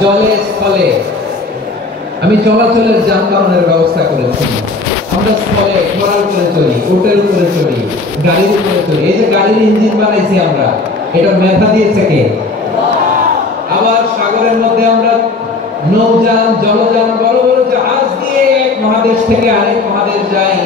জলে স্থলে আমি চলাচলের যানবাহনের ব্যবস্থা করেছি। আমরা স্থলে ঘোড়ার উপরে চলি, উটের উপরে চলি, গাড়ির উপরে চলি। এই যে গাড়ির ইঞ্জিন বানাইছি আমরা, এটা মেধা দিয়েছে কে? আবার সাগরের মধ্যে আমরা নৌযান, জলযান, বড় বড় জাহাজ দিয়ে এক মহাদেশ থেকে আরেক মহাদেশ যাই,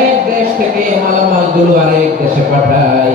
এক দেশ থেকে মালামাল গুলো আরেক দেশে পাঠাই।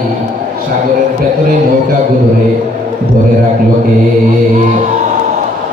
সাগরের ভেতরে নৌকা গুলোরে ধরে রাখলো কে?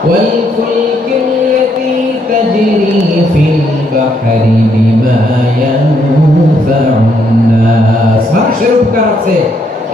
ওয়ালফুলকিল্লাতী তাজরি ফিল বাহরি বিমা ইয়ানফাউন নাস। মানুষের উপকার আছে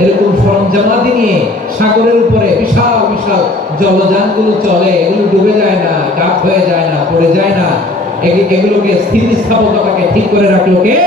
এরকম সরঞ্জামাদি নিয়ে সাগরের উপরে বিশাল বিশাল জলযানগুলো চলে। এগুলো ডুবে যায় না, গাছ হয়ে যায় না, পড়ে যায় না। এগুলোকে স্থিতিস্থাপকতাকে ঠিক করে রাখলো কে?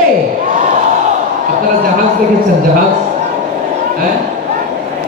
আপনারা জাহাজ দেখেছেন? জাহাজ, হ্যাঁ,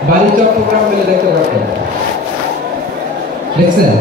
বাড়ি চট্টগ্রাম গেলে দেখতে পারবেন, দেখছেন?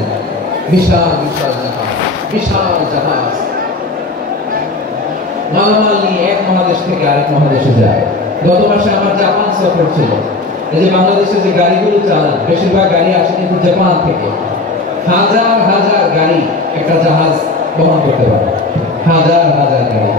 বিশাল বিশাল জাহাজ, বিশাল জাহাজ মালামাল নিয়ে এক মহাদেশ থেকে আরেক মহাদেশে যায়। গত মাসে আমার জাপান সফর ছিল। এই যে বাংলাদেশে যে গাড়িগুলো চালান, বেশিরভাগ গাড়ি আসে কিন্তু জাপান থেকে। হাজার হাজার গাড়ি একটা জাহাজ বহন করতে পারে, হাজার হাজার গাড়ি।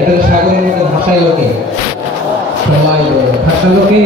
এটা সাগরের মধ্যে ভাসাইল কে? সবাই ভাসালো কে?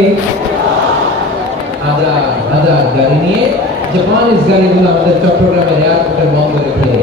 হাজার হাজার গাড়ি নিয়ে জাপানিজ গাড়িগুলো আমাদের চট্টগ্রামের এয়ারপোর্টের বন্দরে ফেলে।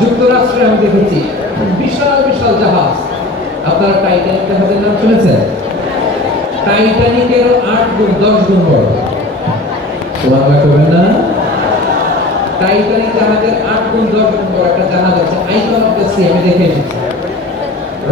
যুক্তরাষ্ট্রে আমি দেখেছি বিশাল বিশাল জাহাজ। আপনারা টাইটানিক জাহাজের নাম শুনেছেন? টাইটানিকের 8 গুণ 10 গুণ বড়। সুবহানাল্লাহ করবেন না? টাইটানিক জাহাজের 8 গুণ 10 গুণ বড় একটা জাহাজ আছে, আইকন অফ দ্য সি। আমি দেখে এসেছি।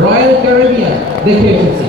রয়্যাল ক্যারিবিয়ান দেখে এসেছি।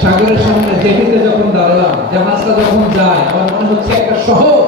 সাগরের সামনে জেটিতে যখন দাঁড়ালাম, জাহাজটা যখন যায়, আমার মনে হচ্ছে একটা শহর,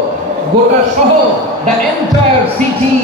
গোটা শহর, the entire city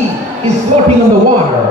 is floating on the water.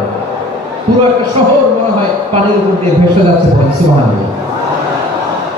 পুরো একটা শহর মনে হয় পানির উপর দিয়ে ভেসে যাচ্ছে। সুবহানাল্লাহ।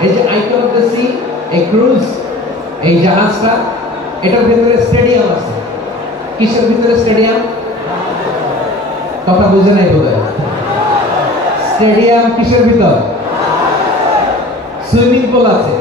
এই যে আইকন অফ দ্য সি, এই ক্রুজ, এই জাহাজটা, এটার ভিতরে স্টেডিয়াম আছে। কিসের ভিতরে স্টেডিয়াম? কথা বুঝে নাই বোধহয়। স্টেডিয়াম কিসের ভিতর? সুইমিং পুল আছে,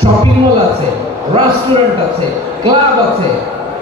শপিং মল আছে, রেস্টুরেন্ট আছে, ক্লাব আছে,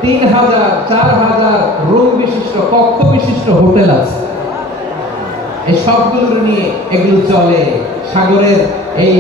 3000 4000 রুম বিশিষ্ট, কক্ষ বিশিষ্ট হোটেল আছে। এই সবগুলো নিয়ে এগুলো চলে সাগরের এই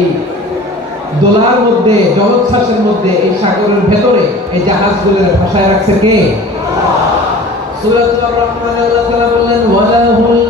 দোলার মধ্যে, জলোচ্ছ্বাসের মধ্যে, এই সাগরের ভেতরে এই জাহাজগুলোর ভাষায় রাখছে কে? সূরাতুর রহমানে আল্লাহ তাআলা বললেন, ওয়ালাহুল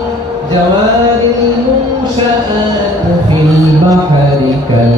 জাওয়ারিল মুনশাআতু ফিল বাহরি কাল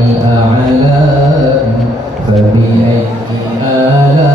আ'লাম ফাবিআইয়ি আলা,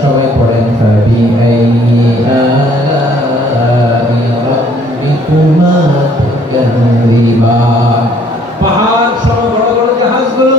সবাই পড়েন, ফাবিআইয়ি আলা'i রাব্বিকুমা তুকাযযিবান। পাহাড় সহ বড় বড় জাহাজগুলো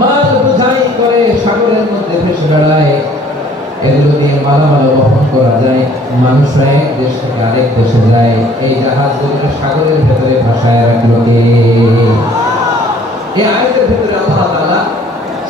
মাল বোঝাই করে সাগরের মধ্যে ভেসে বেড়ায়। এগুলো দিয়ে মালামাল বহন করা যায়, মানুষরা এক দেশ থেকে আরেক দেশে যায়। এই জাহাজগুলো সাগরের ভেতরে ভাসায় রাখলো কে? এই আয়াতের ভিতরে আল্লাহ তাআলা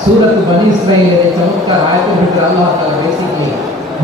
সূরাত বনী ইসরাঈলের এই চমৎকার আয়াতের ভিতরে আল্লাহ তাআলা বেসিক্যালি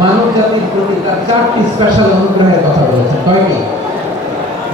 মানব জাতির প্রতি তার 4টি স্পেশাল অনুগ্রহের কথা বলেছেন। কয়টি?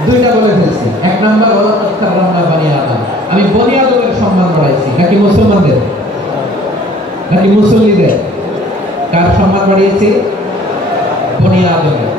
2টা বলে ফেলছি। 1 নাম্বার হলো কাররামনা বনী আদম, আমি বনী আদমের সম্মান বাড়াইছি। নাকি মুসলমানদের? নাকি মুসল্লিদের? কার সম্মান বাড়িয়েছি? বনী আদমের।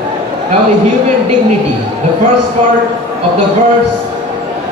তাহলে human dignity, the first part of the verse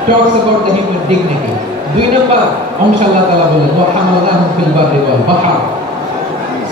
talks about the human dignity. 2 number অংশ আল্লাহ তাআলা বলেন, ওয়া হামালনাহুম ফিল বাররি ওয়াল বাহর,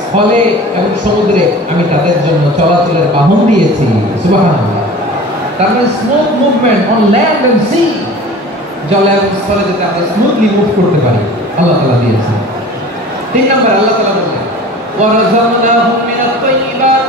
স্থলে এবং সমুদ্রে আমি তাদের জন্য চলাচলের বাহন দিয়েছি। সুবহানাল্লাহ। তার মানে smooth movement on land and sea, জলে এবং স্থলে যাতে আমরা স্মুথলি মুভ করতে পারি আল্লাহ তাআলা দিয়েছেন। 3 নাম্বার আল্লাহ তাআলা বলেন, ওয়া রাযাকনাহুম মিনাত তাইয়্যিবাত,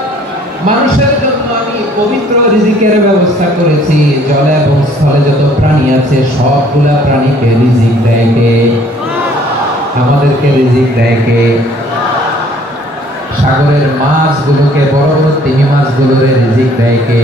মানুষের জন্য আমি পবিত্র রিজিকের ব্যবস্থা করেছি। জলে এবং স্থলে যত প্রাণী আছে সবগুলা প্রাণীকে রিজিক দেয় কে? আমাদেরকে রিজিক দেয় কে? সাগরের মাছগুলোকে, বড় বড় তিমি মাছগুলোরে রিজিক দেয় কে?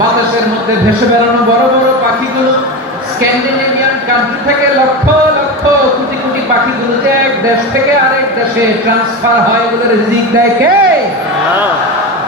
বাতাসের মধ্যে ভেসে বেড়ানো বড় বড় পাখিগুলো, স্ক্যান্ডিনেভিয়ান কান্ট্রি থেকে লক্ষ লক্ষ কোটি কোটি পাখিগুলো যে এক দেশ থেকে আরেক দেশে ট্রান্সফার হয়, এগুলো রিজিক দেয় কে?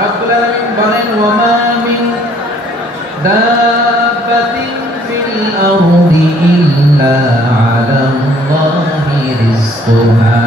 রব্বুল আলামিন বলেন, ওয়া মা মিন দাব্বাতিন ফিল الأرض إلا على الله رزقها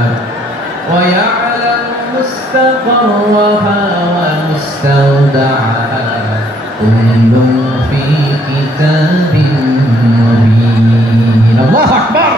ويعلم مستقرها ومستودعها كل في كتاب مبين الله أكبر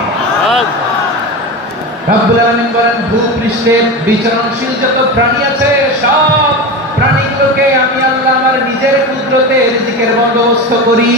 রব্বুল আলামিন বলেন ভূপৃষ্ঠে বিচরণশীল যত প্রাণী আছে সব প্রাণীগুলোকে আমি আল্লাহ আমার নিজের কুদরতে রিজিকের বন্দোবস্ত করি।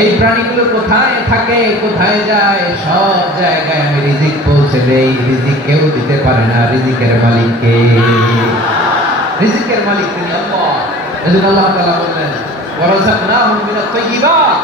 এই প্রাণীগুলো কোথায় থাকে কোথায় যায় সব জায়গায় আমি রিজিক পৌঁছে দেই। রিজিক কেউ দিতে পারে না, রিজিকের মালিক কে? রিজিকের মালিক তিনি আল্লাহ। এজন্য আল্লাহ তাআলা বললেন ওয়ারাযাকনাহুম মিনাত তাইয়্যিবাত।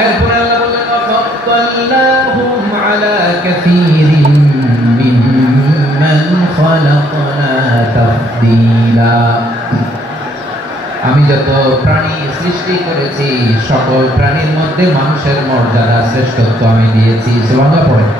এরপরে আল্লাহ বললেন ওয়াফাদ্দালনাহুম আলা কাসীরিন মিম্মান খালাকনা তাফদীলা। আমি যত প্রাণী সৃষ্টি করেছি সকল প্রাণীর মধ্যে মানুষের মর্যাদা শ্রেষ্ঠত্ব আমি দিয়েছি। সুবহানাল্লাহ পড়েন।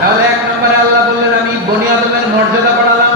তাহলে এক নম্বরে আল্লাহ বললেন আমি বনি আদমের মর্যাদা বাড়ালাম।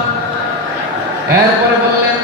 এরপরে বললেন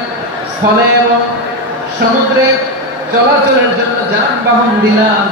স্থলে এবং সমুদ্রে চলাচলের জন্য যানবাহন দিলাম।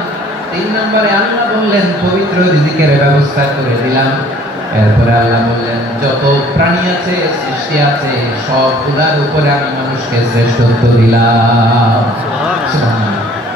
তিন নম্বরে আল্লাহ বললেন পবিত্র রিজিকের ব্যবস্থা করে দিলাম। এরপরে আল্লাহ বললেন যত প্রাণী আছে সৃষ্টি আছে সবগুলোর উপরে আমি মানুষকে শ্রেষ্ঠত্ব দিলাম।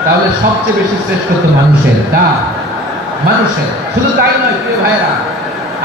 তাহলে সবচেয়ে বেশি শ্রেষ্ঠত্ব মানুষের। কার? মানুষের। শুধু তাই নয় প্রিয় ভাইরা,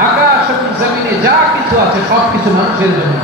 আকাশ এবং জমিনে যা কিছু আছে সবকিছু মানুষের জন্য,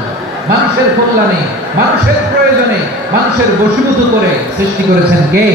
মানুষের কল্যাণে, মানুষের প্রয়োজনে, মানুষের বশীভূত করে সৃষ্টি করেছেন কে?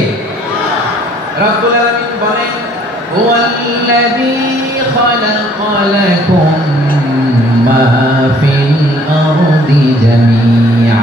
রব্বুল আলামিন বলেন ওয়াল্লাযী খালাকা লাকুম মা ফিল আরদি জামিআ।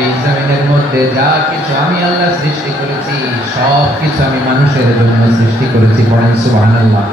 এই জমিনের মধ্যে যা কিছু আমি আল্লাহ সৃষ্টি করেছি সব কিছু আমি মানুষের জন্য সৃষ্টি করেছি। পড়েন সুবহানাল্লাহ।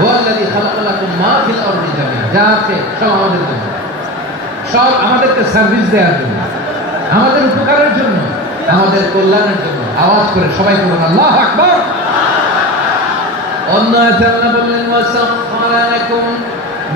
ওয়াল্লাযী খালাকা লাকুম মা ফিল আরদি জামিআ। যা আছে সব আমাদের জন্য, সব আমাদেরকে সার্ভিস দেওয়ার জন্য, আমাদের উপকারের জন্য, আমাদের কল্যাণের জন্য। আওয়াজ করে সবাই বলুন আল্লাহু আকবার। অন্য আয়াতে আল্লাহ বললেন ওয়াসাখখারা লাকুম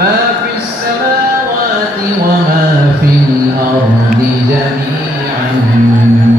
মা ফিস সামাওয়াতি ওয়া মা ফিল আরদি জামিআন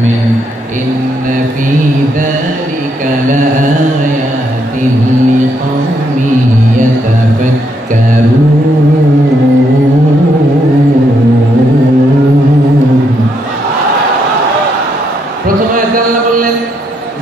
মিন ইন্না ফি যালিকা লাআয়াতিন লিকাওমিন ইয়াতাফাক্কারুন। প্রথম আয়াতে আল্লাহ বললেন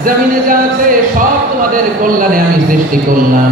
জমিনে যা আছে সব তোমাদের কল্যাণে আমি সৃষ্টি করলাম।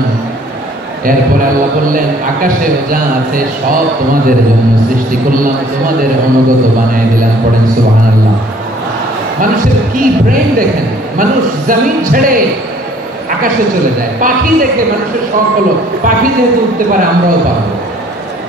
এরপরে আল্লাহ বললেন আকাশেও যা আছে সব তোমাদের জন্য সৃষ্টি করলাম, তোমাদের অনুগত বানিয়ে দিলাম। পড়েন সুবহানাল্লাহ। মানুষের কি ব্রেন দেখেন, মানুষ জমিন ছেড়ে আকাশে চলে যায়। পাখি দেখে মানুষের শখ হলো পাখি যেহেতু উঠতে পারে আমরাও পারবো।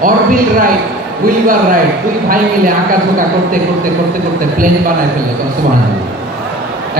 অরবিট রাইট, উইলবার রাইট, দুই ভাই মিলে আঁকা ঝোঁকা করতে করতে করতে করতে প্লেন বানায় ফেললো। সুবহানাল্লাহ।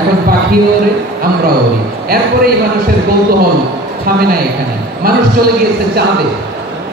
এখন পাখিও ওরে আমরাও ওরি। এরপরেই মানুষের কৌতূহল থামে না এখানে। মানুষ চলে গিয়েছে চাঁদে।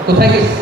কোথায় গেছে?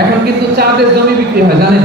এখন কিন্তু চাঁদের জমি বিক্রি হয় জানেন।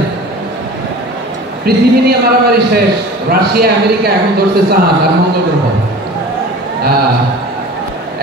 পৃথিবী নিয়ে মারামারি শেষ। রাশিয়া আমেরিকা এখন ধরছে চাঁদ আর মঙ্গল গ্রহ।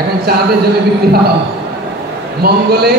এখন চাঁদে জমি বিক্রি হয়, মঙ্গলে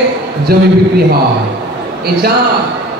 জমি বিক্রি হয়। এই চাঁদ,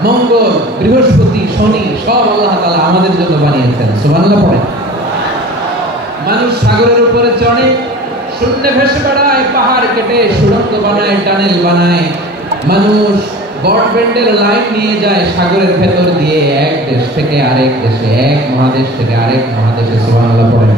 মঙ্গল, বৃহস্পতি, শনি সব আল্লাহ তাআলা আমাদের জন্য বানিয়েছেন। সুবহানাল্লাহ পড়ে। মানুষ সাগরের উপরে চড়ে, শূন্যে ভেসে বেড়ায়, পাহাড় কেটে সুড়ঙ্গ বানায়, টানেল বানায়। মানুষ ব্রডব্যান্ডের লাইন নিয়ে যায় সাগরের ভেতর দিয়ে এক দেশ থেকে আরেক দেশে, এক মহাদেশ থেকে আরেক মহাদেশে। সুবহানাল্লাহ পড়ে।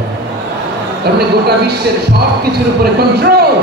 তার মানে গোটা বিশ্বের সব কিছুর উপরে control,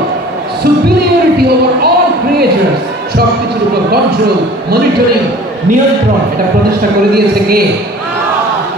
superiority over all creatures, সব কিছুর উপর কন্ট্রোল, মনিটরিং, নিয়ন্ত্রণ এটা প্রতিষ্ঠা করে দিয়েছে কে?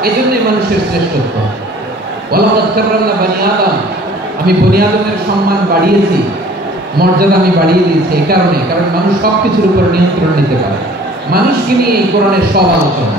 এজন্যই মানুষের শ্রেষ্ঠত্ব। ওয়ালাকাদ কাররামনা বানি আদম। আমি বনি আদমের সম্মান বাড়িয়েছি, মর্যাদা আমি বাড়িয়ে দিয়েছি এই কারণে, কারণ মানুষ সব কিছুর উপর নিয়ন্ত্রণ নিতে পারে। মানুষকে নিয়ে এই কোরআনের সব আলোচনা,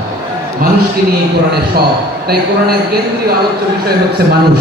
মানুষকে নিয়ে এই কোরআনের সব। তাই কোরআনের কেন্দ্রীয় আলোচ্য বিষয় হচ্ছে মানুষ।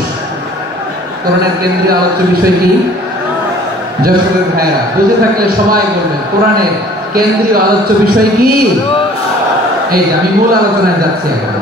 কোরআনের কেন্দ্রীয় আলোচ্য বিষয় কি? যশোরের ভাইরা বুঝে থাকলে সবাই বলবেন কোরআনের কেন্দ্রীয় আলোচ্য বিষয় কি? এই যে আমি মূল আলোচনায় যাচ্ছি এখন।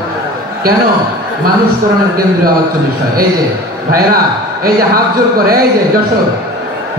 কেন মানুষ কোরআনের কেন্দ্রীয় আলোচ্য বিষয়? এই যে ভাইরা, এই যে হাত জোর করে, এই যে Jessore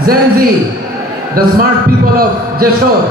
Gen Z, the smart people of Jessore,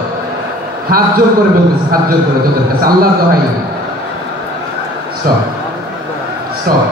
হাত জোর করে বলতেছে, হাত জোর করে তোদের কাছে আল্লাহর দোহাই, স্টপ স্টপ।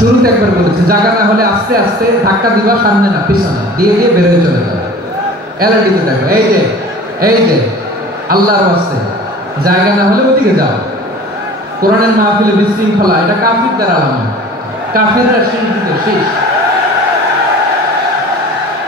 শুরুতে একবার বলেছে জায়গা না হলে আস্তে আস্তে ধাক্কা দিবা, সামনে না পিছনে দিয়ে দিয়ে বের হয়ে চলে যাবে। এলআরডি তো দেখো, এই যে আল্লাহর ওয়াস্তে জায়গা না হলে ওদিকে যাও। কোরআনের মাহফিলে বিশৃঙ্খলা, এটা কাফিরদের আলামত। কাফিররা শীষ দিত, শীষ।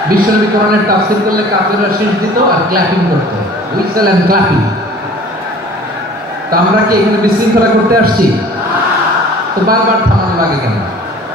বিশ্বনবী কোরআনের তাফসীর করলে কাফিররা শীষ দিত আর ক্ল্যাপিং করতো, হুইসেল এন্ড ক্ল্যাপিং। তো আমরা কি এখানে বিশৃঙ্খলা করতে আসছি? তো বারবার থামানো লাগে কেন?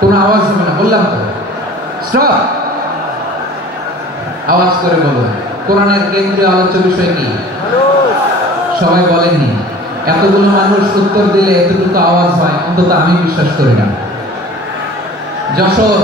কোনো আওয়াজ হবে না, বললাম তো স্টপ। আওয়াজ করে বলুন, কোরআনের কেন্দ্রীয় আলোচ্য বিষয় কি? সবাই বলেননি। এতগুলো মানুষ উত্তর দিলে এতটুকু আওয়াজ হয়, অন্তত আমি বিশ্বাস করি না। যশোর,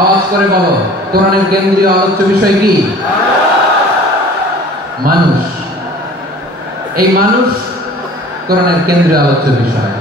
আওয়াজ করে বলো, কোরআনের কেন্দ্রীয় আলোচ্য বিষয় কি? মানুষ। এই মানুষ কোরআনের কেন্দ্রীয় আলোচ্য বিষয়।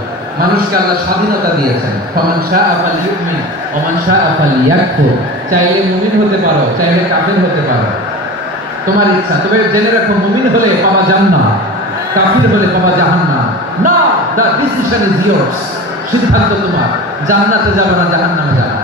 মানুষকে আল্লাহ স্বাধীনতা দিয়েছেন। ফামান শাআ ফালইউমিন ওয়া মান শাআ ফালইয়াকফুর। চাইলে মুমিন হতে পারো, চাইলে কাফির হতে পারো, তোমার ইচ্ছা। তবে জেনে রাখো, মুমিন হলে পাবা জান্নাত, কাফির হলে পাবা জাহান্নাম। না, দ্য ডিসিশন ইজ ইয়ার্স। সিদ্ধান্ত তোমার, জান্নাতে যাবে না জাহান্নামে যাবে।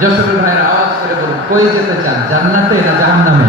যশোরের ভাইরা আওয়াজ করে বলুন, কই যেতে চান, জান্নাতে না জাহান্নামে?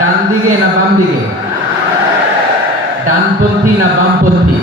ডান দিকে না বাম দিকে? ডানপন্থী না বামপন্থী?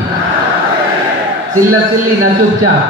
চিল্লাচিল্লি না চুপচাপ?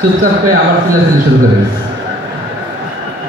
চুপচাপ করে আবার চিল্লাচিল্লি শুরু করে দিচ্ছে।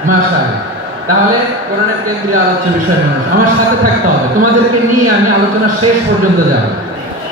মাশাআল্লাহ। তাহলে কোরআনের কেন্দ্রীয় আলোচ্য বিষয় মানুষ। আমার সাথে থাকতে হবে, তোমাদেরকে নিয়ে আমি আলোচনা শেষ পর্যন্ত যাব।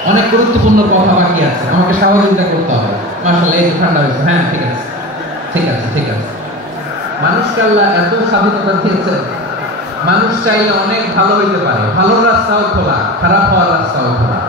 অনেক গুরুত্বপূর্ণ কথা বাকি আছে, আমাকে সহযোগিতা করতে হবে। মাশাআল্লাহ, এই ঠান্ডা হয়েছে। হ্যাঁ, ঠিক আছে ঠিক আছে ঠিক আছে। মানুষকে আল্লাহ এত স্বাধীনতা দিয়েছে, মানুষ চাইলে অনেক ভালো হইতে পারে। ভালোর রাস্তাও খোলা, খারাপ হওয়ার রাস্তাও খোলা।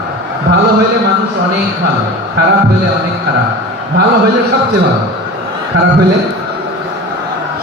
ভালো হইলে মানুষ অনেক ভালো, খারাপ হইলে অনেক খারাপ। ভালো হইলে সবচেয়ে ভালো, খারাপ হইলে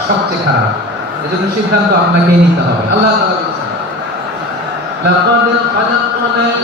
সবচেয়ে খারাপ। এজন্য সিদ্ধান্ত আপনাকে নিতে হবে। আল্লাহ তাআলা বলেছেন, লাকাদ খালাকনাল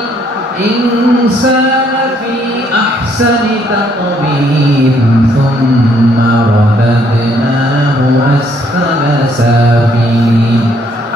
ইনসানা ফি আহসানি তাকওয়িম সুম্মা রাদাদনাহু আসফালা সাফিলিন।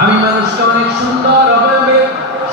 আমি মানুষকে অনেক সুন্দর অবয়বে,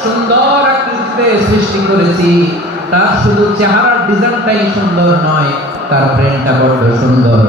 সুন্দর আকৃতিতে সৃষ্টি করেছি। তার শুধু চেহারার ডিজাইনটাই সুন্দর নয়, তার ব্রেনটা বড্ড সুন্দর,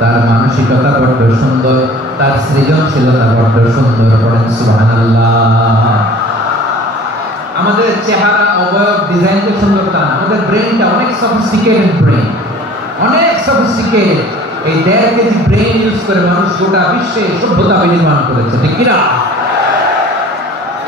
তার মানসিকতা বড্ড সুন্দর, তার সৃজনশীলতা বড্ড সুন্দর। পড়েন সুবহানাল্লাহ। আমাদের চেহারা, অবয়ব, ডিজাইনটা সুন্দর তা না, আমাদের ব্রেনটা অনেক সফিস্টিকেটেড ব্রেন, অনেক সফিস্টিকেটেড। এই 1.5 কেজি ব্রেন ইউজ করে মানুষ গোটা বিশ্বে সভ্যতা নির্মাণ করেছে, ঠিক কিনা?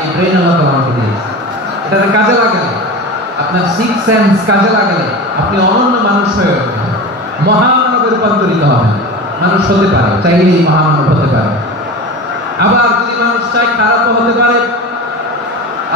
এই ব্রেন আল্লাহ আমাকে দিয়েছে। এটা কাজে লাগালে, আপনার 6 সেন্স কাজে লাগালে আপনি অনন্য মানুষ হয়ে উঠবেন, মহামানবে রূপান্তরিত হবেন। মানুষ হতে পারে, চাইলেই মহামানব হতে পারে। আবার যদি মানুষ চায়, খারাপও হতে পারে।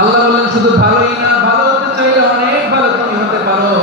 আল্লাহ বলেন শুধু ভালোই না, ভালো হতে চাইলে অনেক ভালো তুমি হতে পারো,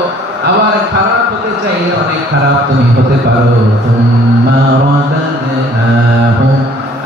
আবার খারাপ হতে চাইলে অনেক খারাপ তুমি হতে পারো। সুম্মা রাদাদনাহু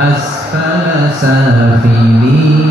আসফালা সাফিলিন।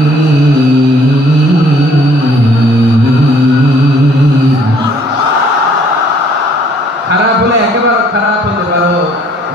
খারাপ হলে একেবারে খারাপ হতে পারো,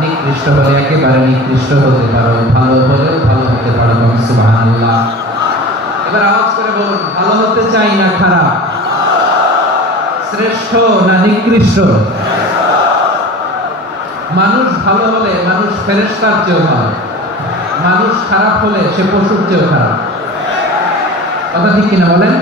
নিকৃষ্ট হলে একেবারে নিকৃষ্ট হতে পারো, ভালো হলেও ভালো হতে পারো। সুবহানাল্লাহ। এবার আওয়াজ করে বলুন, ভালো হতে চাই না খারাপ? শ্রেষ্ঠ না নিকৃষ্ট? মানুষ ভালো হলে মানুষ ফেরেশতার চেয়েও ভালো, মানুষ খারাপ হলে সে পশুর চেয়েও খারাপ। কথা ঠিক কিনা বলেন?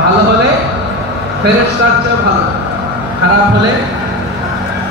ভালো হলে ফেরেশতার চেয়েও ভালো, খারাপ হলে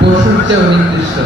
পশুর চেয়েও নিকৃষ্ট।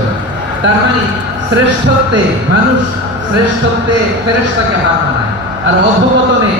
তার মানে শ্রেষ্ঠত্বে মানুষ, শ্রেষ্ঠত্বে ফেরেশতাকে হার মানায়, আর অধঃপতনে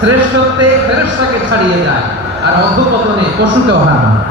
শ্রেষ্ঠত্বে ফেরেশতাকে ছাড়িয়ে যায়, আর অধঃপতনে পশুকেও হার মানায়।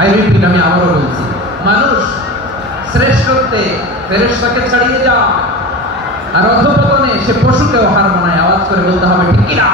আই রিপিট, আমি আবারও বলছি, মানুষ শ্রেষ্ঠত্বে ফেরেশতাকে ছাড়িয়ে যায়, আর অধঃপতনে সে পশুকেও হার মানায়। আওয়াজ করে বলতে হবে, ঠিক কিনা?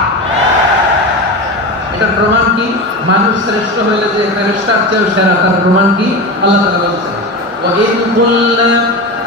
এটার প্রমাণ কি? মানুষ শ্রেষ্ঠ হইলে যে ফেরেশতার চেয়েও সেরা, তার প্রমাণ কি? আল্লাহ তাআলা বলছেন, ওয়া ইয কুলনা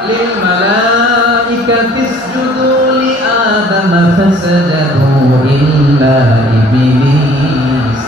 লিল মালাইকাতি ইসজুদু লিআদামা ফাসাজাদু ইল্লা ইবলিস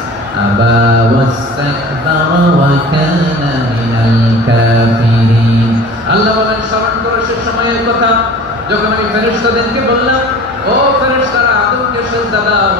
আবা ওয়াস্তাকবারা ওয়া কানা মিনাল কাফিরিন। আল্লাহ বলেন, স্মরণ করো সে সময়ের কথা যখন আমি ফেরেশতাদেরকে বললাম, ও ফেরেশতারা, আদমকে সিজদা দাও।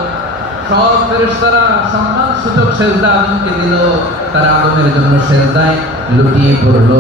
সব ফেরেশতারা সম্মানসূচক সেজদা আদমকে দিল, তারা আদমের জন্য সেজদায় লুটিয়ে পড়লো।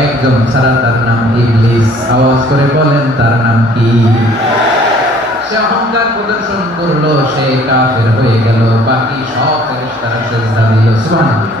একজন ছাড়া, তার নাম ইবলিস। আওয়াজ করে বলেন তার নাম কি? সে অহংকার প্রদর্শন করলো, সে কাফের হয়ে গেল। বাকি সব ফেরেশতারা সেজদা দিল। সুবহানাল্লাহ।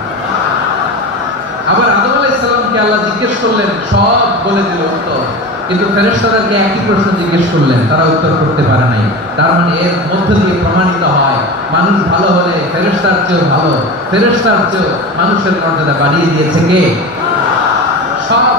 আবার আদম আলাইহিস সালামকে আল্লাহ জিজ্ঞেস করলেন, সব বলে দিল উত্তর, কিন্তু ফেরেশতাদেরকে একই প্রশ্ন জিজ্ঞেস করলেন, তারা উত্তর করতে পারে নাই। তার মানে এর মধ্য দিয়ে প্রমাণিত হয়, মানুষ ভালো হলে ফেরেশতার চেয়েও ভালো, ফেরেশতার চেয়েও মানুষের মর্যাদা বাড়িয়ে দিয়েছে কে? সব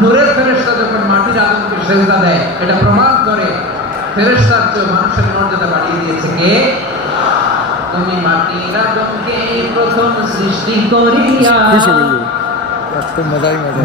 নূরের ফেরেশতা যখন মাটির আদমকে সেজদা দেয়, এটা প্রমাণ করে ফেরেশতার চেয়েও মানুষের মর্যাদা বাড়িয়ে দিয়েছে কে? তুমি মাটির আদমকে প্রথম সৃষ্টি করিয়া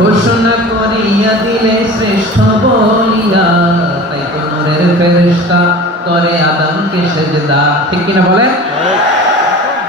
ঘোষণা করিয়া দিলে শ্রেষ্ঠ বলিয়া, তাই তো নূরের ফেরেশতা করে আদমকে সেজদা। ঠিক কিনা বলে?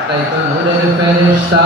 তাই তো নূরের ফেরেশতা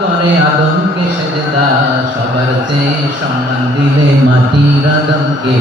করে আদমকে সেজদা। সবার চেয়ে সম্মান দিলে মাটির আদমকে।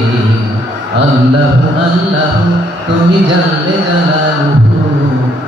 আল্লাহু আল্লাহু তুমি জানলে জালালুহু,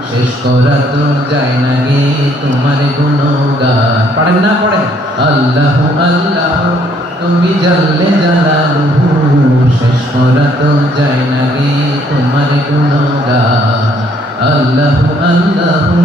শেষ করা তো যায় না গে তোমার গুণগান। পড়েন না? পড়েন। আল্লাহু আল্লাহু তুমি জানলে জালালুহু, শেষ করা তো যায় না গে তোমার গুণগান। আল্লাহু আল্লাহু।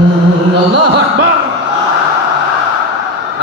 আল্লাহু আকবার।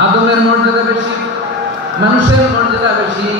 আদমের মর্যাদা বেশি, মানুষের মর্যাদা বেশি,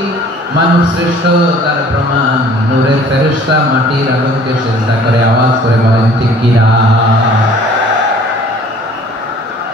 মানুষ শ্রেষ্ঠ তার প্রমাণ নূরের ফেরেশতা মাটির আদমকে সেজদা করে। আওয়াজ করে বলেন ঠিক কিনা?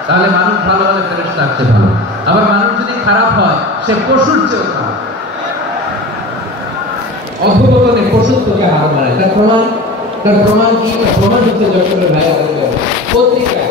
তাহলে মানুষ ভালো হলে ফেরেশতার চেয়ে ভালো। আবার মানুষ যদি খারাপ হয়, সে পশুর চেয়েও খারাপ। অধঃপতনে পশুর থেকে হার মারে। তার প্রমাণ কি? প্রমাণ হচ্ছে যশোরের ভাইয়া পত্রিকা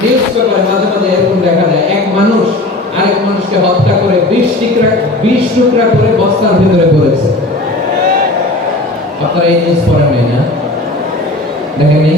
নিউজ পেপারে মাঝে মাঝে এরকম দেখা যায়, এক মানুষ আরেক মানুষকে হত্যা করে 20 টুকরা করে বস্তার ভিতরে পড়েছে। আপনারা এই নিউজ পড়েন নাই না? দেখেননি?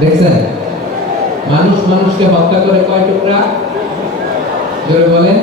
দেখছেন? মানুষ মানুষকে হত্যা করে কয় টুকরা? জোরে বলেন।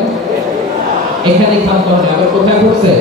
এখানেই থামতে হবে। আবার কোথায় পড়ছে?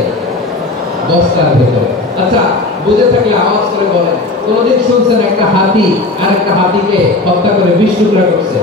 বস্তার ভিতরে। আচ্ছা, বুঝে থাকলে আওয়াজ করে বলেন, কোনদিন শুনছেন একটা হাতি আর একটা হাতিকে হত্যা করে 20 টুকরা করছে,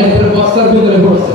এরপরে বস্তার ভিতরে পড়ছে?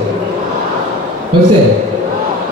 হয়েছে?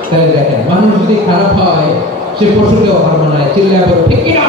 তাহলে দেখেন, মানুষ যদি খারাপ হয়, সে পশুকেও হার মানায়। চিল্লায় বলো ঠিক কিনা?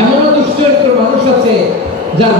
এমনও দুশ্চরিত্র মানুষ আছে যার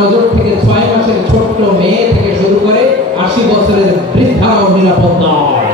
নজর থেকে 6 মাসের ছোট্ট মেয়ে থেকে শুরু করে 80 বছরের বৃদ্ধাও নিরাপদ নয়।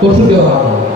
পশুকেও হার মানায়।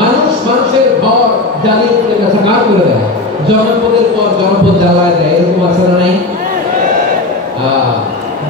মানুষ মানুষের ঘর জ্বালিয়ে তুলে কাছাকার করে দেয়, জনপদের পর জনপদ জ্বালায় দেয়। এরকম আছে না নাই?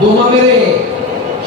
বোমা মেরে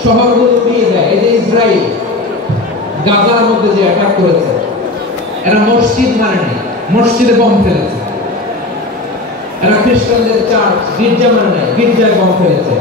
শহরগুলো উড়িয়ে দেয়। এই যে ইসরায়েল গাজার মধ্যে যে অ্যাটাক করেছে, এরা মসজিদ মানেনি, মসজিদে বোম ফেলেছে। এরা খ্রিস্টানদের চার্চ, গির্জা মানে নাই, গির্জায় বোম ফেলেছে।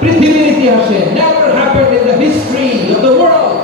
পৃথিবীর ইতিহাসে never happened in the history of the world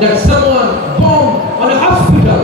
that someone bombed on a hospital,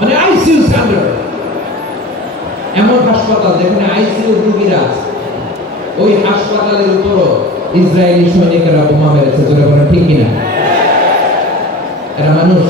on an ICU standard. এমন হাসপাতাল যেখানে আইসিইউ রোগীরা আছে, ওই হাসপাতালের উপরও ইসরায়েলি সৈনিকেরা বোমা মেরেছে। জোরে বলেন ঠিক কিনা? এরা মানুষ?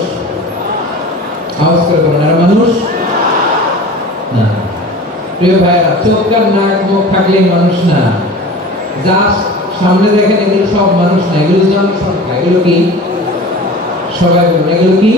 আওয়াজ করে বলেন, এরা মানুষ না। প্রিয় ভাইরা, চোখ কান নাক মুখ থাকলে মানুষ না। যা সামনে দেখেন এগুলো সব মানুষ না, এগুলো জনসংখ্যা। এগুলো কি? সবাই বলুন, এগুলো কি?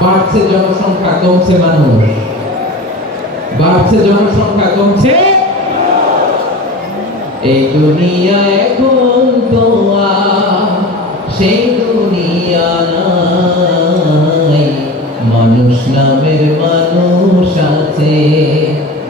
বাড়ছে জনসংখ্যা, কমছে মানুষ। বাড়ছে জনসংখ্যা, কমছে। এই দুনিয়া এখন তো সেই দুনিয়া নাই, মানুষ নামের মানুষ আছে,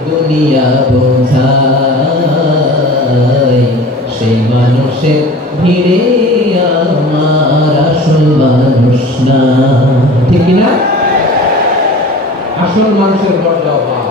দুনিয়া বোঝায়। সেই মানুষের ভিড়ে আমার আসল মানুষ না। ঠিক না? আসল মানুষের বড্ড অভাব,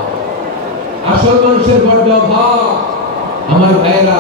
আসল মানুষের বড্ড অভাব। আমার ভাইয়েরা,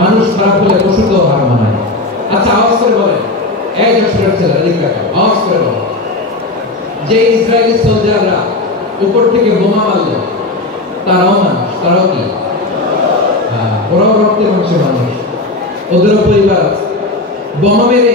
মানুষ খারাপ হলে পশুকেও হার মানায়। আচ্ছা, আওয়াজ করে বলেন, এই যশোরের ছেলেরা লিখা, আওয়াজ করে বলেন, যে ইসরায়েলি সোলজাররা উপর থেকে বোমা মারলো, তারাও মানুষ? তারাও কি? ওরাও রক্তের মাংসের মানুষ, ওদেরও পরিবার আছে। বোমা মেরে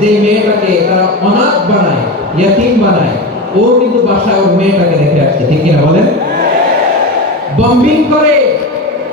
যে মেয়েটাকে তারা অনাথ বানায়, ইয়াতীম বানায়, ও কিন্তু বাসায় ওর মেয়েটাকে রেখে আসছে, ঠিক কিনা বলেন? বম্বিং করে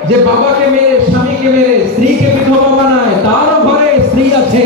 যে বাবাকে মেরে, স্বামীকে মেরে, স্ত্রীকে বিধবা বানায়, তারও ঘরে স্ত্রী আছে।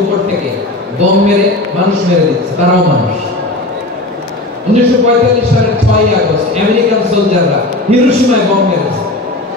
উপর থেকে বম মেরে মানুষ মেরে দিচ্ছে, তারাও মানুষ। 1945 সালের 6 আগস্ট আমেরিকান সোলজাররা হিরোশিমায় বম মেরেছে।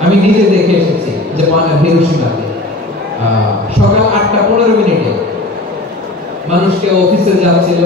আমি নিজে দেখে এসেছি যে হিরোশিমাতে সকাল 8:15 মানুষ কেউ অফিসে যাচ্ছিল,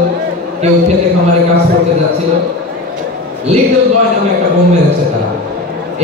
কেউ খেতে খামারে কাজ করতে যাচ্ছিল, লিটল বয় নামে একটা বোম মেরেছে তারা।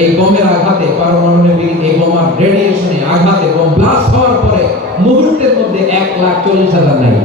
এই বোমের আঘাতে, পারমাণবিক এই বোমার রেডিয়েশনে আঘাতে বোম ব্লাস্ট হওয়ার পরে মুহূর্তের মধ্যে 1,40,000 নাই।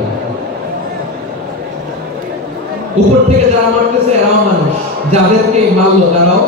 উপর থেকে যারা মারতেছে এরাও মানুষ, যাদেরকে মারলো তারাও।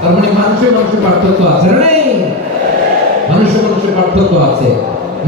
তার মানে মানুষের পার্থক্য আছে না? নেই? মানুষের পার্থক্য আছে।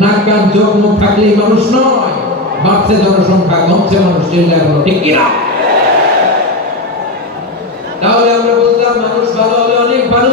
নাক কান চোখ মুখ থাকলেই মানুষ নয়। বাড়ছে জনসংখ্যা, কমছে মানুষ, ঠিক কিনা? তাহলে আমরা বুঝলাম মানুষ ভালো হলে অনেক ভালো,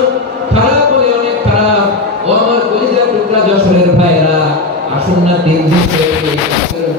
খারাপ হলে অনেক খারাপ। ও আমার কলিজার টুকরা যশোরের ভাইরা, আসুন না 3 দিন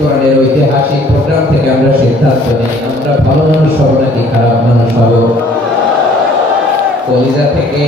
কোরআনের ঐতিহাসিক প্রোগ্রাম থেকে আমরা সিদ্ধান্ত নিই, আমরা ভালো মানুষ হব নাকি খারাপ মানুষ হব? কলিজা থেকে,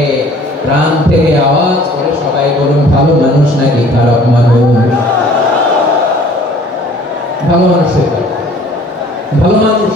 প্রাণ থেকে আওয়াজ করে সবাই বলুন, ভালো মানুষ নাকি খারাপ মানুষ? ভালো মানুষ। ভালো মানুষ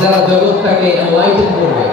যারা জগৎটাকে এনলাইটেন করবে,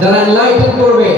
যারা এনলাইটেন করবে,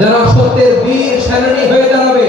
যারা সত্যের বীর সেনানী হয়ে দাঁড়াবে,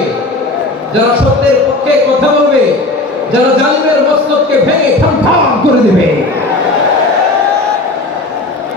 যারা সত্যের পক্ষে কথা বলবে, যারা জালিমের মস্তককে ভেঙে ঠাম করে দেবে।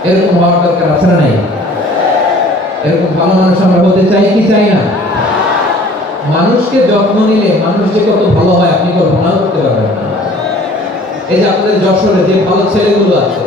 এরকম হওয়ার দরকার আছে না নাই? এরকম ভালো মানুষ আমরা হতে চাই কি চাই না? মানুষকে যত্ন নিলে মানুষ যে কত ভালো হয় আপনি কল্পনা করতে পারবেন না। এই যে আপনাদের যশোরে যে ভালো ছেলেগুলো আছে,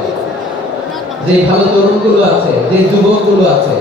যে ভালো তরুণগুলো আছে, যে যুবকগুলো আছে,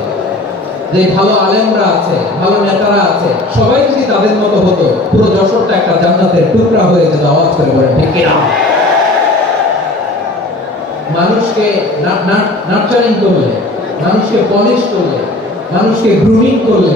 যে ভালো আলেমরা আছে, ভালো নেতারা আছে, সবাই যদি তাদের মতো হতো, পুরো যশোরটা একটা জান্নাতের টুকরা হয়ে যেত। আওয়াজ করে বলেন ঠিক কিনা? মানুষকে নার্চারিং করলে, মানুষকে পলিশ করলে, মানুষকে গ্রুমিং করলে,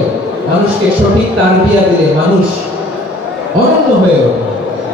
মানুষকে সঠিক তারবিয়া দিলে মানুষ অনন্য হয়ে ওঠে।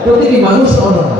প্রতিটি মানুষ অনন্য।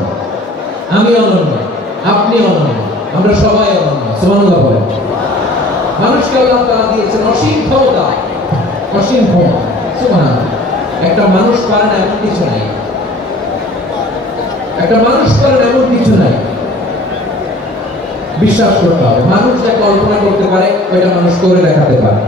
আমি অনন্য, আপনি অনন্য, আমরা সবাই অনন্য। সুবহানাল্লাহ বলেন। মানুষকে আল্লাহ তাআলা দিয়েছেন অসীম ক্ষমতা, অসীম ক্ষমতা। সুবহানাল্লাহ। একটা মানুষ পারে না এমন কিছু নাই, একটা মানুষ পারে না এমন কিছু নাই। বিশ্বাস করতে হবে, মানুষ যা কল্পনা করতে পারে ওইটা মানুষ করে দেখাতে পারে।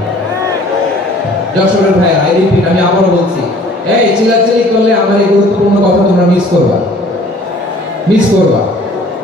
যশোরের ভাই, আই রিপিট, আমি আবারও বলছি, এই চিল্লাচিল্লি করলে আমার এই গুরুত্বপূর্ণ কথা তোমরা মিস করবা, মিস করবা।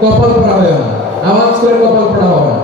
কপাল পড়া হয় না, আওয়াজ করে কপাল পড়া হবে না।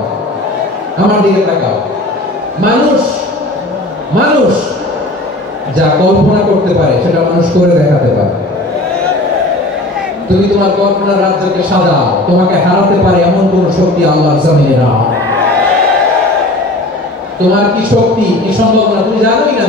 আমার দিকে তাকাও। মানুষ, মানুষ যা কল্পনা করতে পারে সেটা মানুষ করে দেখাতে পারে। তুমি তোমার কল্পনার রাজ্যকে সাজাও, তোমাকে হারাতে পারে এমন কোন শক্তি আল্লাহর জমিনে না। তোমার কি শক্তি, কি সম্ভাবনা তুমি জানোই না।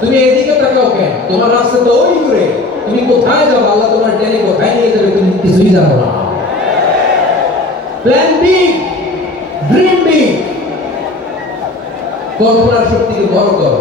তুমি এদিকে তাকাও কেন? তোমার রাস্তা তো ওই দূরে, তুমি কোথায় যাও? আল্লাহ তোমার টেনে কোথায় নিয়ে যাবে তুমি কিছুই জানো না। Plan big, dream big. কল্পনার শক্তিকে বড় করো।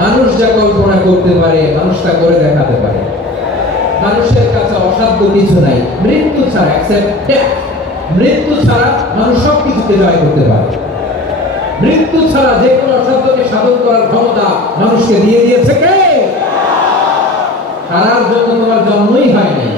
মানুষ যা কল্পনা করতে পারে মানুষ তা করে দেখাতে পারে। মানুষের কাছে অসাধ্য কিছু নাই। মৃত্যু ছাড়া, মৃত্যু ছাড়া মানুষ সব কিছুকে জয় করতে পারে। মৃত্যু ছাড়া যে কোনো অসাধ্যকে সাধন করার ক্ষমতা মানুষকে দিয়ে দিয়েছে কে? হারার জন্য তোমার জন্মই হয়নি,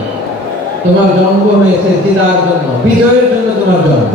তোমার জন্ম হয়েছে জেতার জন্য, বিজয়ের জন্য তোমার জন্ম।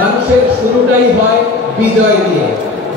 মানুষের শুরুটাই হয় বিজয় দিয়ে।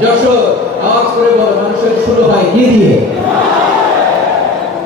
যশোর, আওয়াজ করে বলো, মানুষের শুরু হয় কি দিয়ে?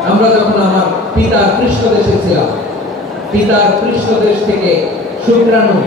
আমরা যখন আমার পিতার পৃষ্ঠদেশে ছিলাম, পিতার পৃষ্ঠদেশ থেকে শুক্রাণু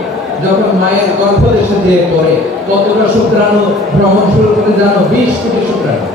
যখন মায়ের গর্ভদেশে যেয়ে পড়ে, কতটা শুক্রাণু ভ্রমণ শুরু করে জানো? 20 কোটি শুক্রাণু।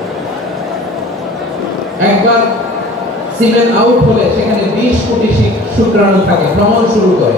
একবার সিমেন আউট হলে সেখানে 20 কোটি শুক্রাণু থাকে, ভ্রমণ শুরু করে।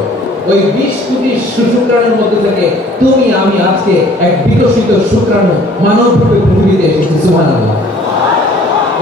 ওই 20 কোটি শুক্রাণুর মধ্যে থেকে তুমি আমি আজকে এক বিকশিত শুক্রাণু মানব রূপে পৃথিবীতে এসেছি। সুবহানাল্লাহ।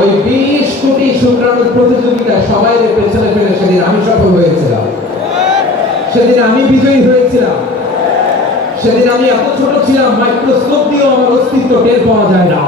ওই 20 কোটি শুক্রাণুর প্রতিযোগিতায় সবাই পেছনে ফেলে সেদিন আমি সফল হয়েছিলাম, সেদিন আমি বিজয়ী হয়েছিলাম। সেদিন আমি এত ছোট ছিলাম, মাইক্রোস্কোপ দিয়েও আমার অস্তিত্ব টের পাওয়া যায় না।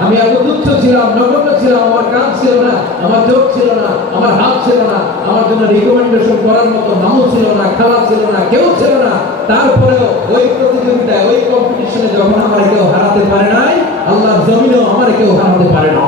আমি এত তুচ্ছ ছিলাম, নগণ্য ছিলাম, আমার কাজ ছিল না, আমার চোখ ছিল না, আমার হাত ছিল না, আমার জন্য রিকমেন্ডেশন করার মতো মামু ছিল না, খালা ছিল না, কেউ ছিল না। তারপরেও ওই প্রতিযোগিতায়, ওই কম্পিটিশনে যখন আমার কেউ হারাতে পারে নাই, আল্লাহর জমিনেও আমার কেউ হারাতে পারে না।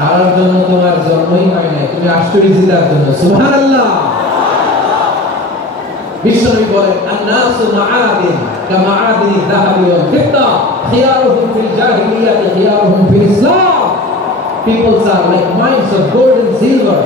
হারার জন্য তোমার জন্মই হয় নাই, তুমি আশ্চর্য জিতার জন্য। সুবহানাল্লাহ। বিশ্বনবী বলেন, আন-নাসু মাআদিন কামাআদিনিল যাহাবি ওয়াল ফিদ্দা খিয়ারুহুম ফিল জাহিলিয়াতি খিয়ারুহুম ফিল ইসলাম। Peoples are like mines of gold and silver.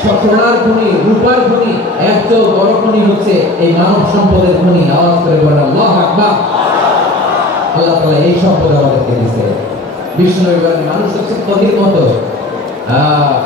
সোনার খনি, রূপার খনি, একদম বড় খনি হচ্ছে এই মানব সম্পদের খনি। আওয়াজ করে বলেন আল্লাহু আকবার। আল্লাহ তাআলা এই সম্পদ আমাদেরকে দিয়েছে। বিশ্বনবী বলেন, মানুষ হচ্ছে খনির মতো।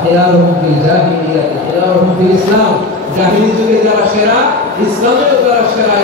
খিয়ারুহুম ফিল জাহিলিয়াতি খিয়ারুহুম ফিল ইসলাম। জাহিলি যুগে যারা সেরা, ইসলামেও যারা সেরা।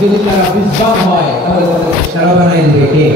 যদি তারা বিদ্বান হয় তাহলে তাদেরকে সেরা বানাই দিবে কে?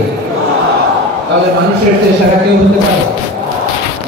তাহলে মানুষের চেয়ে সেরা কেউ হতে পারে?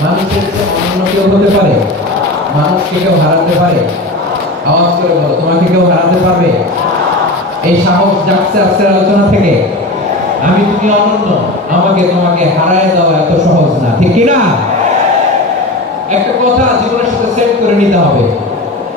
মানুষের চেয়ে অন্য কেউ হতে পারে? মানুষকে কেউ হারাতে পারে? আওয়াজ করে বলো, তোমাকে কেউ হারাতে পারবে? এই সাহস জাগছে আজকের আলোচনা থেকে। আমি তুমি অনন্য, আমাকে তোমাকে হারায় দেওয়া এত সহজ না, ঠিক কিনা? একটা কথা জীবনের সাথে সেট করে নিতে হবে,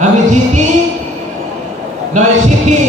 আমি জিতি নয় শিখি,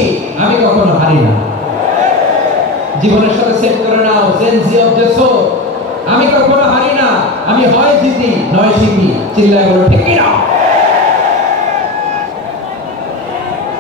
আমি কখনো হারি না। জীবনের সাথে সেট করে নাও, জেনজি অফ দ্য সোল, আমি কখনো হারি না, আমি হয় জিতি নয় শিখি। চিল্লায় বলো ঠিক কিনা?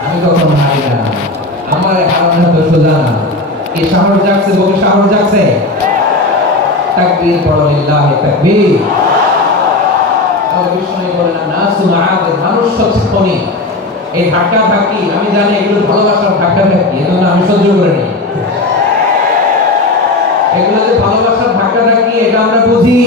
আমি কখনো হারি না, আমার হারানো তো সোজা না। কি সাহস জাগছে? বুকে সাহস জাগছে? তাকবীর পড়ো, লিল্লাহি তাকবীর। মানুষ হচ্ছে খনি। এই ধাক্কা ধাক্কি, আমি জানি এগুলো ভালোবাসার ধাক্কা ধাক্কি, এজন্য আমি সহ্য করে নিই। এগুলো যে ভালোবাসার ধাক্কা ধাক্কি, এটা আমরা বুঝি।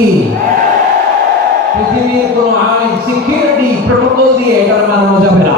পৃথিবীর কোন আইন, সিকিউরিটি প্রটোকল দিয়ে এটা মানানো যাবে না,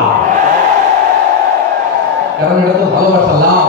কারণ এটা তো ভালোবাসা। লাভ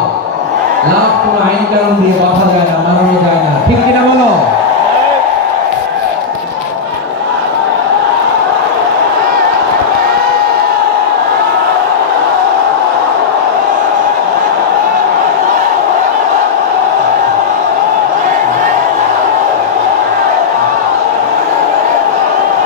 লাভ কোন আইন কারণ দিয়ে বাধা যায় না, মানানো যায় না, ঠিক কিনা বলো?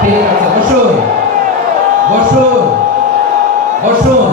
ঠিক আছে, বসুন বসুন বসুন।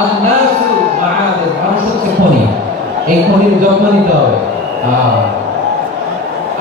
আন-নাসু মাআদিন, মানুষ হচ্ছে খনি। এই খনির যত্ন নিতে হবে।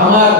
আমার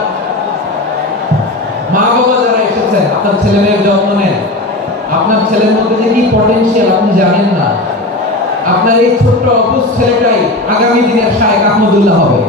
মা বাবা যারা এসেছেন, আপনার ছেলে মেয়ের যত্ন নেন। আপনার ছেলের মধ্যে যে কি পটেনশিয়াল আপনি জানেন না। আপনার এই ছোট্ট অবুঝ ছেলেটাই আগামী দিনের শায়েখ আহমদুল্লাহ হবে।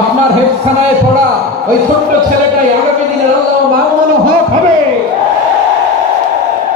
আপনার হেফখানায় পড়া ওই ছোট্ট ছেলেটাই আগামী দিনের আল্লাহ মামুনুল হক হবে।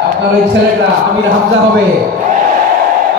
আপনার ওই ছেলেটা আমির হামজা হবে,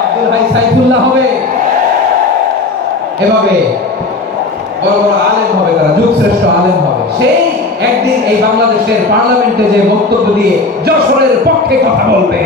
আব্দুল হাই সাইফুল্লাহ হবে। এভাবে বড় বড় আলেম হবে, তারা যুগ শ্রেষ্ঠ আলেম হবে। সেই একদিন এই বাংলাদেশের পার্লামেন্টে যে বক্তব্য দিয়ে যশোরের পক্ষে কথা বলবে।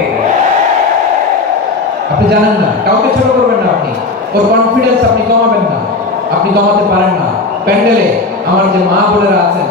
আপনি জানেন না, কাউকে ছোট করবেন না, আপনি ওর কনফিডেন্স আপনি কমাবেন না, আপনি কমাতে পারেন না। প্যান্ডেলে আমার যে মা বোনেরা আছেন,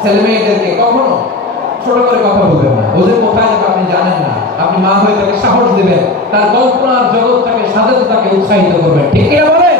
ছেলে মেয়েদেরকে কখনো ছোট করে কথা বলবেন না। ওদের কোথায় যাবে আপনি জানেন না, আপনি মা হয়ে তাকে সাহস দিবেন, তার কল্পনার জগৎটাকে সাজাতে তাকে উৎসাহিত করবেন, ঠিক কিনা বলেন?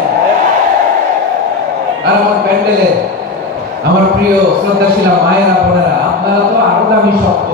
আর আমার প্যান্ডেলে আমার প্রিয় শ্রদ্ধাশীলা মায়েরা বোনেরা, আপনারা তো আরো দামি শব্দ।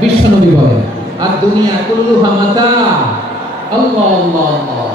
বিশ্বনবী বলেন, আর দুনিয়া কুল্লুহা মাতা। আল্লাহ আল্লাহ আল্লাহ।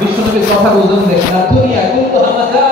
বিশ্বনবীর কথা বুঝুন দেখেন, আর দুনিয়া কুল্লুহা মাতা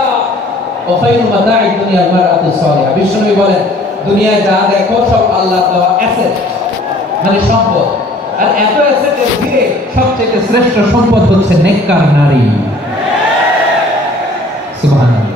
ওয়া খায়রু মাতা'id দুনিয়া মারআতুস সালিহা। বিশ্বনবী বলেন, দুনিয়ায় যা দেখো সব আল্লাহর দেওয়া অ্যাসেট, মানে সম্পদ। আর এত অ্যাসেটের ভিড়ে সবচেয়ে শ্রেষ্ঠ সম্পদ হচ্ছে নেককার নারী। সুবহানাল্লাহ।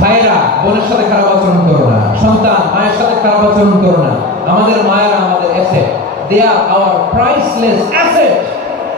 ভাইরা বোনের সাথে খারাপ আচরণ করো না, সন্তান মায়ের সাথে খারাপ আচরণ করো না। আমাদের মায়েরা আমাদের asset, they are our priceless asset.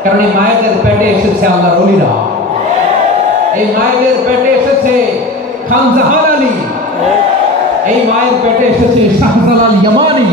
কারণ এই মায়েদের পেটে এসেছে আল্লাহর ওলিরা, এই মায়েদের পেটে এসেছে খান জাহান আলী, এই মায়ের পেটে এসেছে শাহজালাল ইয়ামানি,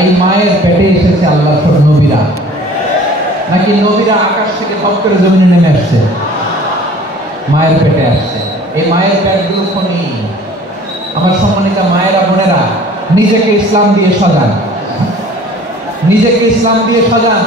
এই মায়ের পেটে এসেছে আল্লাহর ছোট নবীরা। নাকি নবীরা আকাশ থেকে হপ করে জমিনে নেমে আসছে? মায়ের পেটে আসছে। এই মায়ের পেটগুলো খনি। আমার সম্মানিত মায়েরা বোনেরা, নিজেকে ইসলাম দিয়ে সাজান, নিজেকে ইসলাম দিয়ে সাজান।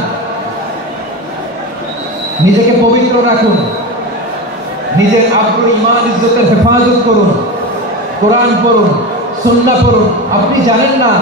নিজেকে পবিত্র রাখুন, নিজের আব্রু ঈমান ইজ্জতের হেফাজত করুন, কোরআন পড়ুন, সুন্নাহ পড়ুন। আপনি জানেন না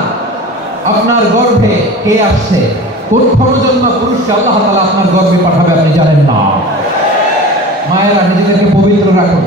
আপনার গর্ভে কে আসছে, কোন ক্ষমজন্ম পুরুষকে আল্লাহ তাআলা আপনার গর্ভে পাঠাবে আপনি জানেন না। মায়েরা নিজেদেরকে পবিত্র রাখুন,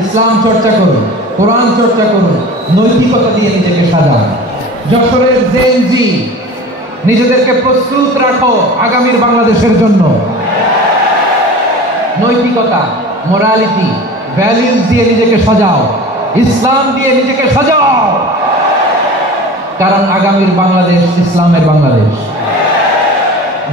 ইসলাম চর্চা করুন, কোরআন চর্চা করুন, নৈতিকতা দিয়ে নিজেকে সাজান। যশোরের জেনজি নিজেদেরকে প্রস্তুত রাখো আগামীর বাংলাদেশের জন্য। নৈতিকতা, মোরালিটি, ভ্যালিউজ দিয়ে নিজেকে সাজাও, ইসলাম দিয়ে নিজেকে সাজাও, কারণ আগামীর বাংলাদেশ ইসলামের বাংলাদেশ।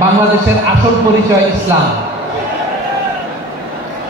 বাংলাদেশের আসল পরিচয় ইসলাম।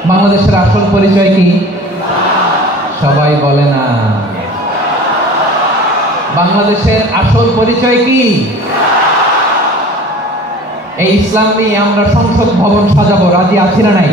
বাংলাদেশের আসল পরিচয় কি? সবাই বলে না। বাংলাদেশের আসল পরিচয় কি? এই ইসলাম নিয়ে আমরা সংসদ ভবন সাজাবো, রাজি আছি না নাই?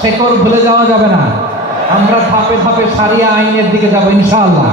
শেকড় ভুলে যাওয়া যাবে না। আমরা ধাপে ধাপে শারিয়া আইনের দিকে যাব ইনশাআল্লাহ,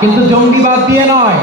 কিন্তু জঙ্গিবাদ দিয়ে নয়,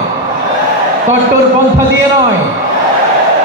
কট্টর পন্থা দিয়ে নয়।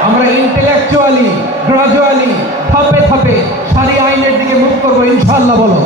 আমরা ইন্টেলেকচুয়ালি, গ্রাজুয়ালি, ধাপে ধাপে শারিয়া আইনের দিকে মুখ করবো ইনশাআল্লাহ। বলো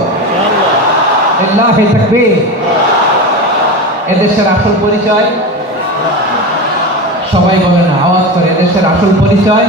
আল্লাহু তাকবীর। এদেশের আসল পরিচয় সবাই বলে না, আওয়াজ করে। এদেশের আসল পরিচয়,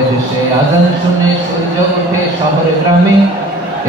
এদেশে আজান শুনে সূর্য ওঠে শহরে গ্রামে,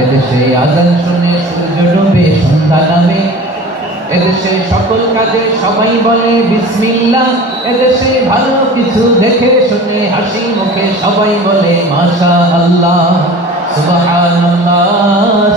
এদেশে আজান শুনে সূর্য ডুবে সন্ধ্যা নামে, এদেশে সকল কাজে সবাই বলে বিসমিল্লাহ, এদেশে ভালো কিছু দেখে শুনে হাসি মুখে সবাই বলে মাশাআল্লাহ, সুবহানাল্লাহ,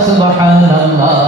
সুবহানাল্লাহ,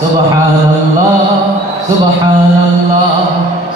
সুবহানাল্লাহ, সুবহানাল্লাহ,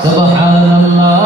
সুবহানাল্লাহ,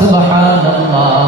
সুবহানাল্লাহ,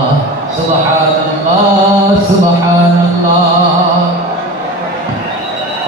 সুবহানাল্লাহ, সুবহানাল্লাহ।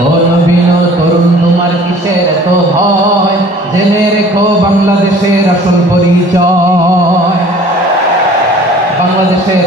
ও নবীন তরুণ, তোমার কিসের এত ভয়? জেনে রেখো বাংলাদেশের আসল পরিচয়। বাংলাদেশের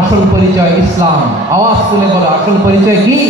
আসল পরিচয় ইসলাম। আওয়াজ তুলে বলো, আসল পরিচয় কি?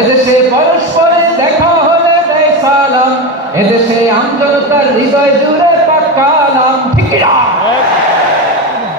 এদেশে পরস্পরে দেখা হলে দেয় সালাম, এদেশে আমজনতার হৃদয় জুড়ে তাকালাম, ঠিক না?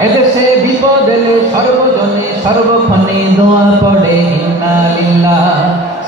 এদেশে বিপদ এলে সর্বজনে সর্বক্ষণে দোয়া পড়ে ইন্না লিল্লাহ,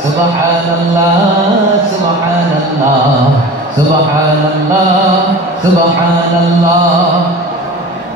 সুবহানাল্লাহ, সুবহানাল্লাহ, সুবহানাল্লাহ, সুবহানাল্লাহ।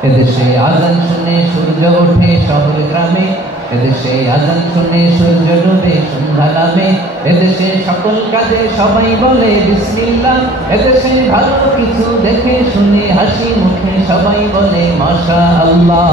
এদেশে আজান শুনে সূর্য ওঠে শহর গ্রামে, এদেশে আজান শুনে সূর্য ডুবে সন্ধ্যা নামে, এদেশে সকল কাজে সবাই বলে বিসমিল্লাহ, এদেশে ভালো কিছু দেখে শুনে হাসি মুখে সবাই বলে মাশাআল্লাহ,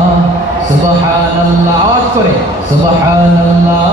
সুবহানাল্লাহ। আওয়াজ করে সুবহানাল্লাহ,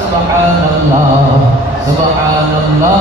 সুবহানাল্লাহ, সুবহানাল্লাহ,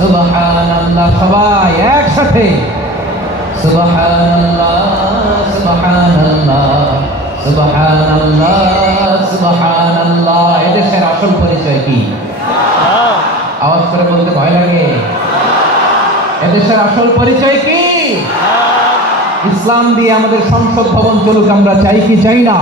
সুবহানাল্লাহ। সবাই একসাথে সুবহানাল্লাহ, সুবহানাল্লাহ, সুবহানাল্লাহ, সুবহানাল্লাহ। এদেশের আসল পরিচয় কি? আওয়াজ করে বলতে ভয় লাগে। এদেশের আসল পরিচয় কি? ইসলাম দিয়ে আমাদের সংসদ ভবন চলুক, আমরা চাই কি চাই না?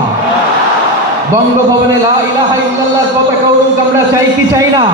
বঙ্গভবনে লা ইলাহা ইল্লাল্লাহ পতাকা উড়ুক, আমরা চাই কি চাই না?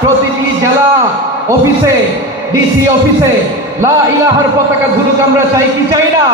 প্রতিটি জেলা অফিসে, ডিসি অফিসে লা ইলাহার পতাকা ঝুলুক, আমরা চাই কি চাই না?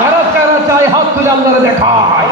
কারা কারা চাই হাত তুলে আল্লাহরে দেখায়।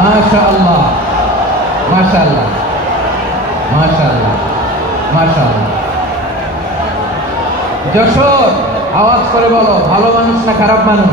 মাশাআল্লাহ, মাশাআল্লাহ, মাশাআল্লাহ, মাশাআল্লাহ। যশোর, আওয়াজ করে বলো, ভালো মানুষ না খারাপ মানুষ?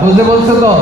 বুঝে বলছো তো?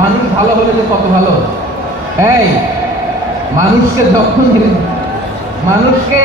মানুষ ভালো হলে তো কত ভালো। এই মানুষকে যখন মানুষকে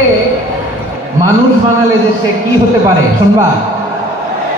মানুষ বানালে যে সে কি হতে পারে শুনবা?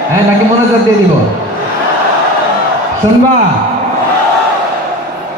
হ্যাঁ, নাকি মনোযোগ দিয়ে দিব? শুনবা?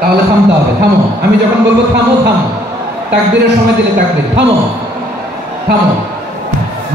তাহলে থামতে হবে। থামো, আমি যখন বলবো থামো থামো, তাকবীরের সময় দিলে তাকবীর। থামো থামো।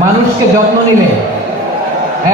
মানুষকে যত্ন নিলে,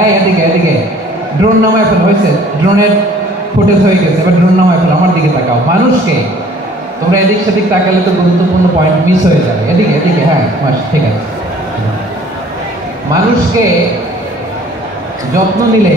এই এদিকে এদিকে, ড্রোন নামায় ফেল। হয়েছে, ড্রোনের ফুটেজ হয়ে গেছে, এবার ড্রোন নামায় ফেল। আমার দিকে তাকাও। মানুষকে, তোমরা এদিক সেদিক তাকালে তো গুরুত্বপূর্ণ পয়েন্ট মিস হয়ে যাবে। এদিকে এদিকে, হ্যাঁ ঠিক আছে। মানুষকে যত্ন নিলে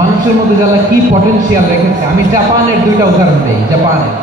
মানুষের মধ্যে যারা কি পটেনশিয়াল রেখেছে। আমি জাপানের দুইটা উদাহরণ দিই। জাপানের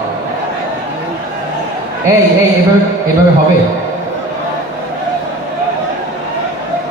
এইভাবে হবে,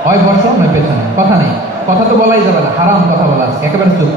হয় বর্ষণ নয় পেছনে, কথা নেই, কথা তো বলাই যাবে না, হারাম কথা বলা আজকে একেবারে চুপ।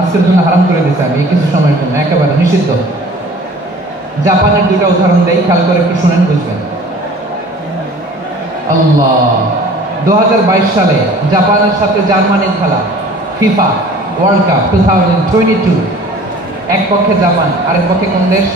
আজকের জন্য হারাম করে দিচ্ছে আমি কিছু সময়ের জন্য, একেবারে নিষিদ্ধ। জাপানের দুইটা উদাহরণ দেই, খেয়াল করে একটু শুনেন, বুঝবেন। আল্লাহ, 2022 সালে জাপানের সাথে জার্মানির খেলা, ফিফা ওয়ার্ল্ড কাপ 2022, এক পক্ষে জাপান, আরেক পক্ষে কোন দেশ?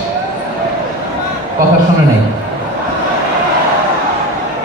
কথা শুনে নাই।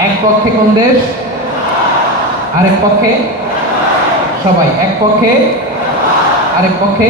এক পক্ষে কোন দেশ, আরেক পক্ষে? সবাই এক পক্ষে, আরেক পক্ষে।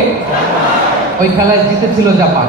ওই খেলায় জিতেছিল জাপান,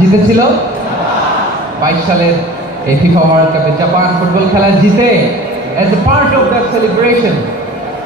জিতেছিল 22 সালের এই ফিফা ওয়ার্ল্ড কাপে জাপান ফুটবল খেলায় জিতে। as a part of that celebration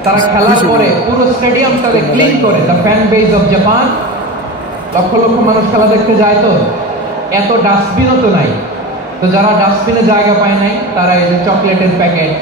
তারা খেলার পরে পুরো স্টেডিয়ামটাকে ক্লিন করে, the fan base of Japan, লক্ষ লক্ষ মানুষ খেলা দেখতে যায়, তো এত ডাস্টবিনও তো নাই, তো যারা ডাস্টবিনে জায়গা পায় নাই তারা এই যে চকলেটের প্যাকেট,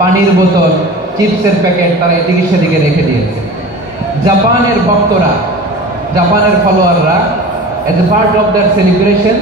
পানির বোতল, চিপসের প্যাকেট তারা এদিকে সেদিকে রেখে দিয়েছে। জাপানের ভক্তরা, জাপানের ফলোয়াররা as a part of that celebration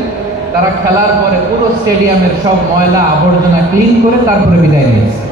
তারা খেলার পরে পুরো স্টেডিয়ামের সব ময়লা আবর্জনা ক্লিন করে তারপরে বিদায় নিয়েছে।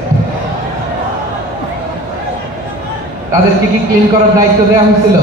তাদেরকে কি ক্লিন করার দায়িত্ব দেওয়া হয়েছিল?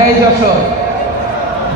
এই যশোর,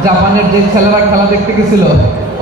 জাপানের যে ছেলেরা খেলা দেখতে গেছিল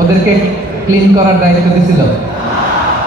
ওদেরকে ক্লিন করার দায়িত্ব দিছিল?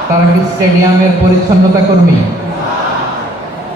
তারা কি স্টেডিয়ামের পরিচ্ছন্নতা কর্মী?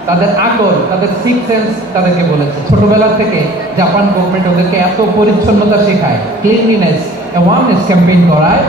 তাদের আকল, তাদের সিক্স সেন্স তাদেরকে বলেছে। ছোটবেলা থেকে জাপান গভর্নমেন্ট ওদেরকে এত পরিচ্ছন্নতা শেখায়, ক্লিনলিনেস অ্যাওয়ারনেস ক্যাম্পেইন করায়।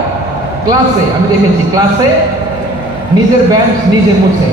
ক্লাসে আমি দেখেছি, ক্লাসে নিজের বেঞ্চ নিজে মুছে,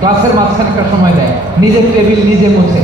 ক্লাসের মাঝখানে একটা সময় দেয়, নিজের টেবিল নিজে মুছে,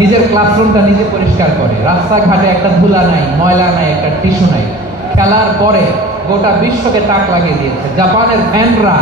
নিজের ক্লাসরুমটা নিজে পরিষ্কার করে, রাস্তাঘাটে একটা ধুলা নাই, ময়লা নাই, একটা টিস্যু নাই। খেলার পরে গোটা বিশ্বকে তাক লাগিয়ে দিয়েছে। জাপানের ফ্যানরা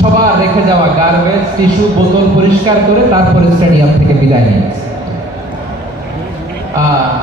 সবার রেখে যাওয়া গার্বেজ, টিস্যু, বোতল পরিষ্কার করে তারপরে স্টেডিয়াম থেকে বিদায় নিয়েছে।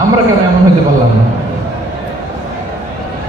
আমরা কেন এমন হতে পারলাম না?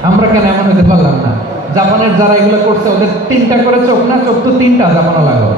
আমরা কেন এমন হতে পারলাম না? জাপানের যারা এগুলো করছে ওদের 3টা করে চোখ না? চোখ তো 3টা জাপানো লাগো,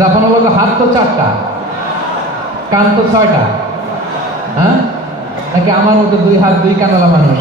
জাপানো লাগো, হাত তো 4টা, কান তো 6টা। হ্যাঁ, নাকি আমার মতো 2 হাত 2 কানওয়ালা মানুষ?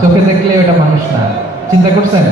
চোখে দেখলে ওটা মানুষ না। চিন্তা করছেন?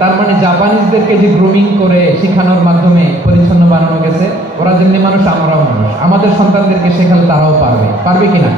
তার মানে জাপানিজদেরকে যে গ্রুমিং করে শিখানোর মাধ্যমে পরিচ্ছন্ন বানানো গেছে, ওরা যেমনি মানুষ আমরাও মানুষ, আমাদের সন্তানদেরকে শেখালে তারাও পারবে। পারবে কিনা?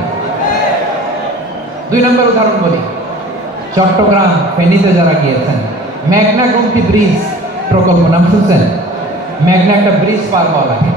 2 নম্বর উদাহরণ বলি। চট্টগ্রাম ফেনীতে যারা গিয়েছেন, মেঘনা গ্রন্থি ব্রিজ প্রকল্প নাম শুনছেন? মেঘনা একটা ব্রিজ পার হওয়া লাগে।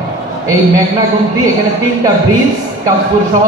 এই মেঘনা গ্রন্থি, এখানে 3টা ব্রিজ কাশপুর সহ,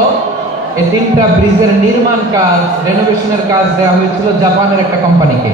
এই 3টা ব্রিজের নির্মাণ কাজ, রেনোভেশনের কাজ দেওয়া হয়েছিল জাপানের একটা কোম্পানিকে।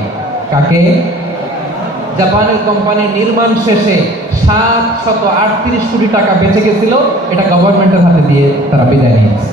কাকে? জাপানের কোম্পানি। নির্মাণ শেষে 738 কোটি টাকা বেঁচে গেছিল, এটা গভর্নমেন্টের হাতে দিয়ে তারা বিদায় নিয়েছে।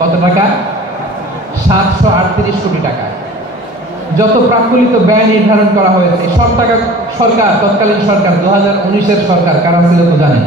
কত টাকা? 738 কোটি টাকা। যত প্রাকলিত ব্যয় নির্ধারণ করা হয়েছে, সব টাকা সরকার, তৎকালীন সরকার, 2019-এর সরকার, কারা ছিল তো জানেন?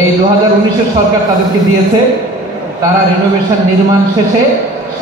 এই 2019-এর সরকার তাদেরকে দিয়েছে। তারা রিনোভেশন নির্মাণ শেষে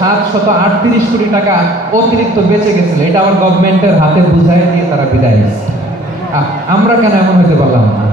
738 কোটি টাকা অতিরিক্ত বেঁচে গেছিল, এটা আবার গভর্নমেন্টের হাতে বুঝাই দিয়ে তারা বিদায় নিয়েছে। আমরা কেন এমন হতে পারলাম না?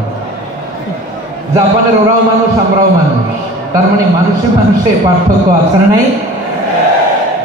জাপানের ওরাও মানুষ, আমরাও মানুষ, তার মানে মানুষে মানুষে পার্থক্য আছে না নাই?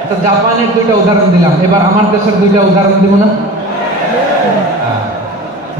তো জাপানের 2টা উদাহরণ দিলাম, এবার আমার দেশের 2টা উদাহরণ দিব না?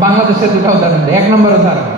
বাংলাদেশের 2টা উদাহরণ দিই। 1 নম্বর উদাহরণ,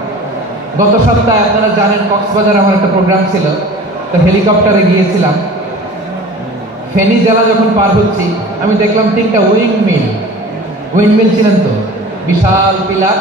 গত সপ্তাহে আপনারা জানেন কক্সবাজারে আমার একটা প্রোগ্রাম ছিল, তো হেলিকপ্টারে গিয়েছিলাম। ফেনী জেলা যখন পার হচ্ছি, আমি দেখলাম 3টা উইন্ডমিল। উইন্ডমিল চিনেন তো? বিশাল পিলার,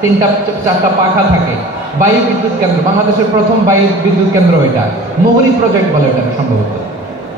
3টা-4টা পাখা থাকে। বায়ু বিদ্যুৎ কেন্দ্র, বাংলাদেশের প্রথম বায়ু বিদ্যুৎ কেন্দ্র এটা। মুহুরী প্রজেক্ট বলে এটা সম্ভবত,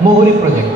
মুহুরী প্রজেক্ট।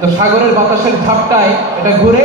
তো সাগরের বাতাসের ঝাপটায় এটা ঘুরে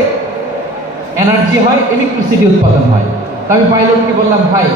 এনার্জি হয়, ইলেকট্রিসিটি উৎপাদন হয়। তো আমি পাইলটকে বললাম, ভাই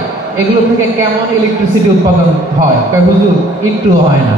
এগুলো থেকে কেমন ইলেকট্রিসিটি উৎপাদন হয়? হুজুর একটু হয় না,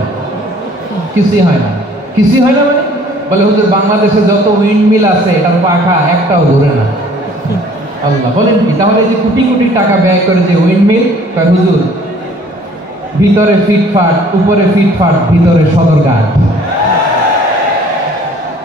কিছুই হয় না। কিছুই হয় না মানে? বলে হুজুর বাংলাদেশে যত উইন্ডমিল আছে এটার পাখা একটাও ঘুরে না। আল্লাহ, বলেন কি? তাহলে এই যে কোটি কোটি টাকা ব্যয় করে যে উইন্ডমিল, হুজুর ভিতরে ফিটফাট, উপরে ফিটফাট, ভিতরে সদরঘাট।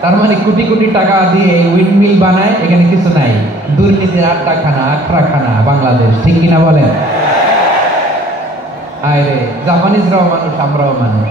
তার মানে কোটি কোটি টাকা দিয়ে উইন্ডমিল বানায়, এখানে কিছু নাই। দুর্নীতির আড্ডাখানা, আখড়াখানা বাংলাদেশ, ঠিক কিনা বলেন? আরে জাপানিজরাও মানুষ, আমরাও মানুষ।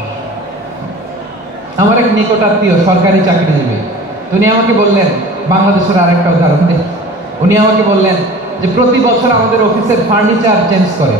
আমার এক নিকটাত্মীয় সরকারি চাকরিজীবী, উনি আমাকে বললেন, বাংলাদেশের আরেকটা উদাহরণ দিই। উনি আমাকে বললেন যে প্রতি বছর আমাদের অফিসের ফার্নিচার চেঞ্জ করে।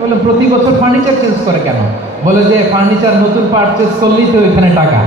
বললাম প্রতি বছর ফার্নিচার চেঞ্জ করে কেন? বলে যে ফার্নিচার নতুন পারচেজ করলেই তো এখানে টাকা,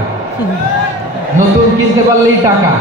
নতুন কিনতে পারলেই টাকা,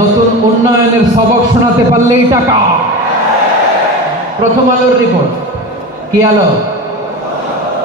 নতুন উন্নয়নের সবক শোনাতে পারলেই টাকা। প্রথম আলোর রিপোর্ট, কি আলো?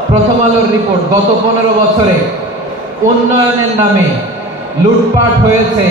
প্রথম আলোর রিপোর্ট, গত 15 বছরে উন্নয়নের নামে লুটপাট হয়েছে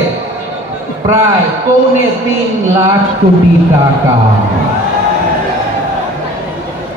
প্রায় 3.25 লাখ কোটি টাকা।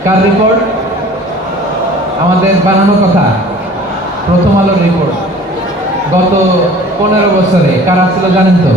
কার রিপোর্ট? আমাদের বানানো কথা। প্রথম আলোর রিপোর্ট। গত 15 বছরে কারা ছিল জানেন তো?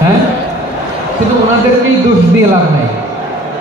হ্যাঁ, শুধু ওনাদেরকেই দোষ দিয়ে লাভ নাই।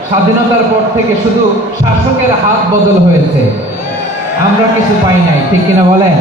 স্বাধীনতার পর থেকে শুধু শাসকের হাত বদল হয়েছে, আমরা কিছু পাই নাই, ঠিক কিনা বলেন?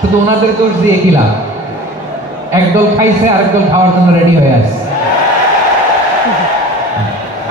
শুধু ওনাদের দোষ দিয়ে কি লাভ? একদল খাইছে, আরেকদল খাওয়ার জন্য রেডি হয়ে আছে।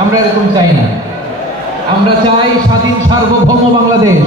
আমরা এরকম চাই না। আমরা চাই স্বাধীন সার্বভৌম বাংলাদেশ,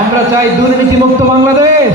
আমরা চাই দুর্নীতিমুক্ত বাংলাদেশ।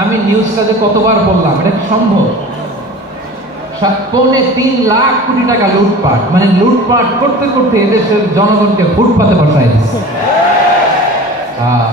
আমি নিউজটা যে কতবার বললাম, এটা কি সম্ভব? 3.25 লাখ কোটি টাকা লুটপাট, মানে লুটপাট করতে করতে এদেশের জনগণকে ফুটপাতে বসাই দিচ্ছে।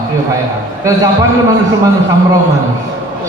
প্রিয় ভাইয়েরা, তাহলে জাপানের মানুষও মানুষ, আমরাও মানুষ।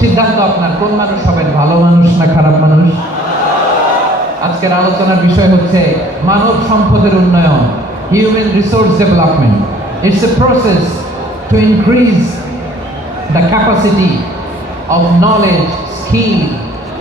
সিদ্ধান্ত আপনার, কোন মানুষ হবেন, ভালো মানুষ না খারাপ মানুষ? আজকের আলোচনার বিষয় হচ্ছে মানব সম্পদের উন্নয়ন, human resource development. It's a process to increase the capacity of knowledge, skill,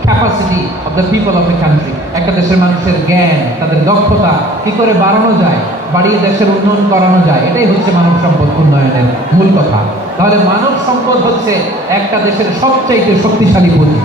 capacity of the people of a country. একটা দেশের মানুষের জ্ঞান, তাদের দক্ষতা কি করে বাড়ানো যায়, বাড়িয়ে দেশের উন্নয়ন করানো যায়, এটাই হচ্ছে মানব সম্পদ উন্নয়নের মূল কথা। তাহলে মানব সম্পদ হচ্ছে একটা দেশের সবচাইতে শক্তিশালী পুঁজি।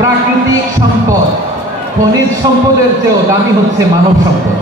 প্রাকৃতিক সম্পদ, খনিজ সম্পদের চেয়েও দামি হচ্ছে মানব সম্পদ।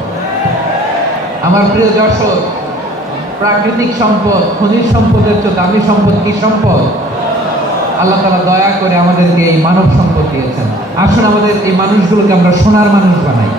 আমার প্রিয় দর্শক, প্রাকৃতিক সম্পদ, খনিজ সম্পদের চেয়ে দামি সম্পদ কি সম্পদ? আল্লাহ তাআলা দয়া করে আমাদেরকে এই মানব সম্পদ দিয়েছেন। আসুন আমাদের এই মানুষগুলোকে আমরা সোনার মানুষ বানাই।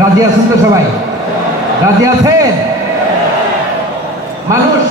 রাজি আছেন তো সবাই? রাজি আছেন? মানুষ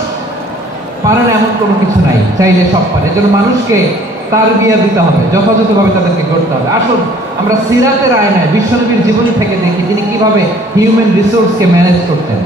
পারে না এমন কোনো কিছু নাই, চাইলে সব পারে। এজন্য মানুষকে তার বিয়া দিতে হবে, যথাযথভাবে তাদেরকে করতে হবে। আসুন আমরা সিরাতের আয়নায় বিশ্বনবীর জীবনী থেকে দেখি তিনি কিভাবে হিউম্যান রিসোর্সকে ম্যানেজ করতেন।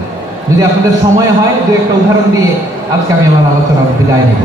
যদি আপনাদের সময় হয়, দু একটা উদাহরণ দিয়ে আজকে আমি আমার আলোচনা বিদায় নিব।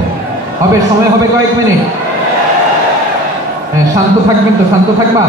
হবে? সময় হবে কয়েক মিনিট? হ্যাঁ, শান্ত থাকবেন তো? শান্ত থাকবা?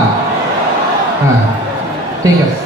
হ্যাঁ, ঠিক আছে।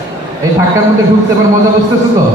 এই ধাক্কার মধ্যে ঢুকতে এবার মজা বুঝতেছো তো?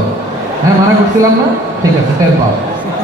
হ্যাঁ, মানা করছিলাম না? ঠিক আছে, টের পাও।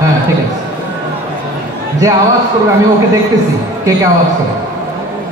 হ্যাঁ, ঠিক আছে। যে আওয়াজ করবে আমি ওকে দেখতেছি, কে কে আওয়াজ করে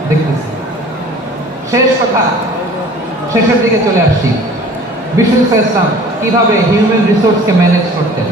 দেখতেছি। শেষ কথা, শেষের দিকে চলে আসছি। বিষ্ণু ইসলাম কিভাবে হিউম্যান রিসোর্সকে ম্যানেজ করতেন,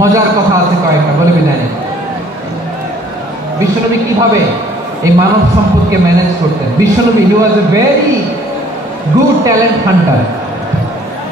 মজার কথা আছে কয়েকটা, বলে বিদায় নেই। বিশ্বনবী কিভাবে এই মানব সম্পদকে ম্যানেজ করতেন? বিশ্বনবী he was a very good talent hunter,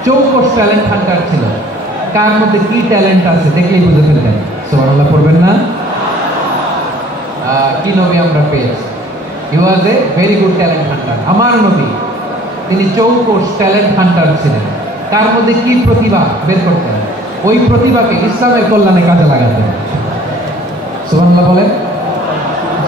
চৌকস ট্যালেন্ট হান্টার ছিল। কার মধ্যে কি ট্যালেন্ট আছে দেখলেই বুঝে ফেলতেন। সুবহানাল্লাহ পড়বেন না? কি নবী আমরা পেয়েছি! He was a very good talent hunter. আমার নবী তিনি চৌকস ট্যালেন্ট হান্টার ছিলেন। কার মধ্যে কি প্রতিভা বের করতেন, ওই প্রতিভাকে ইসলামের কল্যাণে কাজে লাগাতেন। সুবহানাল্লাহ বলেন।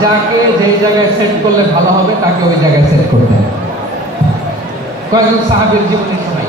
যাকে যেই জায়গায় সেট করলে ভালো হবে তাকে ওই জায়গায় সেট করতেন। কয়েকজন সাহাবীর জীবনী শোনাই।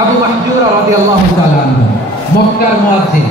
আবু মাহজুরা রাদিয়াল্লাহু তাআলা আনহু, মক্কার মুয়াজ্জিন,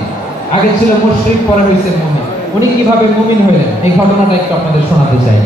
আগে ছিল মুশরিক, পরে হয়েছে মুমিন। উনি কিভাবে মুমিন হলেন এই ঘটনাটা একটু আপনাদের শোনাতে চাই।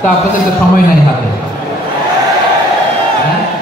তা আপনাদের তো সময় নাই হাতে,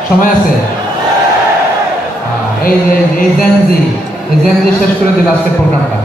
সময় আছে? এই যে এই জেনজি শেষ করে দিল আজকের প্রোগ্রামটা।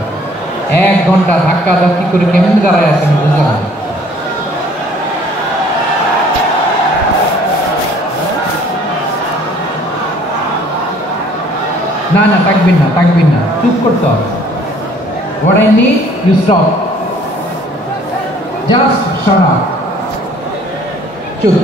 1 ঘন্টা ধাক্কা ধাক্কি করে কেমন দাঁড়ায় আছেন বুঝলাম। না না, তাকবির না, চুপ করতে হবে। What I need, you stop. Just shut up. চুপ।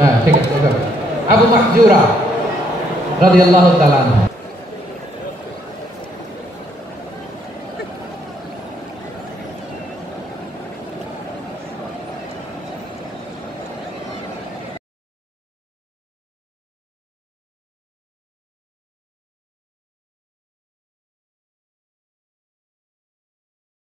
হ্যাঁ, ঠিক আছে। আবু মাহজুরা রাদিয়াল্লাহু তাআলা আনহু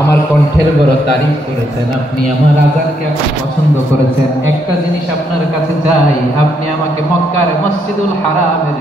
আমার কণ্ঠের বড় তারিফ করেছেন, আপনি আমার আযানকে আপনি পছন্দ করেছেন। একটা জিনিস আপনার কাছে চাই, আপনি আমাকে মক্কার মসজিদুল হারামের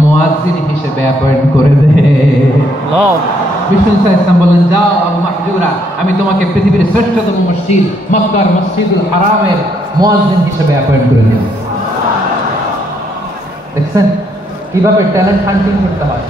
মুয়াজ্জিন হিসেবে অ্যাপয়েন্ট করে দেন। বিষ্ণু ইসলাম বলেন, যাও আবু মাহজুরা, আমি তোমাকে পৃথিবীর শ্রেষ্ঠতম মসজিদ মক্কার মসজিদুল হারামের মুয়াজ্জিন হিসেবে অ্যাপয়েন্ট করে দিন। দেখছেন কিভাবে ট্যালেন্ট হান্টিং করতে হয়,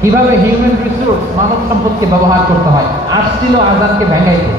কিভাবে হিউম্যান রিসোর্স মানব সম্পদকে ব্যবহার করতে হয়। আসছিল আযানকে ভেঙাইতে,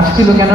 আসছিল কেন?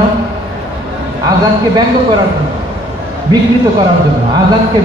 আযানকে ব্যঙ্গ করার জন্য, বিকৃত করার জন্য। আযানকে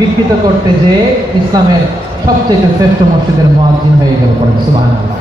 বিকৃত করতে যে ইসলামের সবচেয়ে শ্রেষ্ঠ মসজিদের মুয়াজ্জিন হয়ে গেল। পড়েন সুবহানাল্লাহ।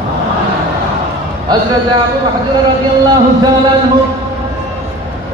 হযরত আবু মাহজুরা রাদিয়াল্লাহু তাআলা আনহু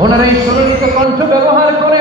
ওনার এই সুললিত কণ্ঠ ব্যবহার করে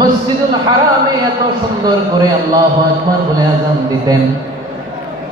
মসজিদুল হারামে এত সুন্দর করে আল্লাহু আকবার বলে আযান দিতেন।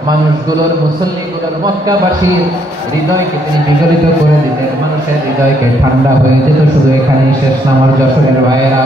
মানুষগুলোর, মুসল্লিগুলোর, মক্কাবাসীর হৃদয়কে তিনি বিগলিত করে দিতেন। মানুষের হৃদয়কে ঠান্ডা হয়ে যেত। শুধু এখানেই শেষ না আমার যশোরের ভাইয়েরা।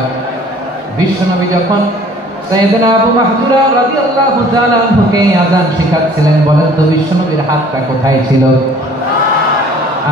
বিশ্বনবী যখন সাইয়েদনা আবু মাহজুরা রাদিয়াল্লাহু তাআলা আনহুকে আযান শিখাচ্ছিলেন, বলেন তো বিশ্বনবীর হাতটা কোথায় ছিল?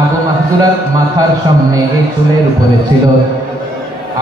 আবু মাহজুরার মাথার সামনে, এই চুলের উপরে ছিল।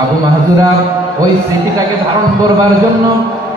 আবু মাহজুরা ওই স্মৃতিটাকে ধারণ করবার জন্য,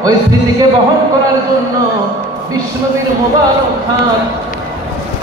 ওই স্মৃতিকে বহন করার জন্য বিশ্বনবীর মোবারক হাত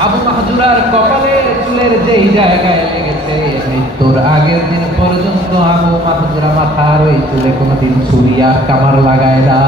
আবু মাহজুরার কপালের চুলের যেই জায়গায় লেগেছে, মৃত্যুর আগের দিন পর্যন্ত আবু মাহজুরা মাথার ওই চুলে কোনোদিন ছুরি আর কামার লাগায় না,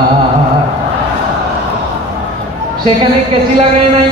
সেখানে কেচি লাগায় নাই,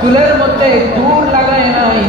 চুলের মধ্যে চুল লাগায় নাই।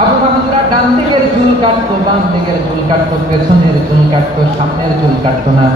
আবু মাহজুরা ডান দিকের চুল কাটতো, বাম দিকের চুল কাটতো, পেছনের চুল কাটতো, সামনের চুল কাটতো না।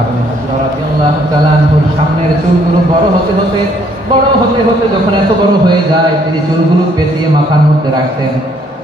আবু মাহজুরা রাদিয়াল্লাহু তাআলা আনহুর সামনের চুলগুলো বড় হতে হতে যখন এত বড় হয়ে যায়, তিনি চুলগুলো পেঁচিয়ে মাথার মধ্যে রাখতেন।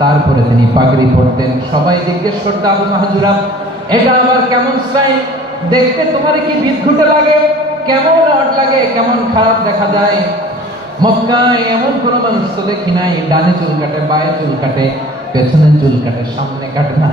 তারপরে তিনি পাগড়ি পরতেন। সবাই জিজ্ঞেস করতো, আবু মাহজুরা, এটা আবার কেমন স্টাইল? দেখতে তোমার কি বিদঘুটে লাগে? কেমন অড লাগে? কেমন খারাপ দেখা যায়? মক্কায় এমন কোনো মানুষ তো দেখি নাই, ডানে চুল কাটে, বায়ে চুল কাটে, পেছনে চুল কাটে, সামনে কাটে না।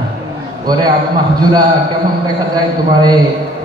ওরে আবু মাহজুরা, কেমন দেখা যায় তোমারে?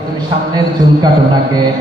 তুমি সামনের চুল কাটো না কেন?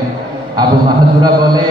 আবু মাহজুরা বলে,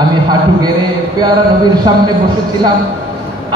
আমি হাঁটু গেড়ে পেয়ারা নবীর সামনে বসেছিলাম,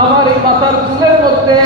আমার এই মাথার চুলের মধ্যে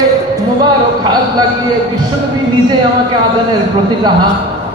মুবারক হাত লাগিয়ে বিশ্বনবী নিজে আমাকে আযানের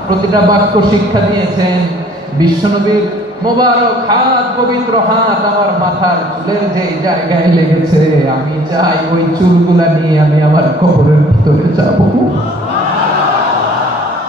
প্রতিটা বাক্য শিক্ষা দিয়েছেন। বিশ্বনবীর মুবারক হাত, পবিত্র হাত আমার মাথার চুলের যে জায়গায় লেগেছে, আমি চাই ওই চুলগুলা নিয়ে আমি আমার কবরের ভিতরে যাব।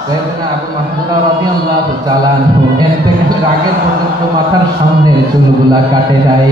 সাইয়েদনা আবু মাহজুরা রাদিয়াল্লাহু তাআলা আনহু ইন্তেকালের আগে পর্যন্ত মাথার সামনের চুলগুলা কাটে নাই।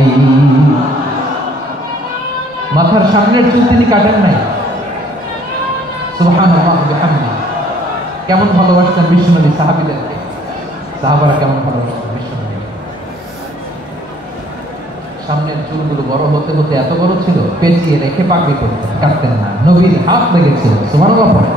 মাথার সামনের চুল তিনি কাটেন নাই। সুবহানাল্লাহ বিহামদি। কেমন ভালোবাসতেন বিশ্বনবী সাহাবীদেরকে, সাহাবারা কেমন ভালোবাসতেন বিশ্বনবী। সামনের চুলগুলো বড় হতে হতে এত বড় ছিল, পেঁচিয়ে রেখে পাগড়ি করতেন, কাটতেন না। নবীর হাত লেগেছিল। সুবহানাল্লাহ পড়ে।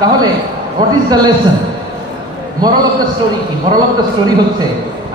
তাহলে what is the lesson? Moral of the story কি? মোরাল অফ দ্য স্টোরি হচ্ছে,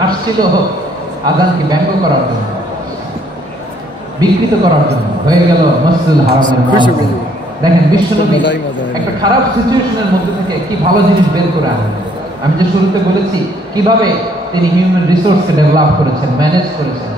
আসছিল আযানকে ব্যঙ্গ করার জন্য, বিকৃত করার জন্য, হয়ে গেল মসজিদুল হারামের মুয়াজ্জিন। দেখেন বিশ্বনবী একটা খারাপ সিচুয়েশনের মধ্যে থেকে কি ভালো জিনিস বের করে আনেন। আমি যে শুরুতে বলেছি কিভাবে তিনি হিউম্যান রিসোর্সকে ডেভেলপ করেছেন, ম্যানেজ করেছেন।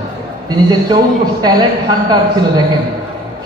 তিনি যে চৌকস ট্যালেন্ট হান্টার ছিল, দেখেন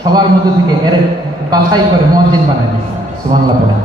সবার মধ্যে থেকে এর বাছাই করে মুয়াজ্জিন বানাই দিয়েছেন। সুবহানাল্লাহ পড়েন।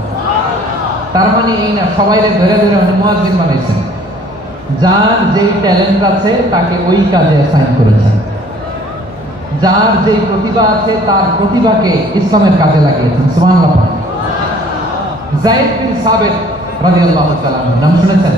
তার মানে এই না সবাই ধরে ধরে মুয়াজ্জিন বানাইছেন। যার যেই ট্যালেন্ট আছে তাকে ওই কাজে অ্যাসাইন করেছেন। যার যেই প্রতিভা আছে তার প্রতিভাকে ইসলামের কাজে লাগিয়েছেন। সুবহানাল্লাহ। যায়েদ বিন সাবিত রাদিয়াল্লাহু তাআলা নাম শুনেছেন?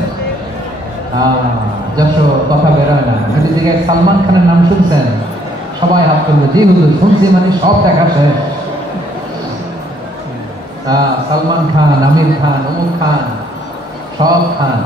যশো কথা বের হয় না, যদি জায়গায় সালমান খানের নাম শুনছেন সবাই হাত তুলবে, জি হুজুর শুনছি, মানে সব দেখা শেষ। সালমান খান, আমির খান, অমুক খান, সব খান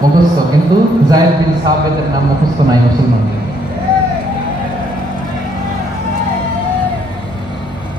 মুখস্থ, কিন্তু যায়েদ বিন সাবিতের নাম মুখস্থ নাই মুসলমানদের।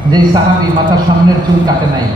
যে সাহাবী মাথার সামনের চুল কাটে নাই,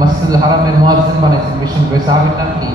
মসজিদুল হারামের মুয়াজ্জিন বানাইছেন বিশ্বনবী। সাহাবীর নাম কি?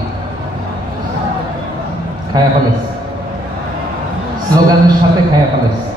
খায়া ফেলেছে, স্লোগানের সাথে খায়া ফেলেছে।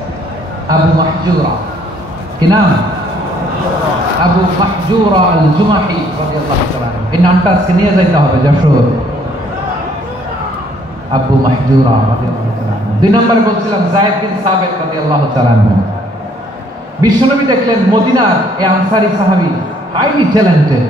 আবু মাহজুরা। কি নাম? আবু মাহজুরা আল জুমাহি রাদিয়াল্লাহু তাআলা। এই নামটা আজকে নিয়ে যাইতে হবে যশোর। আবু মাহজুরা রাদিয়াল্লাহু তাআলা। 2 নম্বরে বলছিলাম যায়েদ বিন সাবিত রাদিয়াল্লাহু তাআলা। বিশ্বনবী দেখলেন মদিনার এই আনসারী সাহাবী হাইলি ট্যালেন্টেড,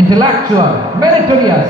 ইন্টেলেকচুয়াল, মেরিটোরিয়াস,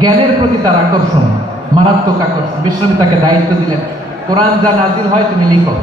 জ্ঞানের প্রতি তার আকর্ষণ, মারাত্মক আকর্ষণ। বিশ্বনবী তাকে দায়িত্ব দিলেন, কোরআন যা নাজিল হয় তুমি লিখো,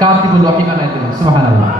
কাতিবুল ওয়াহী বানায় দিলেন। সুবহানাল্লাহ।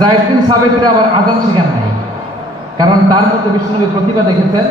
যায়েদ বিন সাবিতের আবার আযান শেখান নাই, কারণ তার মধ্যে বিশ্বনবী প্রতিভা দেখেছেন,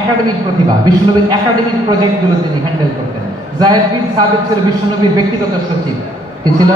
একাডেমিক প্রতিভা। বিশ্বনবীর একাডেমিক প্রজেক্টগুলো তিনি হ্যান্ডেল করতেন। যায়েদ বিন সাবিত ছিল বিশ্বনবীর ব্যক্তিগত সচিব। কি ছিল?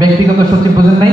ব্যক্তিগত সচিব। বুঝেন নাই?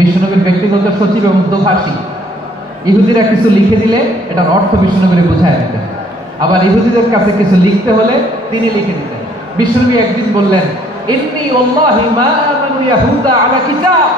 বিশ্বনবীর ব্যক্তিগত সচিব এবং দোভাষী। ইহুদিরা কিছু লিখে দিলে এটার অর্থ বিশ্বনবীরে বুঝায় দিতেন, আবার ইহুদিদের কাছে কিছু লিখতে হলে তিনি লিখে দিতেন। বিশ্বনবী একদিন বললেন, ইন্নী ওয়াল্লাহি মা আমানু ইয়াহুদা আলা কিতাব।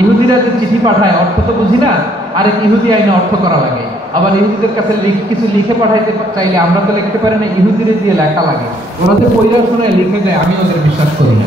ইহুদিরা যে চিঠি পাঠায় অর্থ তো বুঝি না, আরেক ইহুদি আইনে অর্থ করা লাগে। আবার ইহুদিদের কাছে কিছু লিখে পাঠাইতে চাইলে আমরা তো লিখতে পারি না, ইহুদিদের দিয়ে লেখা লাগে। ওরা যে পড়ে শুনে লিখে দেয়, আমি ওদের বিশ্বাস করি না।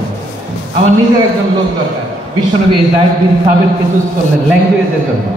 আমার নিজের একজন লোক দরকার। বিশ্বনবী যায়েদ বিন সাবিতকে চুজ করলেন ল্যাঙ্গুয়েজের জন্য।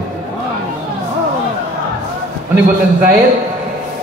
উনি বললেন, যায়েদ,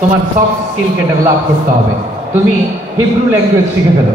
তোমার সফট স্কিলকে ডেভেলপ করতে হবে, তুমি হিব্রু ল্যাঙ্গুয়েজ শিখে ফেলো।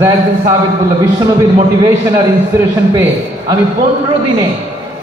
যায়েদ বিন সাবিত বলল, বিশ্বনবীর মোটিভেশন আর ইন্সপিরেশন পেয়ে আমি 15 দিনে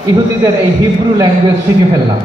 ইহুদিদের এই হিব্রু ল্যাঙ্গুয়েজ শিখে ফেললাম।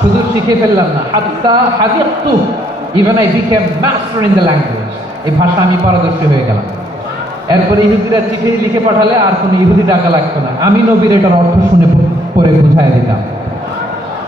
শুধু শিখে ফেললাম না, হাত্তা হাদিয়াতু, even I became master in the language. এই ভাষা আমি পারদর্শী হয়ে গেলাম। এরপরে ইহুদিরা চিঠি লিখে পাঠালে আর কোনো ইহুদি ডাকা লাগতো না, আমি নবীর এটার অর্থ শুনে পরে বুঝাই দিতাম।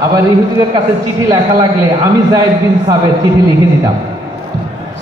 আবার ইহুদিদের কাছে চিঠি লেখা লাগলে আমি যায়েদ বিন সাবিত চিঠি লিখে দিতাম।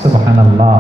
সুবহানাল্লাহ।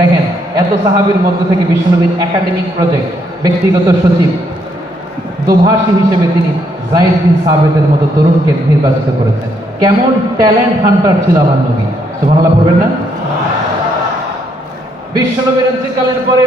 দেখেন, এত সাহাবীর মধ্য থেকে বিশ্বনবীর একাডেমিক প্রজেক্ট, ব্যক্তিগত সচিব, দোভাষী হিসেবে তিনি যায়েদ বিন সাবিতের মতো তরুণকে নির্বাচিত করেছেন। কেমন ট্যালেন্ট হান্টার ছিল আমার নবী। সুবহানাল্লাহ পড়বেন না? বিশ্বনবীর ইন্তেকালের পরে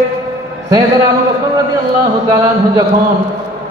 সাইয়েদনা আবু বকর রাদিয়াল্লাহু তাআলা আনহু যখন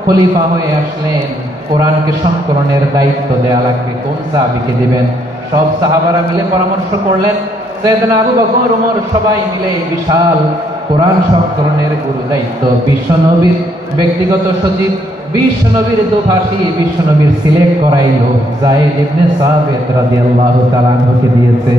খলিফা হয়ে আসলেন, কোরআনকে সংকলনের দায়িত্ব দেয়া লাগবে, কোন সাহাবীকে দিবেন? সব সাহাবারা মিলে পরামর্শ করলেন। সাইয়েদনা আবু বকর, ওমর সবাই মিলে বিশাল কোরআন সংকলনের গুরু দায়িত্ব বিশ্বনবীর ব্যক্তিগত সচিব, বিশ্বনবীর দোভাষী, বিশ্বনবীর সিলেক্ট করাইলো যায়েদ ইবনে সাবিত রাদিয়াল্লাহু তাআলা আনহুকে দিয়েছে।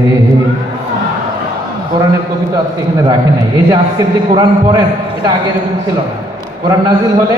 কোরআনের কপি তো আজকে এখানে রাখে নাই। এই যে আজকের যে কোরআন পড়েন, এটা আগে এরকম ছিল না। কোরআন নাজিল হলে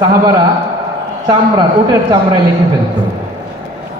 সাহাবারা চামড়া, ওটের চামড়ায় লিখে ফেলতো,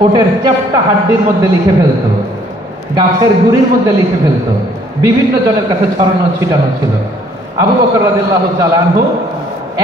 ওটের চ্যাপ্টা হাড্ডির মধ্যে লিখে ফেলতো, গাছের গুড়ির মধ্যে লিখে ফেলতো, বিভিন্ন জনের কাছে ছড়ানো ছিটানো ছিল। আবু বকর রাদিয়াল্লাহু তাআলা আনহু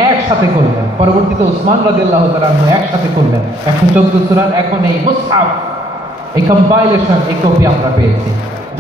একসাথে করলেন, পরবর্তীতে উসমান রাদিয়াল্লাহু তাআলা আনহু একসাথে করলেন 114 সূরার। এখন এই মুসহাফ, এই কম্পাইলেশন, এই কপি আমরা পেয়েছি,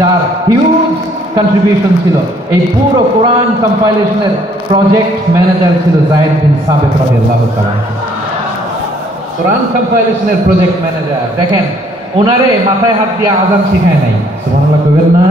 যার হিউজ কন্ট্রিবিউশন ছিল। এই পুরো কোরআন কম্পাইলেশনের প্রজেক্ট ম্যানেজার ছিল যায়েদ বিন সাবিত রাদিয়াল্লাহু তাআলা। কোরআন কম্পাইলেশনের প্রজেক্ট ম্যানেজার। দেখেন, ওনারে মাথায় হাত দিয়ে আযান শিখায় নাই। সুবহানাল্লাহ কইবেন না?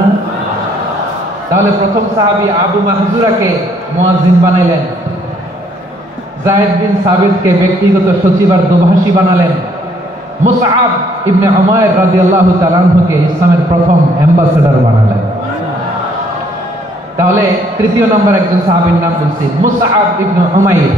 তাহলে প্রথম সাহাবী আবু মাহজুরাকে মুয়াজ্জিন বানাইলেন, যায়েদ বিন সাবিতকে ব্যক্তিগত সচিব আর দোভাষী বানালেন, মুসআব ইবনে উমাইর রাদিয়াল্লাহু তাআলা আনহুকে ইসলামের প্রথম অ্যাম্বাসেডর বানালেন। তাহলে তৃতীয় নম্বর একজন সাহাবীর নাম বলছি, মুসআব ইবনে উমাইর।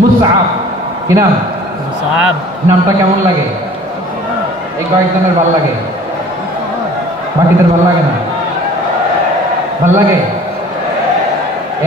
মুসআব কি নাম? মুসআব। নামটা কেমন লাগে? এই কয়েকজনের ভালো লাগে, বাকিদের ভালো লাগে না? ভালো লাগে?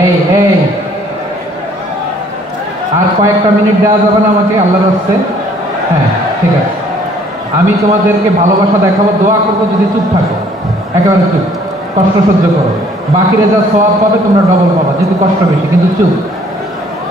এই এই আর কয়েকটা মিনিট দেওয়া যাবে না আমাকে আল্লাহর রাস্তে? হ্যাঁ, ঠিক আছে। আমি তোমাদেরকে ভালোবাসা দেখাবো, দোয়া করবো যদি চুপ থাকো, একেবারে চুপ, কষ্ট সহ্য করো। বাকিরা যা সওয়াব পাবে তোমরা ডবল পাবা, যেহেতু কষ্ট বেশি, কিন্তু চুপ।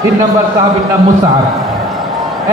3 নম্বর সাহাবীর নাম মুসআব।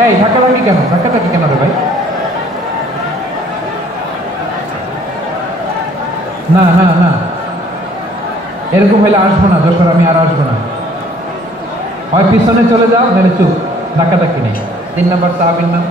এই ধাক্কাধাক্কি কেন? ধাক্কাধাক্কি কেন রে ভাই? না না না, এরকম হইলে আসবো না যশোর, আমি আর আসবো না। হয় পিছনে চলে যাও, নাহলে চুপ, ধাক্কাধাক্কি নেই। 3 নম্বর সাহাবীর নাম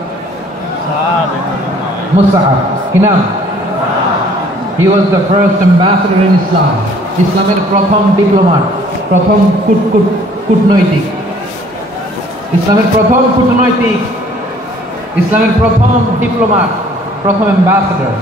মুসআব। কি নাম? He was the first ambassador in Islam. ইসলামের প্রথম ডিপ্লোমাট, প্রথম কূটনৈতিক, ইসলামের প্রথম কূটনৈতিক, ইসলামের প্রথম ডিপ্লোমাট, প্রথম অ্যাম্বাসেডর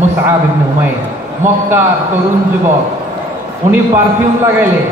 মুসআব ইবনে উমাইর। মক্কার তরুণ যুবক, উনি পারফিউম লাগাইলে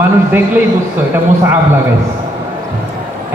মানুষ দেখলেই বুঝতো এটা মুসআব লাগাইছে।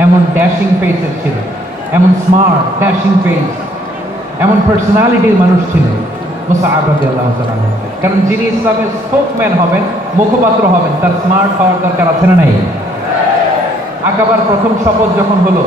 এমন ড্যাশিং ফেসের ছিল, এমন স্মার্ট ড্যাশিং ফেস, এমন পার্সোনালিটির মানুষ ছিল। মুসআব রাদিয়াল্লাহু তাআলা আনহু। কারণ যিনি ইসলামের স্পোকম্যান হবেন, মুখপাত্র হবেন, তার স্মার্ট হওয়ার দরকার আছে না নাই? আকাবার প্রথম শপথ যখন হলো,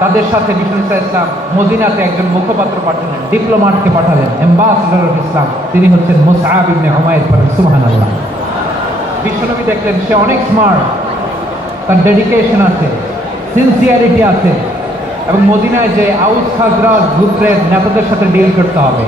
তাদের সাথে বিষ্ণু ইসলাম মদিনাতে একজন মুখপাত্র পাঠালেন, ডিপ্লোমাটকে পাঠালেন, অ্যাম্বাসেডর অফ ইসলাম, তিনি হচ্ছেন মুসআব ইবনে উমাইর। সুবহানাল্লাহ। বিশ্বনবী দেখলেন সে অনেক স্মার্ট, তার ডেডিকেশন আছে, সিনসিয়ারিটি আছে, এবং মদিনায় যে আউস খাজরাজ গোত্রের নেতাদের সাথে ডিল করতে হবে,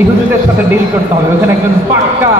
ইহুদিদের সাথে ডিল করতে হবে, ওখানে একজন পাক্কা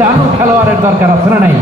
জানু খেলোয়াড়ের দরকার আছে না নাই?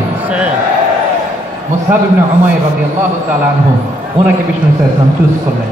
মুসআব ইবনে উমাইর রাদিয়াল্লাহু তাআলা আনহু, ওনাকে বিষ্ণু ইসলাম চুজ করলেন।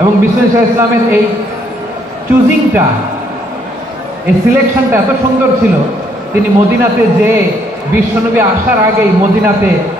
এবং বিষ্ণু ইসলামের এই চুজিংটা, এই সিলেকশনটা এত সুন্দর ছিল, তিনি মদিনাতে যে বিশ্বনবী আসার আগেই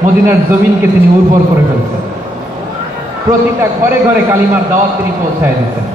মদিনার জমিনকে তিনি উর্বর করে ফেলছেন। প্রতিটা ঘরে ঘরে কালিমার দাওয়াত তিনি পৌঁছায় দিচ্ছেন।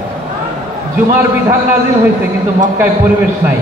জুমার বিধান নাজিল হয়েছে, কিন্তু মক্কায় পরিবেশ নাই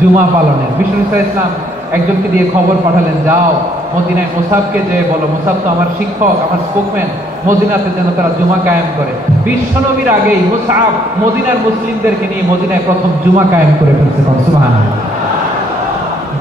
জুমা পালনের। বিষ্ণু ইসলাম একজনকে দিয়ে খবর পাঠালেন, যাও মদিনায় মুসাবকে যে বলো, মুসাব তো আমার শিক্ষক, আমার স্পোকম্যান, মদিনাতে যেন তারা জুমা কায়েম করে। বিশ্বনবীর আগেই মুসাব মদিনার মুসলিমদেরকে নিয়ে মদিনায় প্রথম জুমা কায়েম করে ফেলছে। সুবহানাল্লাহ।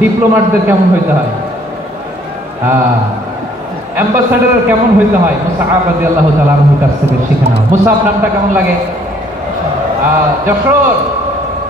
ডিপ্লোমাটদের কেমন হইতে হয়, অ্যাম্বাসাডারের কেমন হইতে হয়, মুসআব রাদিয়াল্লাহু তাআলা আনহুর কাছ থেকে শিখে নাও। মুসআব নামটা কেমন লাগে? যশোর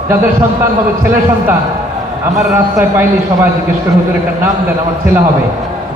যাদের সন্তান হবে, ছেলে সন্তান, আমার রাস্তায় পাইলে সবাই জিজ্ঞেস করে, হুজুর একটা নাম দেন, আমার ছেলে হবে।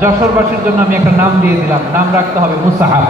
যশোরবাসীর জন্য আমি একটা নাম দিয়ে দিলাম, নাম রাখতে হবে মুসআব।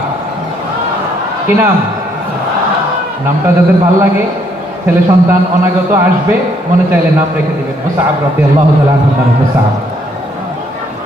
কি নাম? নামটা যাদের ভাল লাগে, ছেলে সন্তান অনাগত আসবে, মনে চাইলে নাম রেখে দিবেন মুসআব রাদিয়াল্লাহু তাআলা আনহু নামে মুসআব।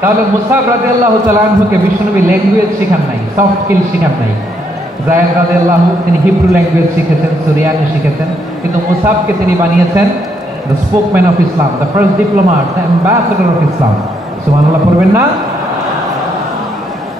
তাহলে মুসআব রাদিয়াল্লাহু তাআলা আনহুকে বিশ্বনবী ল্যাঙ্গুয়েজ শিখান নাই, সফট স্কিল শিখান নাই। যায়েদ রাদিয়াল্লাহু তিনি হিব্রু ল্যাঙ্গুয়েজ শিখেছেন, সুরিয়ানি শিখেছেন, কিন্তু মুসআবকে তিনি বানিয়েছেন the spokesman of Islam, the first diplomat, the ambassador of Islam. সুবহানাল্লাহ পড়বেন না?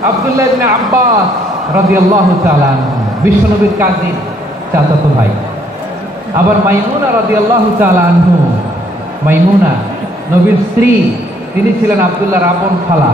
আব্দুল্লাহ ইবনে আব্বাস রাদিয়াল্লাহু তাআলা আনহু বিশ্বনবীর কাজিন, চাচাতো ভাই। আবার মাইমুনা রাদিয়াল্লাহু তাআলা আনহু, মাইমুনা নবীর স্ত্রী, তিনি ছিলেন আব্দুল্লাহর আপন খালা।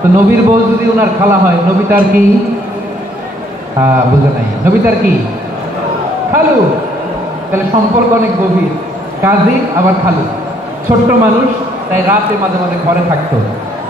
তো নবীর বউ যদি ওনার খালা হয়, নবী তার কি? বুঝে নাই, নবী তার কি? খালু। তাহলে সম্পর্ক অনেক গভীর, কাজিন আবার খালু, ছোট্ট মানুষ, তাই রাতে মাঝে মাঝে ঘরে থাকতো।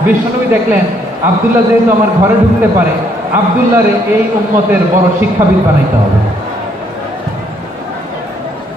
বিশ্বনবী দেখলেন আব্দুল্লাহ যেহেতু আমার ঘরে ঢুকতে পারে, আব্দুল্লাহরে এই উম্মতের বড় শিক্ষাবিদ বানাইতে হবে।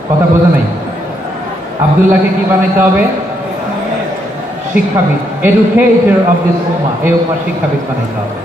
কথা বোঝা নাই? আব্দুল্লাহকে কি বানাইতে হবে? শিক্ষাবিদ, এডুকেটর অফ দিস উম্মাহ, এই উম্মার শিক্ষাবিদ বানাইতে হবে।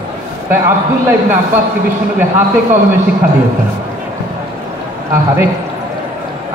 তাই আব্দুল্লাহ ইবনে আব্বাসকে বিশ্বনবী হাতে কলমে শিক্ষা দিয়েছেন। আহারে,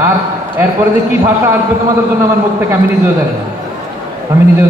আর এরপরে যে কি ভাষা আসবে তোমাদের জন্য আমার মুখ থেকে আমি নিজেও জানি না,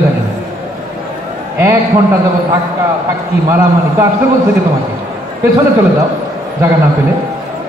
জানি না। 1 ঘন্টা যাবো ধাক্কা ধাক্কি মারামারি, তো আসতে বলছে যে তোমাকে পেছনে চলে যাও, জায়গা না পেলে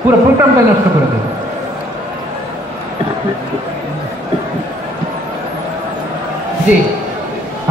পুরো প্রোগ্রামটাই নষ্ট করে দেবে। জি,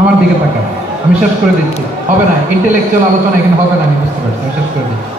আমার দিকে তাকান, আমি শেষ করে দিচ্ছি। হবে না, ইন্টেলেকচুয়াল আলোচনা এখানে হবে না, আমি বুঝতে পারছি, আমি শেষ করে দিচ্ছি।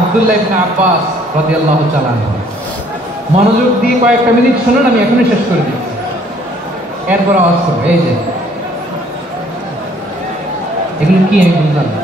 আব্দুল্লাহ ইবনে আব্বাস রাদিয়াল্লাহু তাআলা আনহু, মনোযোগ দিয়ে কয়েকটা মিনিট শুনুন, আমি এখনই শেষ করে দিচ্ছি, এরপর আওয়াজ করবো। এই যে এগুলো কি আমি বুঝলাম না।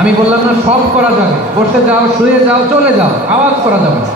আমি বললাম না সব করা যাবে, বসে যাও, শুয়ে যাও, চলে যাও, আওয়াজ করা যাবে না।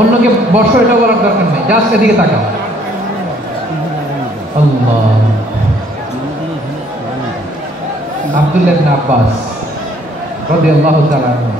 অন্যকে বসো এটা বলার দরকার নেই, জাস্ট এদিকে তাকাও। আল্লাহ। আব্দুল্লাহ ইবনে আব্বাস রাদিয়াল্লাহু তাআলা আনহু,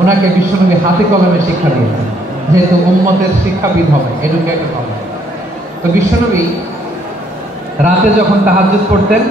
ওনাকে বিশ্বনবী হাতে কলমে শিক্ষা দিয়েছেন, যেহেতু উম্মতের শিক্ষাবিদ হবে, এডুকেটর হবে। তো বিশ্বনবী রাতে যখন তাহাজ্জুদ পড়তেন,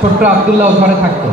ছোট্ট আব্দুল্লাহ ঘরে থাকতো,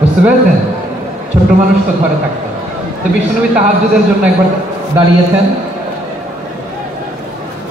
বুঝতে পেরেছেন? ছোট্ট মানুষ তো ঘরে থাকতো। তো বিশ্বনবী তাহাজ্জুদের জন্য একবার দাঁড়িয়েছেন,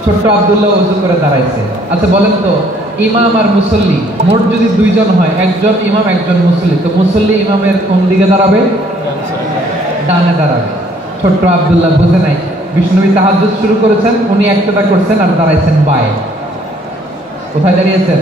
ছোট্ট আব্দুল্লাহ ওযু করে দাঁড়াইছে। আচ্ছা বলেন তো, ইমাম আর মুসল্লি মোট যদি 2 জন হয়, একজন ইমাম একজন মুসল্লি, তো মুসল্লি ইমামের কোন দিকে দাঁড়াবে? ডানে দাঁড়াবে। ছোট্ট আব্দুল্লাহ বুঝে নাই, বিষ্ণুবী তাহাজ্জুদ শুরু করেছেন, উনি একটা করছেন আর দাঁড়াইছেন বায়ে। কোথায় দাঁড়িয়েছেন?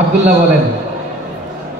আব্দুল্লাহ বলেন,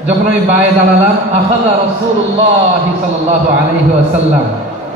যখন আমি বায়ে দাঁড়ালাম, আখাযা রাসূলুল্লাহ সাল্লাল্লাহু আলাইহি ওয়াসাল্লাম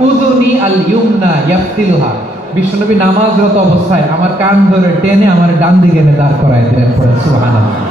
উযুনি আল ইউমনা ইয়াফতিলুহা, বিশ্বনবী নামাজরত অবস্থায় আমার কান ধরে টেনে আমার ডান দিকে এনে দাঁড় করায় দিলেন। পড়ে সুবহানাল্লাহ।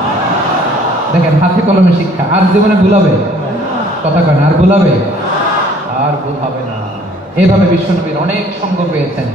দেখেন হাতে কলমে শিক্ষা। আর জীবনে ভুল হবে? কথা কয় না, আর ভুল হবে? আর ভুল হবে না। এইভাবে বিশ্বনবীর অনেক সঙ্গ পেয়েছেন,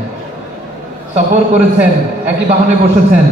সফর করেছেন, একই বাহনে বসেছেন,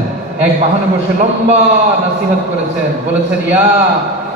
এক বাহনে বসে লম্বা নসিহত করেছেন, বলেছেন ইয়া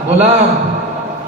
গোলাম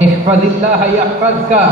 ইহফাদিল্লাহ ইয়াহফাজকা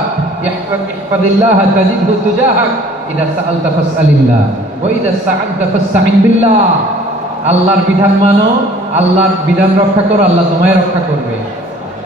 ইহফাদিল্লাহ তাজিদহু তুজাহাক ইদা সাআলতা ফাসআলিল্লাহ ওয়া ইদা ইসতাআনতা ফাসতাইন বিল্লাহ। আল্লাহর বিধান মানো, আল্লাহর বিধান রক্ষা করো, আল্লাহ তোমায় রক্ষা করবে।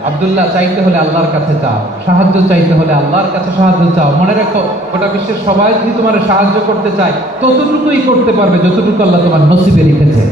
আব্দুল্লাহ, চাইতে হলে আল্লাহর কাছে চাও, সাহায্য চাইতে হলে আল্লাহর কাছে সাহায্য চাও। মনে রাখো, গোটা বিশ্বের সবাই যদি তোমার সাহায্য করতে চায় ততটুকুই করতে পারবে যতটুকু আল্লাহ তোমার নসিবে রেখেছে।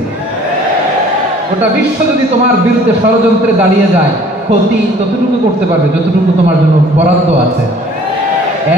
গোটা বিশ্ব যদি তোমার বিরুদ্ধে ষড়যন্ত্রে দাঁড়িয়ে যায়, ক্ষতি ততটুকু করতে পারবে যতটুকু তোমার জন্য বরাদ্দ আছে,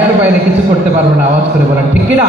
এর বাইরে কিছু করতে পারবে না। আওয়াজ করে বলেন ঠিক কিনা?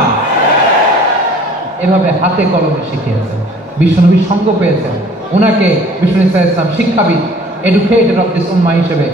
এভাবে হাতে কলমে শিখিয়েছেন, বিশ্বনবী সঙ্গ পেয়েছেন। উনাকে বিশ্বনবী সাল্লাল্লাহু আলাইহি ওয়াসাল্লাম শিক্ষাবিদ, এডুকেটর অফ দিস উম্মাহ হিসেবে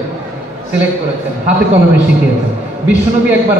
সিলেক্ট করেছেন, হাতে কলমে শিখিয়েছেন। বিশ্বনবী একবার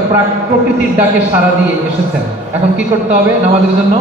প্রকৃতির ডাকে সাড়া দিয়ে এসেছেন। এখন কি করতে হবে? নামাজের জন্য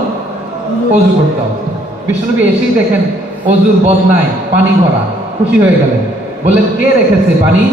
ওযু করতে হবে। বিশ্বনবী এসেই দেখেন ওযুর বদনায় পানি ভরা, খুশি হয়ে গেলেন, বললেন কে রেখেছে পানি?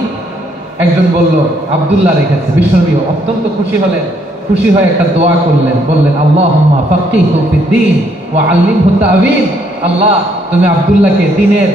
একজন বলল আব্দুল্লাহ রেখেছে। বিশ্বনবী অত্যন্ত খুশি হলেন, খুশি হয়ে একটা দোয়া করলেন, বললেন আল্লাহুম্মা ফাক্কিহু ফিদ্দীন ওয়া আল্লিমহু তা'ওয়ীল। আল্লাহ, তুমি আব্দুল্লাহকে দ্বীনের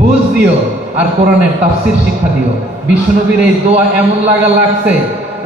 বুঝ দিও আর কোরআনের তাফসীর শিক্ষা দিও। বিশ্বনবীর এই দোয়া এমন লাগছে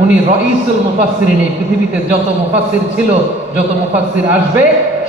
উনি রাইসুল মুফাসসিরিন, এই পৃথিবীতে যত মুফাসসির ছিল, যত মুফাসসির আসবে,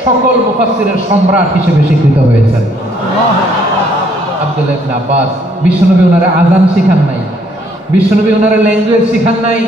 সকল মুফাসসিরের সম্রাট হিসেবে স্বীকৃত হয়েছেন। আব্দুল্লাহ ইবনে আব্বাস, বিশ্বনবী ওনারে আযান শিখান নাই, বিশ্বনবী ওনারে ল্যাঙ্গুয়েজ শিখান নাই,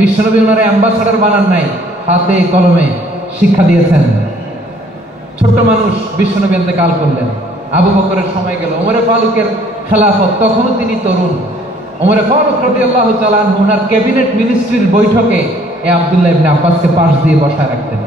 বিশ্বনবী ওনারে অ্যাম্বাসাডর বানান নাই, হাতে কলমে শিক্ষা দিয়েছেন। ছোট্ট মানুষ, বিশ্বনবী ইন্তেকাল করলেন, আবু বকরের সময় গেল, ওমরে ফারুকের খেলাফত, তখনও তিনি তরুণ। ওমরে ফারুক রাদিয়াল্লাহু তাআলা আনহু ওনার ক্যাবিনেট মিনিস্ট্রির বৈঠকে এই আব্দুল্লাহ ইবনে আব্বাসকে পাশ দিয়ে বসায় রাখতেন।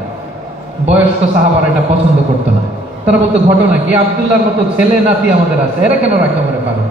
বয়স্ক সাহাবারা এটা পছন্দ করতো না, তারা বলতো ঘটনা কি, আব্দুল্লাহর মতো ছেলে নাতি আমাদের আছে, এরা কেন রাখে ওমরে ফারুক?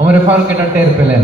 ওমরে ফারুক এটা টের পেলেন,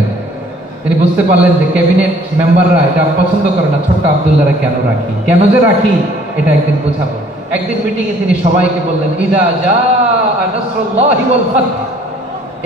তিনি বুঝতে পারলেন যে ক্যাবিনেট মেম্বাররা এটা পছন্দ করে না, ছোট্ট আব্দুল্লাহরা কেন রাখি, কেন যে রাখি এটা একদিন বোঝাবো। একদিন মিটিংয়ে তিনি সবাইকে বললেন ইদা জাআ নাসরুল্লাহি ওয়াল ফাতহ।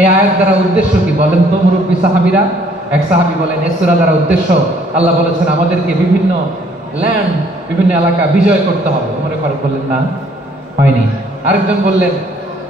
এই আয়াত দ্বারা উদ্দেশ্য কি বলেন তো মুরব্বী সাহাবীরা? এক সাহাবী বলেন এই সূরা দ্বারা উদ্দেশ্য, আল্লাহ বলেছেন আমাদেরকে বিভিন্ন ল্যান্ড, বিভিন্ন এলাকা বিজয় করতে হবে। ওমরে ফারুক বললেন না, হয়নি। আরেকজন বললেন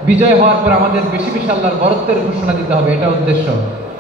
বিজয় হওয়ার পর আমাদের বেশি বেশি আল্লাহর বরত্বের ঘোষণা দিতে হবে, এটা উদ্দেশ্য।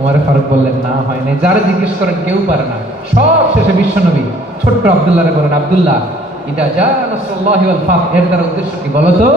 ওমরে ফারুক বললেন না, হয় নাই। যারা জিজ্ঞেস করেন কেউ পারে না। সব শেষে বিশ্বনবী ছোট্ট আব্দুল্লাহরে বলেন আব্দুল্লাহ ইদা জাআ নাসরুল্লাহি ওয়াল ফাতহ, এর দ্বারা উদ্দেশ্য কি বলো তো?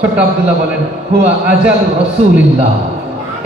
ছোট্ট আব্দুল্লাহ বলেন হুয়া আজালু রাসূলিল্লাহ।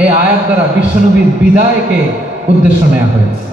এই আয়াত দ্বারা বিশ্বনবীর বিদায়কে উদ্দেশ্য নেওয়া হয়েছে।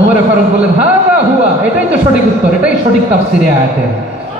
ওমরে ফারুক বললেন হাযা হুয়া, এটাই তো সঠিক উত্তর, এটাই সঠিক তাফসীরে আয়াতের।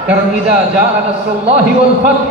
কারণ ইদা জাআ নাসরুল্লাহি ওয়াল ফাতহ,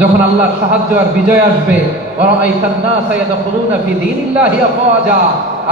যখন আল্লাহর সাহায্য আর বিজয় আসবে, ওয়ারাআইতান নাসা ইয়াদখুলুনা ফি দীনিল্লাহি আফওয়াজা,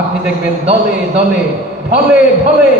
আপনি দেখবেন দলে দলে ঢলে ঢলে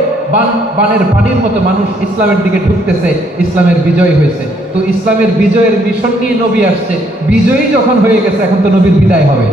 বানের পানির মতো মানুষ ইসলামের দিকে ঢুকতেছে, ইসলামের বিজয় হয়েছে। তো ইসলামের বিজয়ের মিশন নিয়ে নবী আসছে, বিজয়ী যখন হয়ে গেছে এখন তো নবীর বিদায় হবে।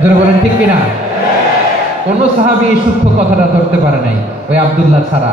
যারা বলেন ঠিক কিনা? কোন সাহাবী এই সূক্ষ্ম কথাটা ধরতে পারে নাই, ওই আব্দুল্লাহ ছাড়া।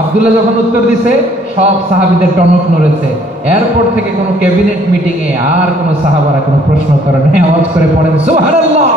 আব্দুল্লাহ যখন উত্তর দিছে সব সাহাবীদের টনক নড়েছে। এরপর থেকে কোনো ক্যাবিনেট মিটিং এ আর কোনো সাহাবারা কোনো প্রশ্ন করে নাই, আওয়াজ করে পড়েন সুবহানাল্লাহ।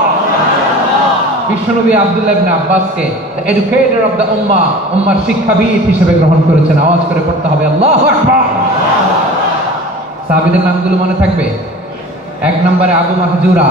বিশ্বনবী আব্দুল্লাহ ইবনে আব্বাসকে দ্য এডুকেটর অফ দ্য উম্মাহ, উম্মার শিক্ষাবিদ হিসেবে গ্রহণ করেছেন। আওয়াজ করে পড়তে হবে আল্লাহু আকবার। সাহাবীদের নামগুলো মনে থাকবে? এক নম্বরে আবু মাহজুরা,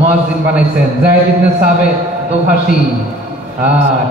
মুয়াজ্জিন বানাইছেন। যায়েদ ইবনে সাবিত, দোভাষী,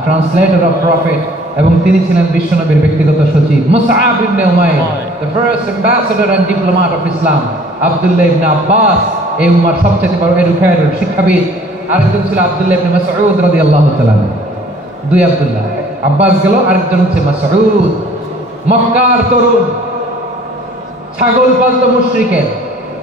ট্রান্সলেটর অফ প্রফেট, এবং তিনি ছিলেন বিশ্বনবীর ব্যক্তিগত সচিব। Musab ibn Umair, the first ambassador and diplomat of Islam. Abdullah ibn Abbas, এই উম্মার সবচেয়ে বড় এডুকেটর, শিক্ষাবিদ। আরেকজন ছিল আব্দুল্লাহ ইবনে মাসউদ রাদিয়াল্লাহু তাআলা। দুই আব্দুল্লাহ, আব্বাস গেল, আরেকজন হচ্ছে মাসউদ। মক্কার তরুণ, ছাগল পালতো মুশরিকের।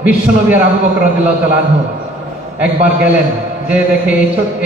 বিশ্বনবী আর আবু বকর রাদিয়াল্লাহু তাআলা আনহু একবার গেলেন, যে দেখে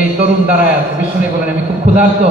এই তরুণ দাঁড়ায় আছে। বিশ্বনবী বলেন আমি খুব ক্ষুধার্ত,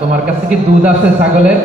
তোমার কাছে কি দুধ আছে ছাগলের?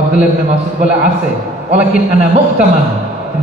আব্দুল্লাহ ইবনে মাসউদ বলে আছে। ওয়ালাকিন আনা মুক্তামান,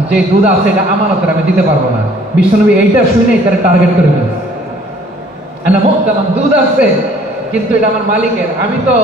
যে দুধ আছে এটা আমানতের, আমি দিতে পারবো না। বিশ্বনবী এইটা শুনেই তার টার্গেট করে ফেলেছে। আনা মুক্তামান, দুধ আছে কিন্তু এটা আমার মালিকের, আমি তো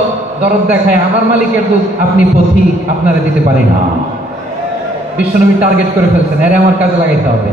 দরদ দেখাই, আমার মালিকের দুধ আপনি পথিক, আপনারা দিতে পারি না। বিশ্বনবী টার্গেট করে ফেলছেন, এর আমার কাজে লাগাইতে হবে।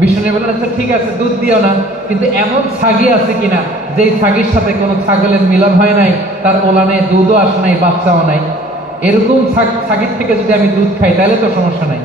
বিষ্ণু বললেন আচ্ছা ঠিক আছে দুধ দিও না, কিন্তু এমন ছাগি আছে কিনা যে ছাগির সাথে কোনো ছাগলের মিলন হয় নাই, তার ওলানে দুধও আসে নাই, বাচ্চাও নাই, এরকম ছাগির থেকে যদি আমি দুধ খাই তাহলে তো সমস্যা নাই।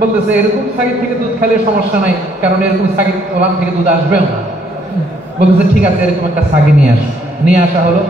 বলতেছে এরকম ছাগির থেকে দুধ খাইলে সমস্যা নাই, কারণ এরকম ছাগির ওলান থেকে দুধ আসবেও না। বলতেছে ঠিক আছে এরকম একটা ছাগি নিয়ে আসা হলো।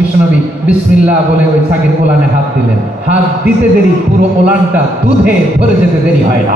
বিশ্বনবী বিসমিল্লাহ বলে ওই ছাগির ওলানে হাত দিলেন। হাত দিতে দেরি পুরো ওলানটা দুধে ভরে যেতে দেরি হয় না।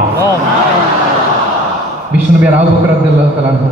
বিশ্বনবী আর আবু বকর রাদিয়াল্লাহু তাআলা আনহু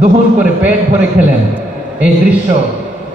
দহন করে পেট ভরে খেলেন। এই দৃশ্য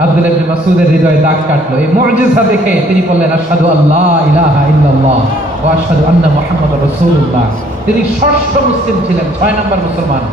আব্দুল্লাহ ইবনে মাসউদের হৃদয়ে দাগ কাটলো। এই মুজিজা দেখে তিনি বললেন আশহাদু আল্লা ইলাহা ইল্লাল্লাহ ওয়া আশহাদু আন্না মুহাম্মাদুর রাসূলুল্লাহ। তিনি ষষ্ঠ মুসলিম ছিলেন, 6 নম্বর মুসলমান।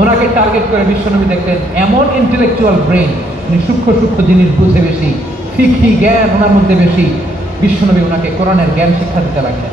ওনাকে টার্গেট করে বিশ্বনবী দেখলেন এমন ইন্টেলেকচুয়াল ব্রেন, উনি সূক্ষ্ম সূক্ষ্ম জিনিস বুঝে বেশি, ফিকহি জ্ঞান ওনার মধ্যে বেশি। বিশ্বনবী ওনাকে কোরআনের জ্ঞান শিক্ষা দিতে লাগলেন।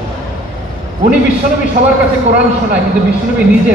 উনি বিশ্বনবী সবার কাছে কোরআন শোনায়, কিন্তু বিশ্বনবী নিজে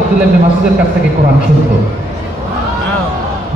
আব্দুল্লাহ ইবনে মাসউদের কাছ থেকে কোরআন শুনতো।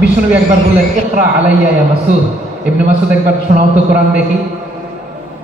বিশ্বনবী একবার বললেন ইকরা আলাইয়া ইয়া মাসউদ। ইবনে মাসউদ একবার শোনাও তো কোরআন দেখি।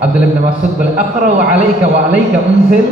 আব্দুল্লাহ ইবনে মাসউদ বলে আকরাউ আলাইকা ওয়া আলাইকা উনজিল।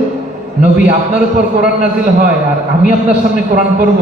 নবী আপনার উপর কোরআন নাজিল হয় আর আমি আপনার সামনে কোরআন পড়ব।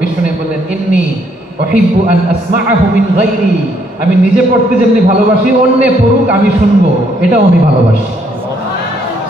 বিশ্বনবী বললেন ইন্নী উহিব্বু আন আসমাআহু মিন গায়রি। আমি নিজে পড়তে যেমনি ভালোবাসি, অন্যে পড়ুক আমি শুনবো, এটাও আমি ভালোবাসি।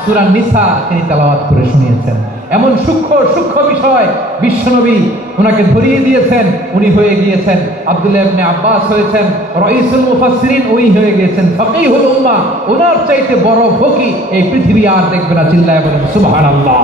সূরা নিসা তিনি তেলাওয়াত করে শুনিয়েছেন। এমন সূক্ষ্ম বিষয় বিশ্বনবী ওনাকে ধরিয়ে দিয়েছেন। উনি হয়ে গিয়েছেন আব্দুল্লাহ ইবনে আব্বাস, হয়েছেন রাইসুল মুফাসসিরিন, ওই হয়ে গিয়েছেন ফাকিহুল উম্মাহ। ওনার চাইতে বড় ফকি এই পৃথিবী আর দেখবে না। চিল্লায় বলেন সুবহানাল্লাহ।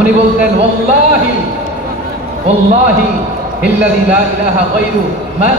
উনি বলতেন ওয়াল্লাহি ওয়াল্লাহি ইল্লাযী লা ইলাহা গায়রু মা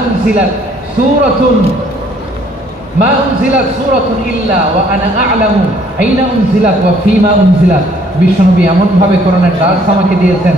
উনজিলাত সূরাতুন ইল্লা ওয়া আনা আ'লামু আইনা উনজিলাত ওয়া ফীমা উনজিলাত। বিশ্বনবী এমন ভাবে কোরআনের দার্স আমাকে দিয়েছেন,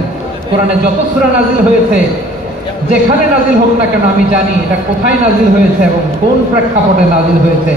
কোরআনে যত সূরা নাজিল হয়েছে, যেখানে নাজিল হোক না কেন আমি জানি এটা কোথায় নাজিল হয়েছে এবং কোন প্রেক্ষাপটে নাজিল হয়েছে।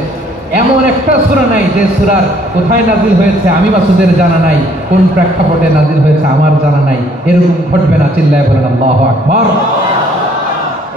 এমন একটা সূরা নাই যে সূরার কোথায় নাজিল হয়েছে আমি মাসউদের জানা নাই, কোন প্রেক্ষাপটে নাজিল হয়েছে আমার জানা নাই। এরকম ঘটবে না। চিল্লায় বলেন আল্লাহু আকবার।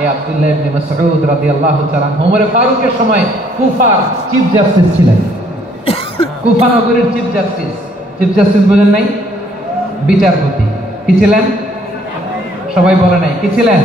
এই আব্দুল্লাহ ইবনে মাসউদ রাদিয়াল্লাহু তাআলা ওমর ফারুকের সময় কুফার চিফ জাস্টিস ছিলেন। কুফা নগরীর চিফ জাস্টিস বোঝেন নাই? বিচারপতি। কি ছিলেন? সবাই বলে নাই কি ছিলেন?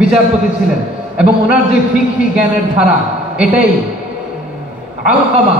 বিচারপতি ছিলেন। এবং ওনার যে ফিকহি জ্ঞানের ধারা, এটাই আলকামা,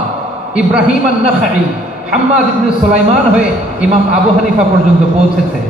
ইব্রাহিম আন-নাখাই, হাম্মাদ ইবনে সুলাইমান হয়ে ইমাম আবু হানিফা পর্যন্ত পৌঁছেছে।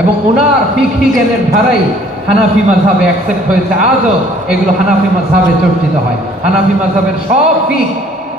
এবং ওনার ফিকহি জ্ঞানের ধারাই হানাফি মাযহাবে অ্যাকসেপ্ট হয়েছে। আজও এগুলো হানাফি মাযহাবে চর্চিত হয়। হানাফি মাযহাবের সব ফিক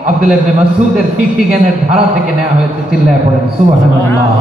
আব্দুল্লাহ ইবনে মাসউদের ফিকহি জ্ঞানের ধারা থেকে নেওয়া হয়েছে। চিল্লায় পড়েন সুবহানাল্লাহ।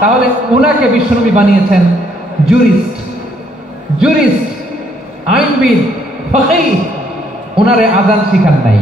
তাহলে ওনাকে বিশ্বনবী বানিয়েছেন জুরিস্ট, আইনবিদ, ফকিহ। ওনারে আযান শিখান নাই।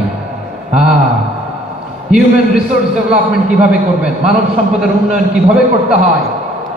হিউম্যান রিসোর্স ডেভেলপমেন্ট কিভাবে করবেন, মানব সম্পদের উন্নয়ন কিভাবে করতে হয়,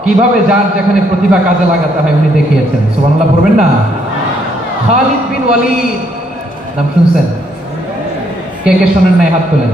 কিভাবে যার যেখানে প্রতিভা কাজে লাগাতে হয় উনি দেখিয়েছেন। সুবহানাল্লাহ পড়বেন না? খালিদ বিন ওয়ালিদ নাম শুনছেন? কে শোনেন নাই? হাত তোলেন।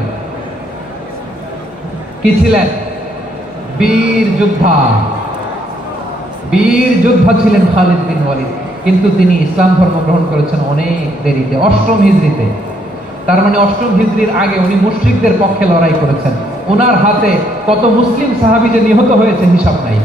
কি ছিলেন? বীর যোদ্ধা ছিলেন খালিদ বিন ওয়ালিদ। কিন্তু তিনি ইসলাম ধর্ম গ্রহণ করেছেন অনেক দেরিতে, 8ম হিজরিতে। তার মানে 8ম হিজরির আগে উনি মুশরিকদের পক্ষে লড়াই করেছেন। ওনার হাতে কত মুসলিম সাহাবী যে নিহত হয়েছে হিসাব নাই।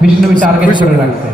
বিষ্ণুনবী টার্গেট করে রাখছে,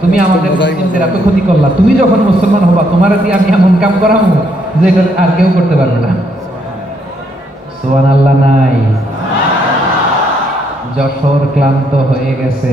তুমি আমাদের মুসলিমদের এত ক্ষতি করলা, তুমি যখন মুসলমান হবা তোমার দিয়ে আমি এমন কাম করাবো যে আর কেউ করতে পারবে না। সুবহানাল্লাহ নাই? যশোর ক্লান্ত হয়ে গেছে।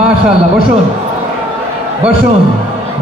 মাশাআল্লাহ।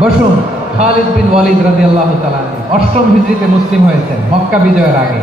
বসুন। খালিদ বিন ওয়ালিদ রাদিয়াল্লাহু তাআলা 8ম হিজরিতে মুসলিম হয়েছেন, মক্কা বিজয়ের আগে।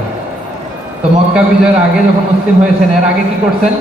তো মক্কা বিজয়ের আগে যখন মুসলিম হয়েছেন, এর আগে কি করছেন?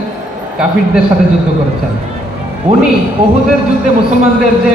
কাফিরদের সাথে যুদ্ধ করেছেন। উনি উহুদের যুদ্ধে মুসলমানদের যে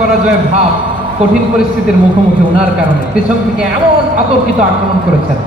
পরাজয় ভাব, কঠিন পরিস্থিতির মুখোমুখি ওনার কারণে পেছন থেকে এমন আতর্কিত আক্রমণ করেছেন,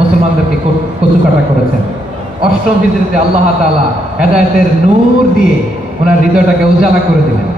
মুসলমানদেরকে কচুকাটা করেছেন। 8ম হিজরিতে আল্লাহ তাআলা হেদায়েতের নূর দিয়ে ওনার হৃদয়টাকে উজালা করে দিলেন।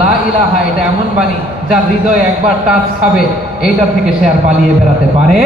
লা ইলাহা এটা এমন বাণী যার হৃদয়ে একবার টাচ খাবে, এইটা থেকে সে আর পালিয়ে বেড়াতে পারে।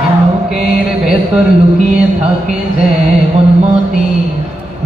ঝিনুকের ভেতর লুকিয়ে থাকে যেমন মতি,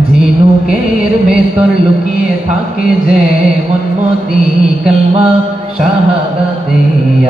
ঝিনুকের ভেতর লুকিয়ে থাকে যেমন মতি, কলমা শাহাদাতে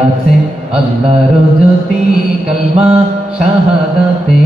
আছে আল্লাহর জ্যোতি, কলমা শাহাদাতে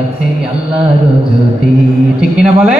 আছে আল্লাহর জ্যোতি। ঠিক কিনা বলে?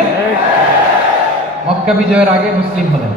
মক্কা বিজয়ের আগে মুসলিম হলেন,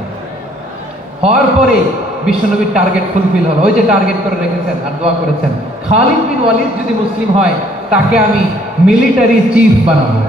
হওয়ার পরে বিশ্বনবীর টার্গেট ফুলফিল হলো। ওই যে টার্গেট করে রেখেছেন আর দোয়া করেছেন, খালিদ বিন ওয়ালিদ যদি মুসলিম হয় তাকে আমি মিলিটারি চিফ বানাবো।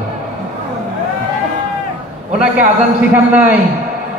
ওনাকে আজান শিখান নাই,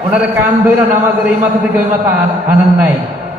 ওনারে কান ধইরা নামাজের এই মাথা থেকে ওই মাথা আনান নাই,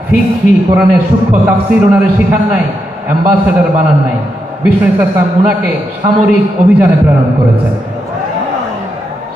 ফিকহি কোরআনের সূক্ষ্ম তাফসীর ওনারে শিখান নাই, অ্যাম্বাসেডর বানান নাই। বিষ্ণু ইসলাম উনাকে সামরিক অভিযানে প্রেরণ করেছেন।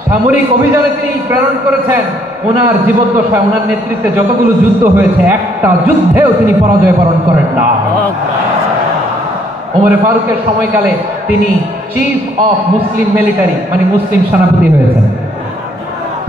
সামরিক অভিযানে তিনি প্রেরণ করেছেন। ওনার জীবদ্দশায় ওনার নেতৃত্বে যতগুলো যুদ্ধ হয়েছে, একটা যুদ্ধেও তিনি পরাজয় বরণ করেন না। ওমরে ফারুকের সময়কালে তিনি চিফ অফ মুসলিম মিলিটারি মানে মুসলিম সেনাপতি হয়েছেন।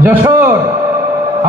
যশোর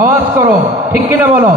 আওয়াজ করো, ঠিক কিনা বলো?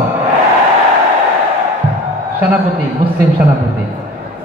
সেনাপতি, মুসলিম সেনাপতি।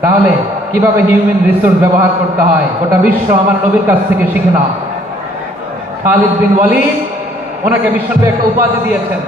তাহলে কিভাবে হিউম্যান রিসোর্স ব্যবহার করতে হয় গোটা বিশ্ব আমার নবীর কাছ থেকে শিখে না। খালিদ বিন ওয়ালিদ, ওনাকে বিশ্বনবী একটা উপাধি দিয়েছেন।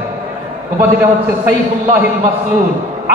উপাধিটা হচ্ছে সাইফুল্লাহিল মাসলুল,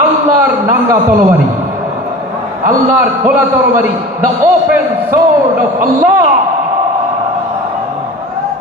আল্লাহর নাঙ্গা তরবারি, আল্লাহর খোলা তরবারি, দ্য ওপেন সোর্ড অফ আল্লাহ।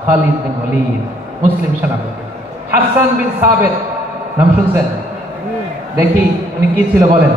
খালিদ বিন ওয়ালিদ মুসলিম সেনাপতি। হাসান বিন সাবিত নাম শুনছেন? দেখি উনি কি ছিল বলেন।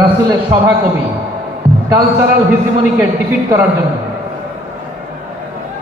রাসূলের সভা কবি, কালচারাল হিজিমনিকে ডিফিট করার জন্য।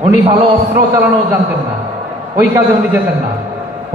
উনি ভালো অস্ত্র চালানো জানতেন না, ওই কাজে উনি যেতেন না।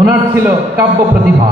ওনার ছিল কাব্য প্রতিভা।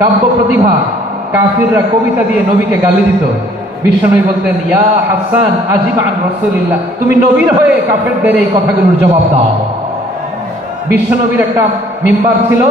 কাব্য প্রতিভা, কাফিররা কবিতা দিয়ে নবীকে গালি দিত। বিশ্বনবী বলতেন, ইয়া হাসান আজিব আন রাসূলিল্লাহ, তুমি নবীর হয়ে কাফেরদের এই কথাগুলোর জবাব দাও। বিশ্বনবীর একটা মিম্বার ছিল,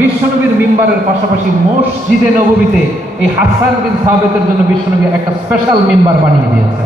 বিশ্বনবীর মিম্বারের পাশাপাশি মসজিদে নববীতে এই হাসান বিন সাবিতের জন্য বিশ্বনবী একটা স্পেশাল মিম্বার বানিয়ে দিয়েছে।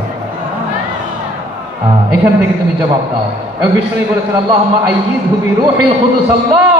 এখান থেকে তুমি জবাব দাও। এবং বিশ্বনবী বলেছেন, আল্লাহুম্মা আইয়িদহু বিরূহিল কুদুস। আল্লাহ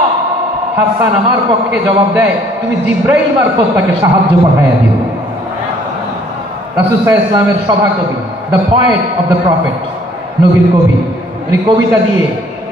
হাসান আমার পক্ষে জবাব দেয়, তুমি জিব্রাইল মারফত তাকে সাহায্য পাঠাইয়া দিও। রাসূল সাল্লাল্লাহু আলাইহি ওয়াসাল্লামের সভা কবি, the poet of the prophet, নবীর কবি। উনি কবিতা দিয়ে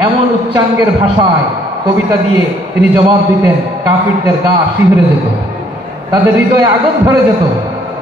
এমন উচ্চাঙ্গের ভাষায় কবিতা দিয়ে তিনি জবাব দিতেন, কাফিরদের গা শিহরে যেত, তাদের হৃদয়ে আগুন ধরে যেত।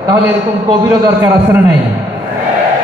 তাহলে এরকম কবিরও দরকার আছে না নাই?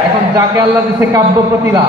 এখন যাকে আল্লাহ দিছে কাব্য প্রতিভা,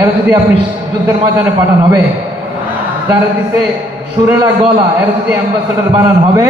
এর যদি আপনি যুদ্ধের ময়দানে পাঠান হবে? যারা দিছে সুরেলা গলা, এর যদি অ্যাম্বাসেডর বানান হবে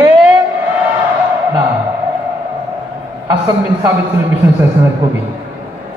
না। হাসান বিন সাবিত ছিলেন বিষ্ণু ইসলামের কবি।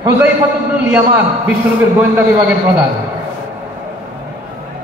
হুযায়ফা ইবনুল ইয়ামান বিশ্বনবীর গোয়েন্দা বিভাগের প্রধান।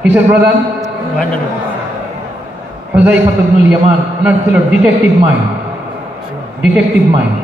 কিসের প্রধান? হুযায়ফা ইবনুল ইয়ামান, ওনার ছিল ডিটেকটিভ মাইন্ড, ডিটেকটিভ মাইন্ড,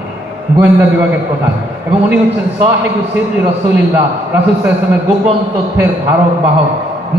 গোয়েন্দা বিভাগের প্রধান। এবং উনি হচ্ছেন সাহিবু সিররি রাসূলিল্লাহ, রাসূল সাল্লাল্লাহু আলাইহি ওয়াসাল্লামের গোপন তথ্যের ধারক বাহক।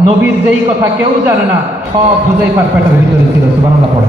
নবীর যেই কথা কেউ জানে না, সব হুযায়ফার পেটের ভিতরে ছিল। সুবহানাল্লাহ পড়ে।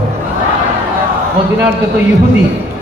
মদিনার যত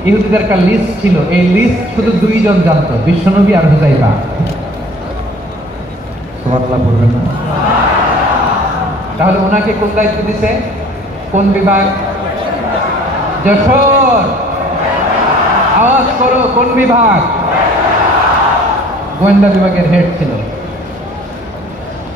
ইহুদিদের একটা লিস্ট ছিল, এই লিস্ট শুধু দুইজন জানতো, বিশ্বনবী আর হুযায়ফা। সুবহানাল্লাহ পড়বেন না? তাহলে ওনাকে কোন দায়িত্ব দিছে? কোন বিভাগ? যশোর আওয়াজ করো, কোন বিভাগ? গোয়েন্দা বিভাগের হেড ছিল।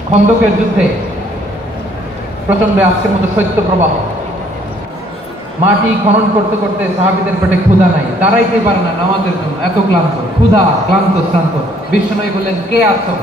খন্দকের যুদ্ধে প্রচন্ড আজকের মতো শৈত্য প্রবাহ, মাটি খনন করতে করতে সাহাবীদের পেটে ক্ষুধা নাই, দাঁড়াইতে পারে না নামাজের জন্য, এত ক্লান্ত, ক্ষুধা, ক্লান্ত, শ্রান্ত। বিশ্বনবী বললেন, কে আছো?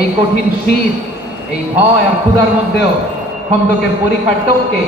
এই কঠিন শীত, এই ভয় আর ক্ষুধার মধ্যেও খন্দকের পরীক্ষার টপকে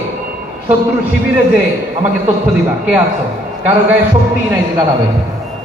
শত্রু শিবিরে যে আমাকে তথ্য দিবা, কে আছো? কারো গায়ে শক্তিই নাই যে দাঁড়াবে,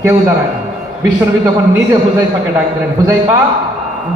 কেউ দাঁড়ায় না। বিশ্বনবী তখন নিজে হুযায়ফাকে ডাক দিলেন, হুযায়ফা,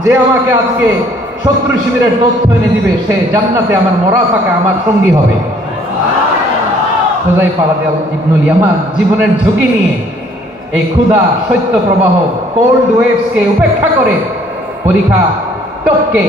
যে আমাকে আজকে শত্রু শিবিরের তথ্য এনে দিবে, সে জান্নাতে আমার মরাফাকা আমার সঙ্গী হবে। হুযায়ফা রাদিয়াল্লাহু ইবনুল ইয়ামান জীবনের ঝুঁকি নিয়ে এই ক্ষুধা, শৈত্য প্রবাহ, কোল্ড ওয়েভসকে উপেক্ষা করে পরীক্ষা টপকে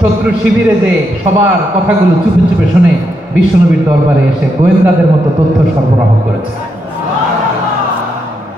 শত্রু শিবিরে যে সবার কথাগুলো চুপে চুপে শুনে বিশ্বনবীর দরবারে এসে গোয়েন্দাদের মতো তথ্য সরবরাহ করেছে।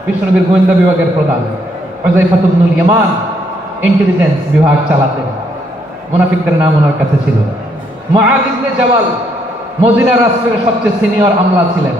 বিশ্বনবীর গোয়েন্দা বিভাগের প্রধান হুযায়ফা ইবনুল ইয়ামান ইন্টেলিজেন্স বিভাগ চালাতেন। মুনাফিকদের নাম ওনার কাছে ছিল। মুআয ইবনে জাবাল মদিনা রাষ্ট্রের সবচেয়ে সিনিয়র আমলা ছিলেন।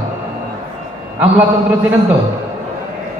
আমলাতন্ত্র চিনেন তো?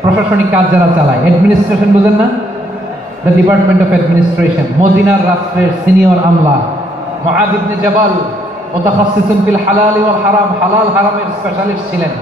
প্রশাসনিক কাজ যারা চালায়, অ্যাডমিনিস্ট্রেশন বুঝেন না? The department of administration. মদিনার রাষ্ট্রের সিনিয়র আমলা মুআয ইবনে জাবাল মুতাখাসসিসুন ফিল হালাল ওয়াল হারাম, হালাল হারামের স্পেশালিস্ট ছিলেন।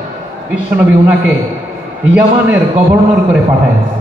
বিশ্বনবী উনাকে ইয়ামানের গভর্নর করে পাঠাইছেন।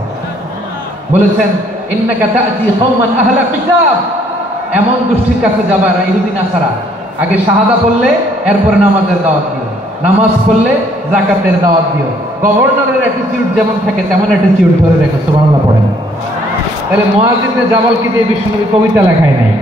বলেছেন ইন্নাকা তা'তি কওমান আহলা কিতাব, এমন গোষ্ঠীর কাছে যাবা ইহুদি নাসারা, আগে শাহাদা পড়লে এরপরে নামাজের দাওয়াত দিও, নামাজ পড়লে যাকাতের দাওয়াত দিও। গভর্নরের অ্যাটিটিউড যেমন থাকে তেমন অ্যাটিটিউড ধরে রেখো। সুবহানাল্লাহ পড়েন। তাহলে মুআয ইবনে জাবালকে দিয়ে বিশ্বনবী কবিতা লেখায় নাই,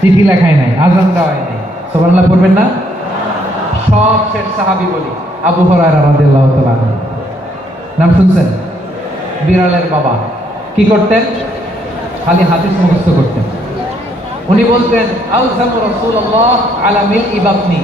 চিঠি লেখায় নাই, আযান দেওয়ায় নাই। সুবহানাল্লাহ পড়বেন না? সব শেষ সাহাবী বলি আবু হুরায়রা রাদিয়াল্লাহু তাআলা আনহু, নাম শুনছেন? বিড়ালের বাবা। কি করতেন? খালি হাদিস মুখস্থ করতেন। উনি বলতেন আলজামু রাসূলুল্লাহ আলা মিলই বাতনি,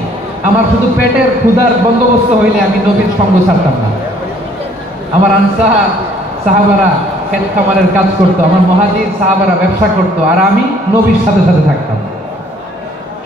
আমার শুধু পেটের ক্ষুধার বন্দোবস্ত হইলে আমি নবীর সঙ্গ ছাড়তাম না। আমার আনসার সাহাবারা ক্ষেত খামারের কাজ করতো, আমার মুহাজির সাহাবারা ব্যবসা করতো, আর আমি নবীর সাথে সাথে থাকতাম।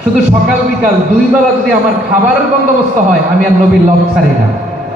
শুধু সকাল বিকাল দুই বেলা যদি আমার খাবারের বন্দোবস্ত হয়, আমি আর নবীর লগ ছাড়ি না।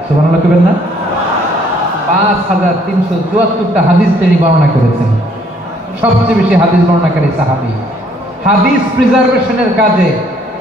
সুবহানাল্লাহ কইবেন না? 5374টা হাদিস তিনি বর্ণনা করেছেন। সবচেয়ে বেশি হাদিস বর্ণনাকারী সাহাবী। হাদিস প্রিজার্ভেশনের কাজে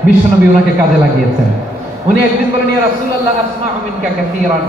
বিশ্বনবী ওনাকে কাজে লাগিয়েছেন। উনি একদিন বলেন ইয়া রাসূলুল্লাহ আসমাউ মিনকা কাসীরান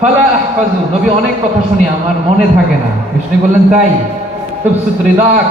ফালা আহফাজু, নবী অনেক কথা শুনি আমার মনে থাকে না। বিষ্ণু বললেন তাই? তুবসুত রিদাক,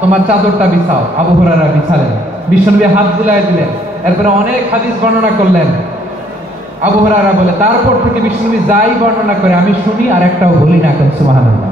তোমার চাদরটা বিছাও। আবু হুরায়রা বিছালেন, বিশ্বনবী হাত বুলায় দিলেন, এরপরে অনেক হাদিস বর্ণনা করলেন। আবু হুরায়রা বলে তারপর থেকে বিশ্বনবী যাই বর্ণনা করে আমি শুনি আর একটাও বলি না। এখন সুবহানাল্লাহ।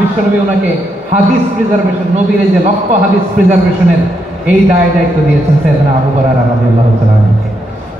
বিশ্বনবী ওনাকে হাদিস প্রিজার্ভেশন, নবীর এই যে লক্ষ্য হাদিস প্রিজার্ভেশনের এই দায়িত্ব দিয়েছেন সাইয়েদনা আবু হুরায়রা রাদিয়াল্লাহু তাআলা আনহু।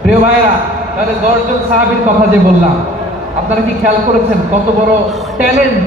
প্রিয় ভাইরা, তাহলে 10 জন সাহাবীর কথা যে বললাম, আপনারা কি খেয়াল করেছেন কত বড় ট্যালেন্ট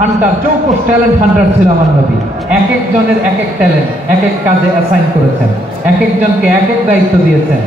হান্টার, চৌকস ট্যালেন্ট হান্টার ছিল আমার নবী। এক একজনের এক এক ট্যালেন্ট, এক এক কাজে অ্যাসাইন করেছেন, এক একজনকে এক এক দায়িত্ব দিয়েছেন,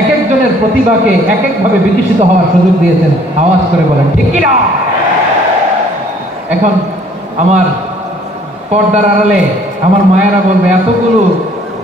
এক একজনের প্রতিভাকে এক একভাবে বিকশিত হওয়ার সুযোগ দিয়েছেন। আওয়াজ করে বলেন ঠিক কি না? এখন আমার পর্দার আড়ালে আমার মায়েরা বলবে এতগুলো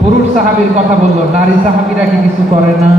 পুরুষ সাহাবীর কথা বললো, নারী সাহাবীরা কি কিছু করে না?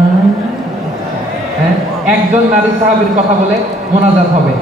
হ্যাঁ, একজন নারী সাহাবীর কথা বলে মোনাজাত হবে,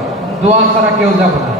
দোয়া ছাড়া কেউ যাবে না।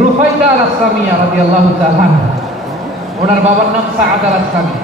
রুফাইদা আল-আসলামিয়া রাদিয়াল্লাহু তাআলা আনহা, ওনার বাবার নাম সাআদ আল-আসলামি।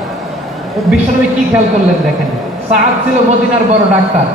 বিশ্বনবী কি খেয়াল করলেন দেখেন, সাআদ ছিল মদিনার বড় ডাক্তার।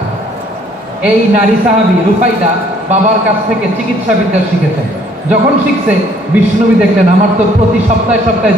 এই নারী সাহাবী রুফাইদা বাবার কাছ থেকে চিকিৎসা বিদ্যা শিখেছেন। যখন শিখছে বিশ্বনবী দেখলেন আমার তো প্রতি সপ্তাহে সপ্তাহে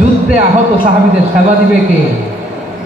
যুদ্ধে আহত সাহাবীদের সেবা দিবে কে?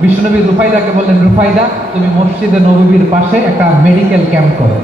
বিশ্বনবী রুফাইদাকে বললেন রুফাইদা তুমি মসজিদে নববীর পাশে একটা মেডিকেল ক্যাম্প করো।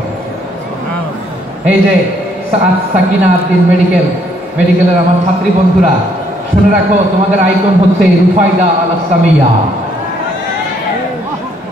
এই যে সাকিনা আদ্দিন মেডিকেলের আমার ছাত্রী বন্ধুরা শুনে রাখো, তোমাদের আইকন হচ্ছে রুফাইদা আল-আসলামিয়া।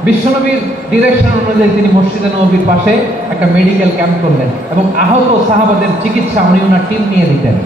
বিশ্বনবীর ডিরেকশন অনুযায়ী তিনি মসজিদে নববীর পাশে একটা মেডিকেল ক্যাম্প করলেন এবং আহত সাহাবাদের চিকিৎসা উনি ওনার টিম নিয়ে দিতেন।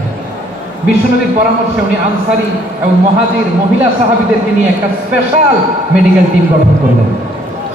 বিশ্বনবীর পরামর্শে উনি আনসারি এবং মুহাজির মহিলা সাহাবীদেরকে নিয়ে একটা স্পেশাল মেডিকেল টিম গঠন করলেন।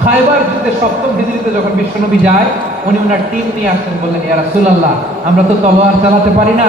খায়বার যুদ্ধে 7ম হিজরিতে যখন বিশ্বনবী যায়, উনি ওনার টিম নিয়ে আসতেন, বললেন ইয়া রাসূলুল্লাহ আমরা তো তলোয়ার চালাতে পারি না,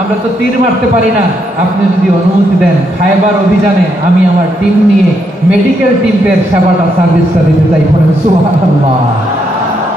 আমরা তো তীর মারতে পারি না, আপনি যদি অনুমতি দেন খায়বার অভিযানে আমি আমার টিম নিয়ে মেডিকেল টিমের সেবাটা সার্ভিসটা দিতে চাই। সুবহানাল্লাহ।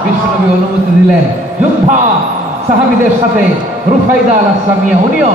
বিশ্বনবী অনুমতি দিলেন। যোদ্ধা সাহাবীদের সাথে রুফাইদা আল-আসলামিয়া উনিও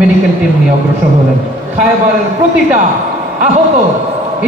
মেডিকেল টিম নিয়ে অগ্রসর হলেন। খায়বারের প্রতিটা আহত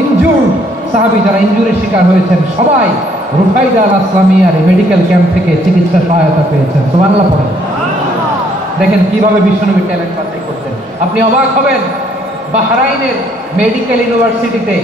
ইনজুর্ড সাহাবী যারা ইনজুরির শিকার হয়েছেন সবাই রুফাইদা আল-আসলামিয়ার মেডিকেল ক্যাম্প থেকে চিকিৎসা সহায়তা পেয়েছেন। সুবহানাল্লাহ পড়েন। দেখেন কিভাবে বিশ্বনবী ট্যালেন্ট বাছাই করতেন। আপনি অবাক হবেন, বাহরাইনের মেডিকেল ইউনিভার্সিটিতে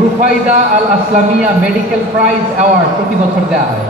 রুফাইদা আল-আসলামিয়া মেডিকেল প্রাইজ অ্যাওয়ার্ড প্রতি বছর দেওয়া হয়।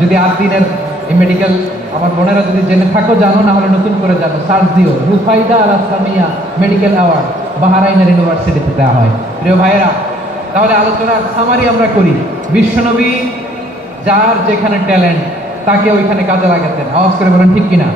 যদি 8 দিনের এই মেডিকেল আমার বোনেরা যদি জেনে থাকো জানো, না হলে নতুন করে জানো, সার্চ দিও রুফাইদা আল-আসলামিয়া মেডিকেল অ্যাওয়ার্ড বাহরাইনের ইউনিভার্সিটিতে দেওয়া হয়। প্রিয় ভাইয়েরা, তাহলে আলোচনার সামারি আমরা করি। বিশ্বনবী যার যেখানে ট্যালেন্ট তাকে ওইখানে কাজে লাগাতেন। আওয়াজ করে বলেন ঠিক কিনা?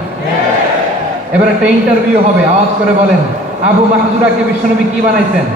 এবার একটা ইন্টারভিউ হবে, আওয়াজ করে বলেন আবু মাহজুরাকে বিশ্বনবী কি বানাইছেন?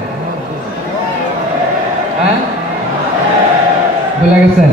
হ্যাঁ, ভুলে গেছেন?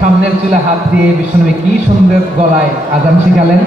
সামনের চুলে হাত দিয়ে বিশ্বনবী কি সুন্দর গলায় আযান শিখালেন।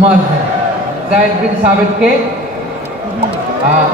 মুয়াজ্জিন। যায়েদ বিন সাবিতকে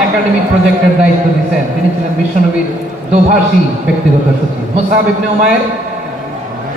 একাডেমিক প্রজেক্টের দায়িত্ব দিয়েছেন। তিনি ছিলেন বিশ্বনবীর দোভাষী ব্যক্তিগত সচিব। Musab ibn Umair,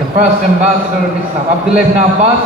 the first ambassador of Islam. Abdullah ibn Abbas,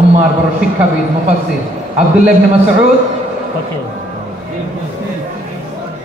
উম্মার বড় শিক্ষাবিদ মুফাসসির। আব্দুল্লাহ ইবনে মাসউদ,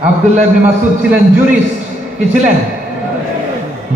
আব্দুল্লাহ ইবনে মাসউদ ছিলেন জুরিস্ট। কি ছিলেন?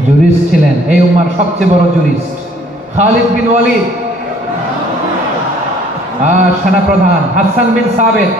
জুরিস্ট ছিলেন, এই উম্মার সবচেয়ে বড় জুরিস্ট। খালিদ বিন ওয়ালিদ, সেনাপ্রধান। হাসান বিন সাবিত,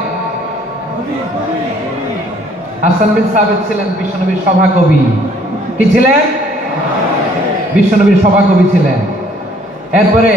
হাসান বিন সাবিত ছিলেন বিশ্বনবীর সভাকবি। কি ছিলেন? বিশ্বনবীর সভাকবি ছিলেন। এরপরে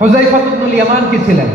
হুযায়ফা ইবনুল ইয়ামান কি ছিলেন?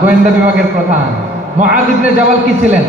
গোয়েন্দা বিভাগের প্রধান। মুআয ইবনে জাবাল কি ছিলেন?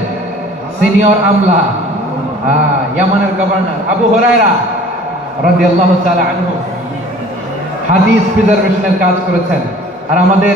সিনিয়র আমলা, ইয়ামানের গভর্নর। আবু হুরায়রা রাদিয়াল্লাহু তাআলা আনহু হাদিস প্রিজার্ভেশনের কাজ করেছেন। আর আমাদের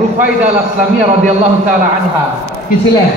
রুফাইদা আল আসলামিয়া রাদিয়াল্লাহু তাআলা আনহা কি ছিলেন?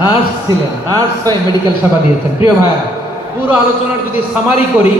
নার্স ছিলেন। নার্স হয়ে মেডিকেল সেবা দিয়েছেন। প্রিয় ভাইরা, পুরো আলোচনার যদি সামারি করি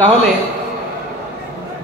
তাহলে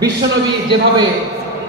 বিশ্বনবী যেভাবে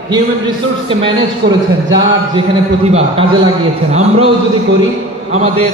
হিউম্যান রিসোর্সকে ম্যানেজ করেছেন, যার যেখানে প্রতিভা কাজে লাগিয়েছেন, আমরাও যদি করি আমাদের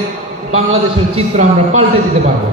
বাংলাদেশের চিত্র আমরা পাল্টে দিতে পারবো।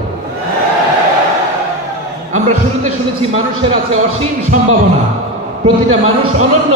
আমরা শুরুতে শুনেছি মানুষের আছে অসীম সম্ভাবনা, প্রতিটা মানুষ অনন্য,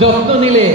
যত্ন নিলে,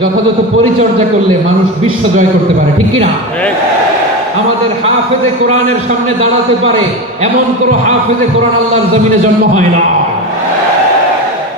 যথাযথ পরিচর্যা করলে মানুষ বিশ্ব জয় করতে পারে। ঠিক কিনা? আমাদের হাফেজে কোরআনের সামনে দাঁড়াতে পারে এমন কোন হাফেজে কোরআন আল্লাহর জমিনে জন্ম হয় না।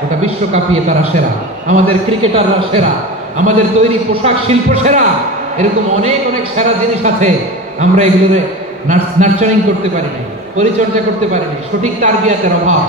ওটা বিশ্ব কাঁপিয়ে তারা সেরা। আমাদের ক্রিকেটাররা সেরা, আমাদের তৈরি পোশাক শিল্প সেরা। এরকম অনেক অনেক সেরা জিনিস আছে, আমরা এগুলোর নার্চারিং করতে পারি নাই, পরিচর্যা করতে পারি নাই, সঠিক তারবিয়াতের অভাব।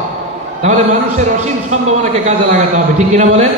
তাহলে মানুষের অসীম সম্ভাবনাকে কাজে লাগাতে হবে। ঠিক কিনা বলেন?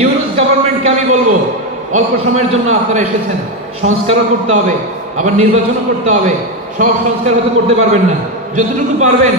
ইউনুস গভর্নমেন্টকে আমি বলবো, অল্প সময়ের জন্য আপনারা এসেছেন, সংস্কারও করতে হবে, আবার নির্বাচনও করতে হবে। সব সংস্কার হতে করতে পারবেন না, যতটুকু পারবেন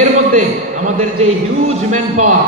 এর মধ্যে আমাদের যে হিউজ ম্যান পাওয়ার,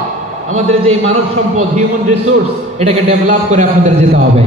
আমাদের যে মানব সম্পদ, হিউম্যান রিসোর্স, এটাকে ডেভেলপ করে আপনাদের যেতে হবে।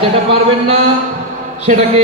যেটা পারবেন না সেটাকে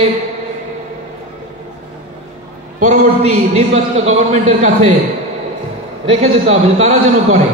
পরবর্তী নির্বাচিত গভর্নমেন্টের কাছে রেখে যেতে হবে, তারা যেন করে,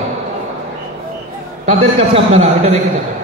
তাদের কাছে আপনারা এটা রেখে যাবেন।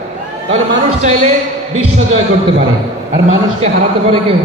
তাহলে মানুষ চাইলে বিশ্ব জয় করতে পারে। আর মানুষকে হারাতে পারে কেউ?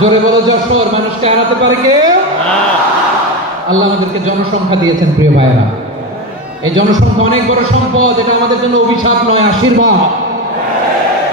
জোরে বলো যশোর, মানুষকে হারাতে পারে কেউ? আল্লাহ আমাদেরকে জনসংখ্যা দিয়েছেন প্রিয় ভাইয়েরা। এই জনসংখ্যা অনেক বড় সম্পদ, এটা আমাদের জন্য অভিশাপ নয়, আশীর্বাদ।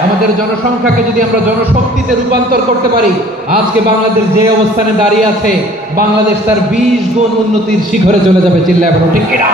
আমাদের জনসংখ্যাকে যদি আমরা জনশক্তিতে রূপান্তর করতে পারি, আজকে বাংলাদেশ যে অবস্থানে দাঁড়িয়ে আছে, বাংলাদেশ তার 20 গুণ উন্নতির শিখরে চলে যাবে। চিল্লায় বলো ঠিক কিনা?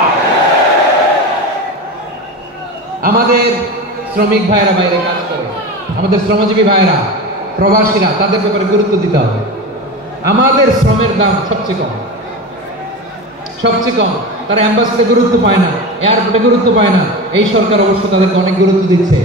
আমাদের শ্রমিক ভাইয়েরা বাইরে কাজ করে, আমাদের শ্রমজীবী ভাইয়েরা, প্রবাসীরা, তাদের ব্যাপারে গুরুত্ব দিতে হবে। আমাদের শ্রমের দাম সবচেয়ে কম, সবচেয়ে কম। তারা অ্যাম্বাসিতে গুরুত্ব পায় না, এয়ারপোর্টে গুরুত্ব পায় না। এই সরকার অবশ্য তাদেরকে অনেক গুরুত্ব দিচ্ছে।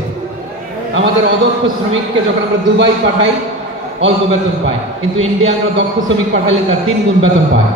আমাদের অদক্ষ শ্রমিককে যখন আমরা দুবাই পাঠাই অল্প বেতন পায়, কিন্তু ইন্ডিয়ানরা দক্ষ শ্রমিক পাঠাইলে তার 3 গুণ বেতন পায়।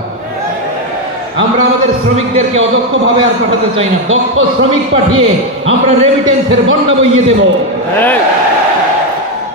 আমরা আমাদের শ্রমিকদেরকে অদক্ষ ভাবে আর পাঠাতে চাই না, দক্ষ শ্রমিক পাঠিয়ে আমরা রেমিটেন্সের বন্যা বইয়ে দেব।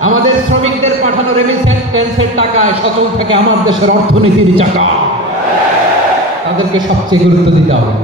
আমাদের শ্রমিকদের পাঠানো রেমিটেন্সের টাকায় সচল থেকে আমার দেশের অর্থনীতির চাকা। তাদেরকে সবচেয়ে গুরুত্ব দিতে হবে।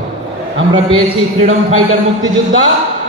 আমরা পেয়েছি ফ্রিডম ফাইটার, মুক্তিযোদ্ধা,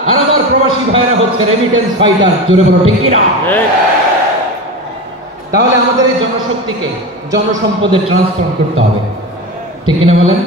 আর আমার প্রবাসী ভাইরা হচ্ছে রেমিটেন্স ফাইটার। জোরে বলো ঠিক কিনা? তাহলে আমাদের এই জনশক্তিকে জনসম্পদে ট্রান্সফর্ম করতে হবে। ঠিক কিনা বলেন?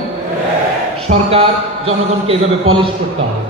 সরকার জনগণকে এইভাবে পলিশ করতে হবে।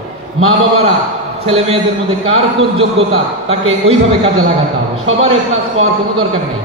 মা বাবারা ছেলে মেয়েদের মধ্যে কার কোন যোগ্যতা তাকে ওইভাবে কাজে লাগাতে হবে। সবার এ প্লাস পাওয়ার কোনো দরকার নেই।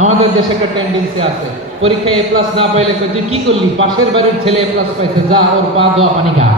আমাদের দেশে একটা টেন্ডেন্সি আছে, পরীক্ষায় এ প্লাস না পাইলে তুই কি করলি, পাশের বাড়ির ছেলে এ প্লাস পাইছে, যা ওর পা ধোয়া পানি খা।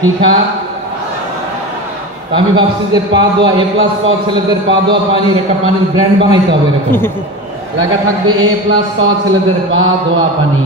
কি খা? আমি ভাবছি যে পা ধোয়া, এ প্লাস পাওয়া ছেলেদের পা ধোয়া পানির একটা পানির ব্র্যান্ড বানাইতে হবে, এরকম লেখা থাকবে এ প্লাস পাওয়া ছেলেদের পা ধোয়া পানি।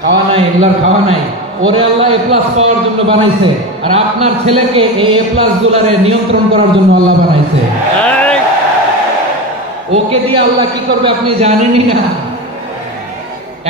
খাওয়া নাই, এগুলার খাওয়া নাই। ওরে আল্লাহ এ প্লাস পাওয়ার জন্য বানাইছে, আর আপনার ছেলেকে এই এ প্লাস গুলারে নিয়ন্ত্রণ করার জন্য আল্লাহ বানাইছে। ওকে দিয়ে আল্লাহ কি করবে আপনি জানেনই না।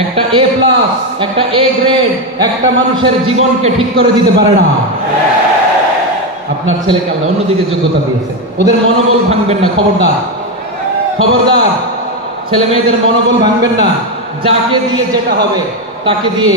একটা এ প্লাস, একটা এ গ্রেড একটা মানুষের জীবনকে ঠিক করে দিতে পারে না। আপনার ছেলেকে আল্লাহ অন্যদিকে যোগ্যতা দিয়েছে। ওদের মনোবল ভাঙবেন না, খবরদার, খবরদার। ছেলে মেয়েদের মনোবল ভাঙবেন না। যাকে দিয়ে যেটা হবে তাকে দিয়ে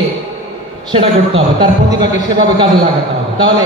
সেটা করতে হবে, তার প্রতিভাকে সেভাবে কাজে লাগাতে হবে। তাহলে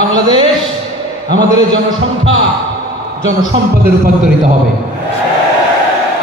বাংলাদেশ আমাদের এই জনসংখ্যা জনসম্পদে রূপান্তরিত হবে।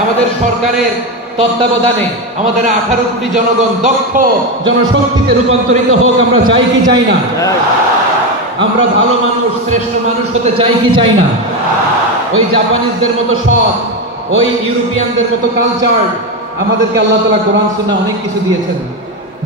আমাদের সরকারের তত্ত্বাবধানে আমাদের 18 কোটি জনগণ দক্ষ জনশক্তিতে রূপান্তরিত হোক, আমরা চাই কি চাই না? আমরা ভালো মানুষ, শ্রেষ্ঠ মানুষ হতে চাই কি চাই না? ওই জাপানিজদের মতো সৎ, ওই ইউরোপিয়ানদের মতো কালচার আমাদেরকে আল্লাহ তাআলা কোরআন সুন্নাহ অনেক কিছু দিয়েছেন।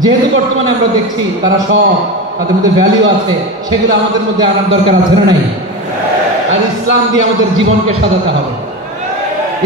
যেহেতু বর্তমানে আমরা দেখছি তারা সৎ, তাদের মধ্যে ভ্যালু আছে, সেগুলো আমাদের মধ্যে আনার দরকার আছে না নাই? আর ইসলাম দিয়ে আমাদের জীবনকে সাজাতে হবে,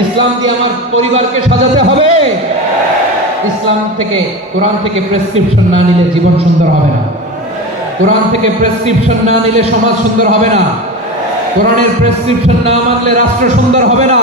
ইসলাম দিয়ে আমার পরিবারকে সাজাতে হবে। ইসলাম থেকে, কোরআন থেকে প্রেসক্রিপশন না নিলে জীবন সুন্দর হবে না। কোরআন থেকে প্রেসক্রিপশন না নিলে সমাজ সুন্দর হবে না। কোরআনের প্রেসক্রিপশন না মানলে রাষ্ট্র সুন্দর হবে না।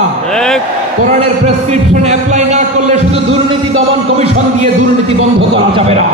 কোরআনের প্রেসক্রিপশন অ্যাপ্লাই না করলে শুধু দুর্নীতি দমন কমিশন দিয়ে দুর্নীতি বন্ধ করা যাবে না।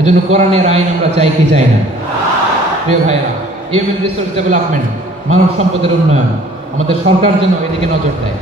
এজন্য কোরআনের আইন আমরা চাই কি চাই না? প্রিয় ভাইরা, হিউম্যান রিসোর্স ডেভেলপমেন্ট, মানব সম্পদের উন্নয়ন, আমাদের সরকার যেন এদিকে নজর দেয়।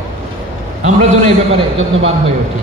আমরা যেন এই ব্যাপারে যত্নবান হয়ে উঠি।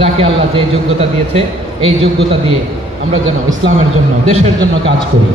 যাকে আল্লাহ যে যোগ্যতা দিয়েছে, এই যোগ্যতা দিয়ে আমরা যেন ইসলামের জন্য, দেশের জন্য কাজ করি।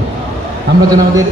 আমরা যেন আমাদের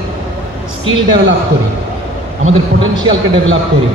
স্কিল ডেভেলপ করি, আমাদের পটেনশিয়ালকে ডেভেলপ করি।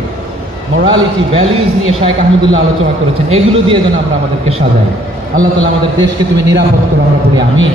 মোরালিটি, ভ্যালিউজ নিয়ে শায়েখ আহমদুল্লাহ আলোচনা করেছেন, এগুলো দিয়ে যেন আমরা আমাদেরকে সাজাই। আল্লাহ তাআলা আমাদের দেশকে তুমি নিরাপদ করো, আমরা বলি আমিন।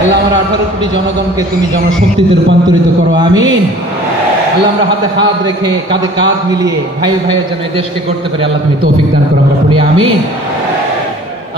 আল্লাহ আমরা 18 কোটি জনগণকে তুমি জনশক্তিতে রূপান্তরিত করো, আমিন। আল্লাহ আমরা হাতে হাত রেখে, কাঁধে কাঁধ মিলিয়ে ভাই ভাইয়ের যেন এই দেশকে করতে পারি, আল্লাহ তুমি তৌফিক দান করো, আমরা বলি আমিন।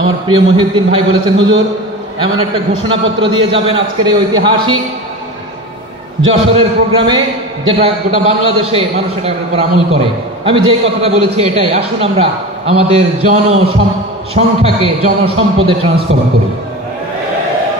আমার প্রিয় মহিউদ্দিন ভাই বলেছেন, হুজুর এমন একটা ঘোষণাপত্র দিয়ে যাবেন আজকের এই ঐতিহাসিক যশোরের প্রোগ্রামে, যেটা গোটা বাংলাদেশে মানুষ এটার উপর আমল করে। আমি যেই কথাটা বলেছি এটাই, আসুন আমরা আমাদের জনসংখ্যাকে জনসম্পদে ট্রান্সফর্ম করি।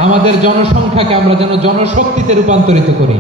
আমাদের জনসংখ্যাকে আমরা যেন জনশক্তিতে রূপান্তরিত করি।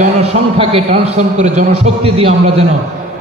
জনসংখ্যাকে ট্রান্সফর্ম করে জনশক্তি দিয়ে আমরা যেন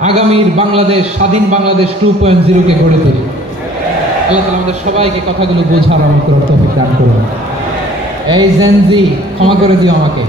আগামীর বাংলাদেশ, স্বাধীন বাংলাদেশ 2.0 কে গড়ে তুলি। আল্লাহ তাআলা আমাদের সবাইকে কথাগুলো বোঝার আমল করার তৌফিক দান করুন। এই জেনজি, ক্ষমা করে দিও আমাকে।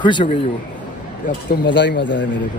खुश हो गई वो, अब तो मज़ा ही मज़ा है मेरे को।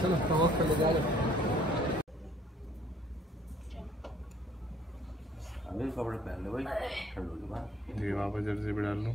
चलो ले जा लो। कपड़े पहन लो भाई, ठंड होगी बाहर। जी वहाँ पर जर्सी भी डाल लो।